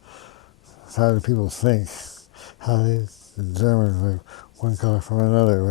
How do people think? How do they determine like, one color from another?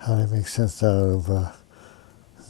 How do they make sense out of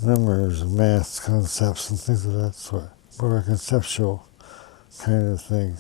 numbers, math concepts, and things of that sort? More conceptual kind of thing.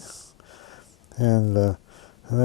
And that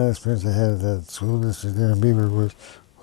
experience I had at that school district there in Beaver was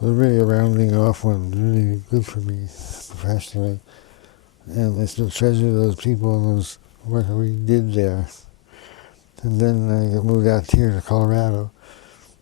really a rounding off one, really good for me professionally. And I still treasure those people and those work we did there. And then I got moved out here to Colorado.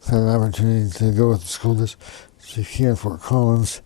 Had an opportunity to go with the school district here in Fort Collins.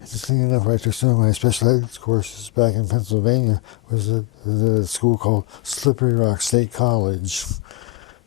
Interesting enough, I took some of my special ed courses back in Pennsylvania. Was at a school called Slippery Rock State College.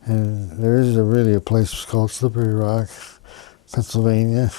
And there is really a place called Slippery Rock, Pennsylvania.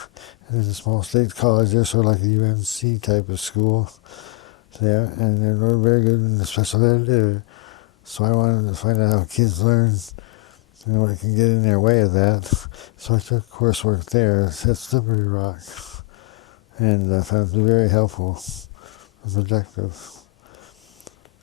There's a small state college there, sort of like a UNC type of school there. And they're very good in the special ed area. So I wanted to find out how kids learn, you know, what can get in their way of that. So I took coursework there at Slippery Rock. And I found it to be very helpful and productive.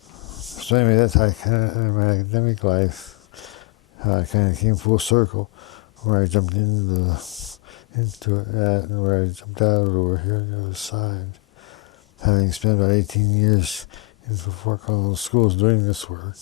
So anyway, that's how I kind of, in my academic life, how I kind of came full circle, where I jumped into it at, and where I jumped out over here on the other side, having spent about 18 years in Fort Collins schools doing this work.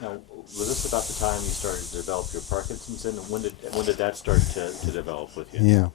Now, was this about the time you started to develop your Parkinson's, and when did that start to develop with you?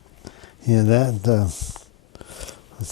Yeah, that,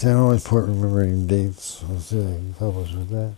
I'm always poor at remembering dates. Let's see if I can help us with that.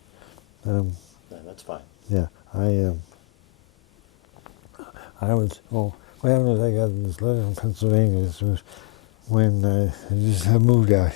Yeah, that's fine. Yeah, what happened was I got this letter from Pennsylvania. This was when I just had moved out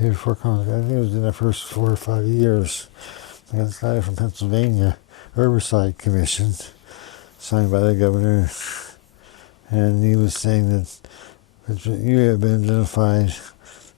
here before college. I think it was in the first 4 or 5 years. I got this letter from Pennsylvania Herbicide Commission, signed by the governor, and he was saying that you have been identified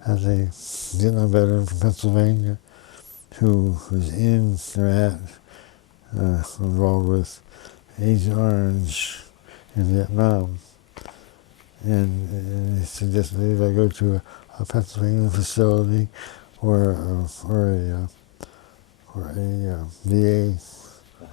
as a Vietnam veteran from Pennsylvania who was in or involved with Agent Orange in Vietnam. And he suggested that if I go to a Pennsylvania facility or a VA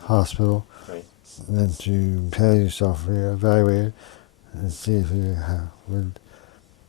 hospital, Right. and then to have yourself reevaluated and see if you would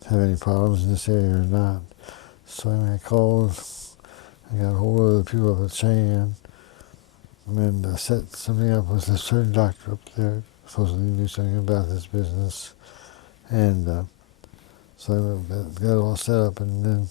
have any problems in this area or not. So I called, I got a hold of the people at Cheyenne, and set something up with a certain doctor up there, supposedly knew something about this business, and so I got it all set up, and then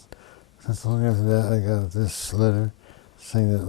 not long after that I got this letter saying that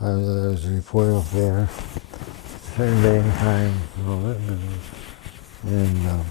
I was reported up there, certain day and time, and all that business, and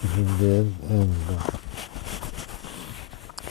which we did, and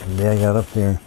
the day I got up there,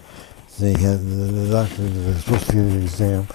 they had the doctor that was supposed to do the exam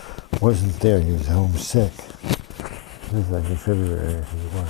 wasn't there. He was home sick. This was like in February, I think it was.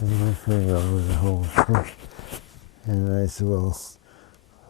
And he went to go, was at home sick. And I said, well,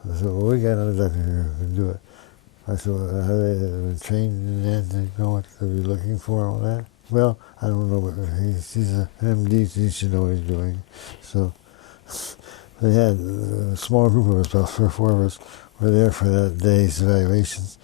we got another doctor here who can do it. I said, well, have they been trained in that? They know what to be looking for and all that? Well, I don't know, but he's an MD, so he should know what he's doing. So they had a small group of us, about 3 or 4 of us, were there for that day's evaluations.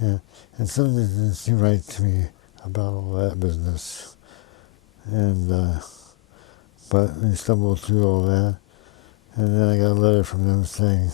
Yeah. And something didn't seem right to me about all that business. And, but we stumbled through all that. And then I got a letter from them saying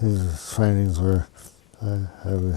his findings were I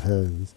had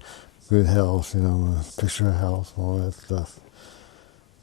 good health, a picture of health and all that stuff.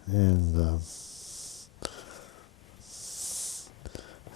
And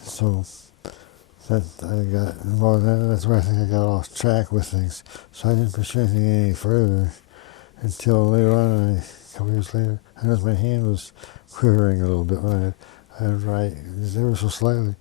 so that I got involved in that. That's where I think I got off track with things. So I didn't pursue anything any further until later on, a couple years later, I noticed my hand was quivering a little bit when I would write, just ever so slightly.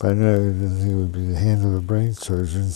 But I knew I didn't think it would be the hand of a brain surgeon,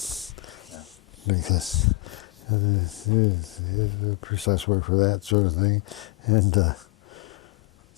because there's a precise word for that sort of thing. And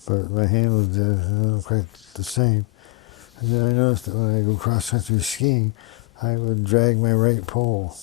but my hand was quite the same. And then I noticed that when I go cross-country skiing, I would drag my right pole.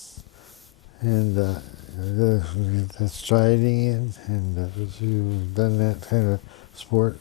And that's striding in, and if you've done that kind of sport,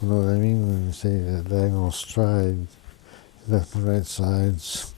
you know what I mean when you say a diagonal stride, left and right sides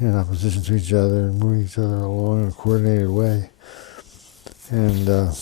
in opposition to each other and move each other along in a coordinated way. And that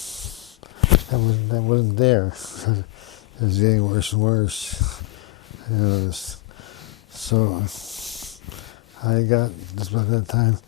wasn't there. It was getting worse and worse. I noticed. So I got, just about that time,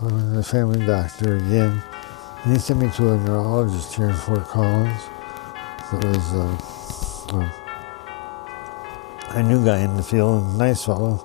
a family doctor again. And he sent me to a neurologist here in Fort Collins. It was a new guy in the field, a nice fellow.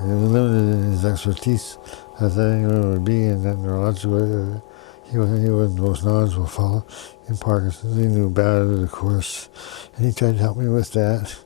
He was limited in his expertise, as anyone would be in that neurological area. He wasn't the most knowledgeable fellow in Parkinson's. He knew about it, of course. And he tried to help me with that.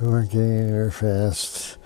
We weren't getting anywhere fast.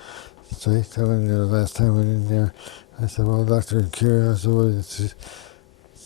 So he told me the last time I went in there, I said, well, Dr. Cure, I said, well, it's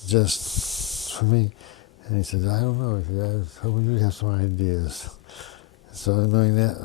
just for me. And he said, I don't know, if you guys, I would have some ideas. So knowing that,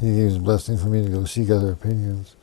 he gave his blessing for me to go seek other opinions.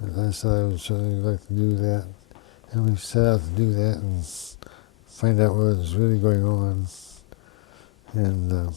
And I said I would certainly like to do that. And we set out to do that and find out what was really going on. And I'm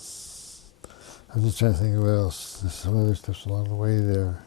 just trying to think of what else. There's some other steps along the way there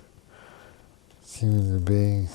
came into being.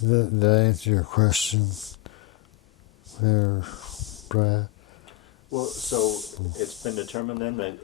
Did I answer your question there, Brad? Well, so it's been determined then that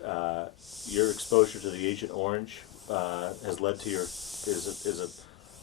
your exposure to the Agent Orange has led to your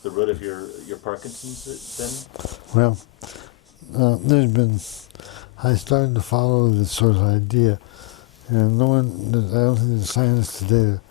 the root of your Parkinson's then? Well, there's been, I started to follow this sort of idea, and no one, I don't think the scientists today,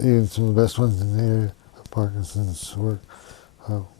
even some of the best ones in the area of Parkinson's work,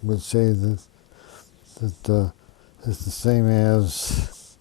would say that it's the same as,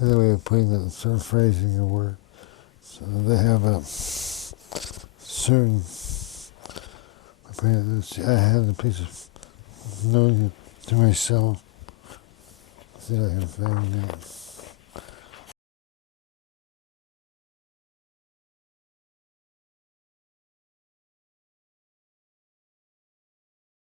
the way of putting the sort of phrasing of word. So they have a certain, I had a piece of note to myself. See if I can find that.